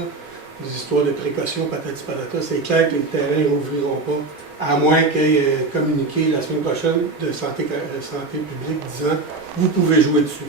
les histoires de précaution, patati patata, c'est clair que les terrains rouvriront pas, à moins qu'il y ait communiqué la semaine prochaine de santé publique disant, vous pouvez jouer dessus.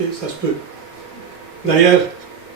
OK, ça se peut. D'ailleurs,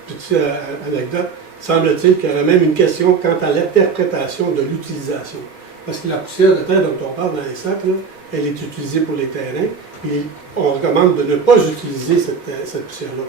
petite anecdote, semble-t-il qu'il y aurait même une question quant à l'interprétation de l'utilisation. Parce que la poussière de terre dont on parle dans les sacs, là, elle est utilisée pour les terrains. Et on recommande de ne pas utiliser cette poussière-là.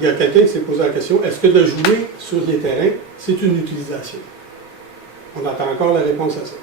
Il y a quelqu'un qui s'est posé la question, est-ce que de jouer sur les terrains, c'est une utilisation? On attend encore la réponse à ça.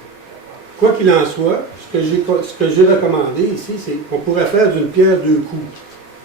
Quoi qu'il en soit, ce que j'ai recommandé ici, c'est qu'on pourrait faire d'une pierre deux coups.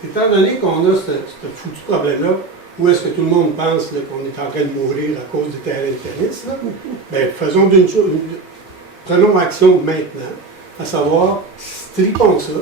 Étant donné qu'on a ce foutu problème-là, où est-ce que tout le monde pense qu'on est en train de mourir à cause des terrains de tennis, là, bien, faisons d'une chose, prenons action maintenant, à savoir, stripons ça.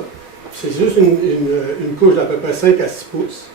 C'est juste une couche d'à peu près 5 à 6 pouces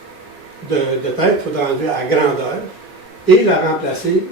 de tête, il faudra enlever à grandeur, et la remplacer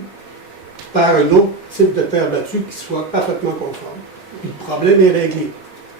par un autre type de terre battue qui soit parfaitement conforme. Puis le problème est réglé.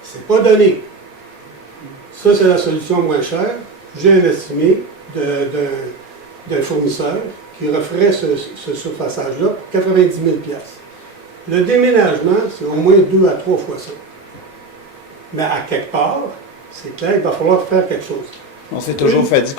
C'est pas donné. Ça, c'est la solution moins chère. J'ai un estimé d'un fournisseur qui referait ce surfaçage-là pour 90 000 $. Le déménagement, c'est au moins 2 à 3 fois ça. Mais à quelque part, c'est clair, il va falloir faire quelque chose. On s'est toujours fait dire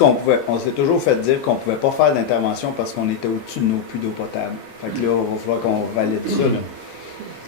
qu'on pouvait pas faire d'intervention parce qu'on était au-dessus de nos puits d'eau potable. Fait que là, il va falloir qu'on valide ça. Là.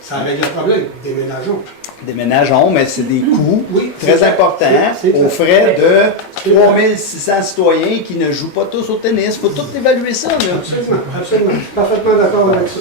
Ça règle le problème. Déménageons. Déménageons, mais c'est des coûts très ça. importants C'est aux frais de c'est 3600 citoyens qui ne jouent pas tous au tennis. Il faut tout évaluer ça. Là. Absolument, absolument. Je suis parfaitement d'accord avec ça.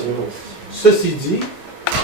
Ceci dit,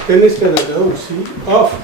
Tennis Canada aussi offre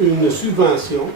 une subvention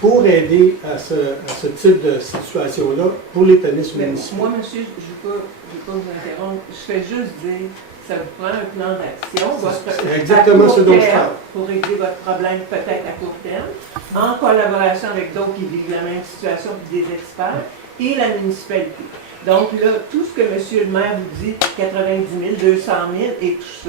pour aider à ce type de situation-là pour les tennis municipaux. Moi, monsieur, je ne vais pas vous interrompre. Je fais juste dire, ça vous prend un plan d'action. C'est exactement ce dont je parle. Pour régler votre problème peut-être à court terme, en collaboration avec d'autres qui vivent la même situation, puis des experts, et la municipalité. Donc là, tout ce que monsieur le maire vous dit, 90 000, 200 000 et tout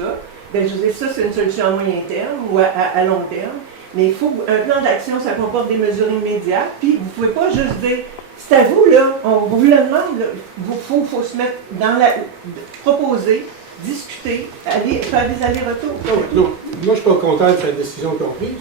ça, bien, je veux dire, ça, c'est une solution à moyen terme ou à long terme. Mais il faut un plan d'action, ça comporte des mesures immédiates. Puis vous ne pouvez pas juste dire, c'est à vous, là, on vous le demande, il faut se mettre dans proposer, discuter, aller faire des allers-retours. Non, moi, je ne suis pas content de cette décision qu'on a prise,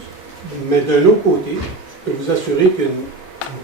mais d'un autre côté, je peux vous assurer qu'une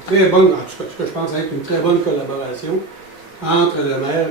très bonne, en tout cas, ce que je pense être une très bonne collaboration entre le maire,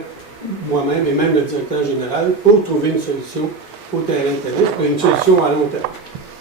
moi-même et même le directeur général pour trouver une solution au terrain de tennis, une solution à long terme.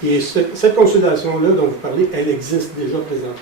Et cette consultation-là dont vous parlez, elle existe déjà présentement.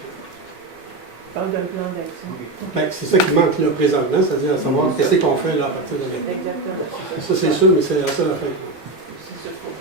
Parle d'un plan d'action. Ben, c'est ça qui manque là présentement, c'est-à-dire à savoir qu'est-ce qu'on fait là à partir de maintenant. Exactement. Ça c'est sûr, mais c'est la seule affaire.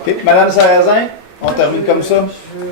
OK. Madame Sarrazin, on termine comme ça. Je ne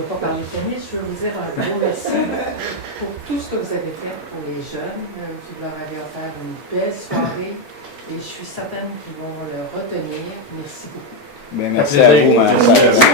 veux pas parler de tennis, je veux vous dire un gros merci pour tout ce que vous avez fait pour les jeunes. Vous leur avez offert une belle soirée et je suis certaine qu'ils vont le retenir. Merci beaucoup. Bien, merci à vous, Mme Sarrazin.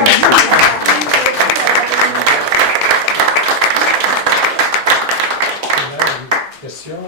Question,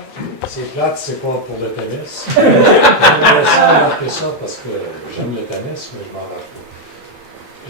c'est plate, c'est pas pour le tennis. J'aimerais ça remarquer ça parce que j'aime le tennis, mais je m'en rate pas.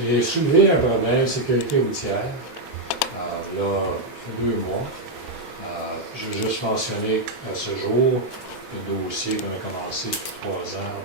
J'ai soulevé un problème de sécurité routière, là, il y a 2 mois. Je veux juste mentionner à ce jour, le dossier qu'on a commencé depuis 3 ans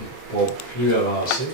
n'est pas plus avancé.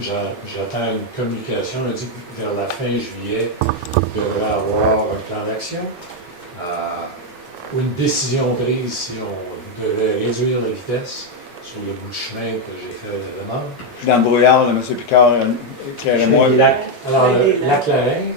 J'attends une communication, on a dit que vers la fin juillet, il devrait avoir un plan d'action. Ou une décision prise si on devait réduire la vitesse sur le bout de chemin que j'ai fait la demande. Je suis dans le brouillard, là, M. Picard, et moi. Alors, le lac Lorraine,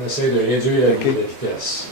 on essaie de réduire la vitesse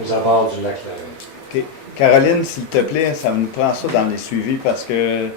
aux abords du lac Lorraine. OK. Caroline, s'il te plaît, ça nous prend ça dans les suivis parce que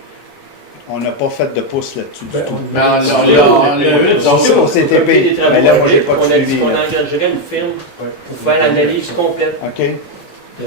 on n'a pas fait de pouce là-dessus du tout. Mais on l'a eu, donc on s'est épais. Mais là, moi, j'ai pas de suivi. On engagerait une firme pour faire l'analyse complète. OK. Je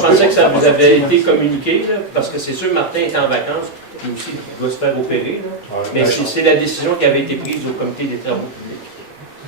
pensais que ça vous avait été communiqué, là, parce que c'est sûr Martin est en vacances, lui aussi il doit se faire opérer. Là. Mais c'est la décision qui avait été prise au comité des travaux publics.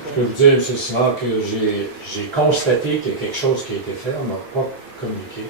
Je peux vous dire, M. Simard, que j'ai constaté qu'il y a quelque chose qui a été fait, on n'a pas communiqué.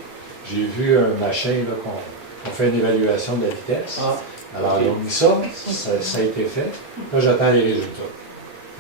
J'ai vu un machin là, qu'on fait une évaluation de la vitesse. Alors, ils ont mis ça a été fait. Là, j'attends les résultats.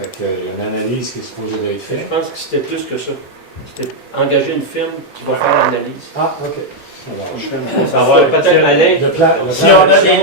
Fait qu'il y a une analyse qui est supposée d'être faite. Je pense que c'était plus que ça. C'était engager une firme qui va faire l'analyse. OK. Alors, ça va peut-être Alain.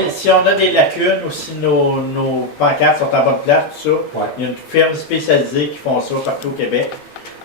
Si on a des lacunes ou si nos pancartes sont en bonne place, tout ça, il y a une firme spécialisée qui font ça partout au Québec.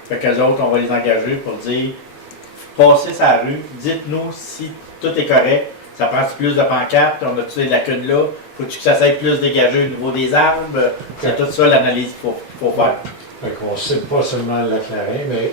Fait qu'eux autres, on va les engager pour dire, passez sa rue, dites-nous si tout est correct. Ça prend plus de pancartes? On a-tu des lacunes là? Faut-tu que ça s'aille plus dégagé au niveau des arbres? C'est tout ça l'analyse qu'il faut faire. Fait qu'on cible pas seulement le Lac-Clarin, mais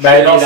Ben, Dans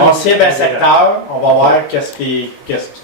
on cible un secteur, on va voir qu'est-ce qui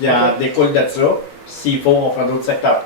en découle de ça. S'il faut, on fera d'autres secteurs.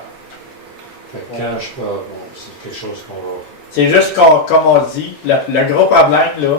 fait que quand je peux, bon, c'est quelque chose qu'on va. C'est juste comme on dit, le gros problème là,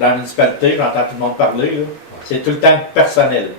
dans la municipalité, j'entends tout le monde parler, là, c'est tout le temps personnel.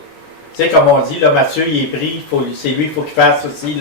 Tu sais, comme on dit, là, Mathieu, il est pris, c'est lui, il faut qu'il fasse aussi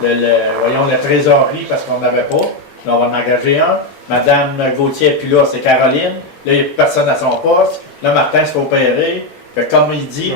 voyons, la trésorerie parce qu'on n'avait pas. Là, on va en engager un. Madame Gauthier n'est plus là, c'est Caroline. Là, il n'y a plus personne à son poste. Là, Martin se fait opérer. Fait que comme il dit,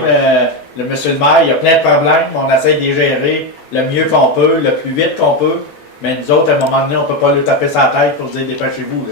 le monsieur le maire, il y a plein de problèmes. On essaie de les gérer le mieux qu'on peut, le plus vite qu'on peut. Mais nous autres, à un moment donné, on ne peut pas lui taper sa tête pour dire dépêchez-vous.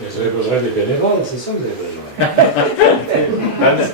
Vous avez besoin des bénévoles, c'est ça que vous avez besoin.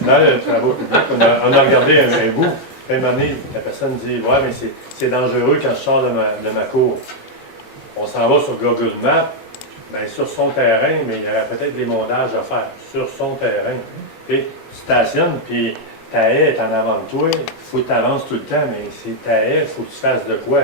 Dans les travaux publics, on a regardé un bout. Une année, la personne dit ouais, mais c'est dangereux quand je sors de ma cour. On s'en va sur Google Maps, bien, sur son terrain, mais il y aurait peut-être des montages à faire sur son terrain. Et tu stationnes, puis ta haie est en avant de toi, il faut que tu avances tout le temps, mais c'est ta haie, il faut que tu fasses de quoi.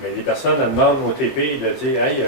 Mais les personnes elles demandent au TP de dire hey,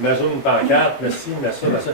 mets-moi une pancarte, mets ci, mets ça, mets ça.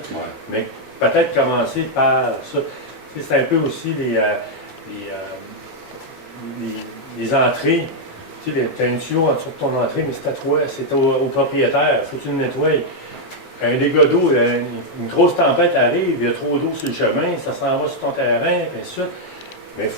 Mais peut-être commencer par ça. Tu sais, c'est un peu aussi les entrées. Tu sais, tu as une tuyau en dessous de ton entrée, mais c'est à toi, c'est au propriétaire. Il faut que tu le nettoies. Un dégât d'eau, une grosse tempête arrive, il y a trop d'eau sur le chemin, ça s'en va sur ton terrain, et ainsi de suite. Mais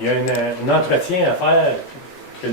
il y a un entretien à faire que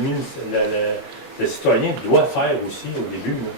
le citoyen doit faire aussi au début. Là.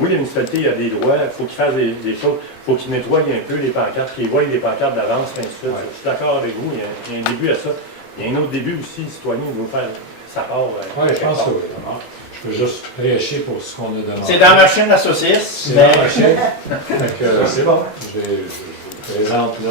Oui, la municipalité, il y a des droits, il faut qu'il fasse des choses, il faut qu'il nettoie un peu les pancartes, qu'il voie les pancartes d'avance, et ainsi de suite. Je suis d'accord avec vous, il y a un début à ça. Il y a un autre début aussi, le citoyen doit faire sa part. Oui, je pense que oui. Je peux juste prêcher pour ce qu'on a demandé. C'est dans ma chaîne à saucisse. C'est dans ma chaîne. C'est bon. Je vous présente là.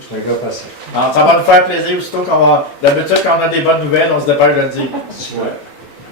Je suis un gars patient. Alors, ça va nous faire plaisir aussitôt qu'on va. D'habitude, quand on a des bonnes nouvelles, on se dépêche de le dire. Ouais.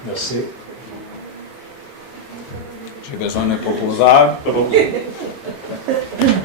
Merci. J'ai besoin d'un proposeur.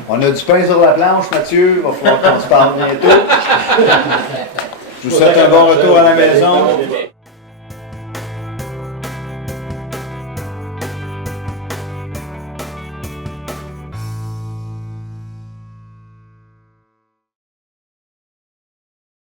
On a du pain sur la planche, Mathieu. Il va falloir qu'on se parle bientôt. Je vous souhaite un bon retour à la maison.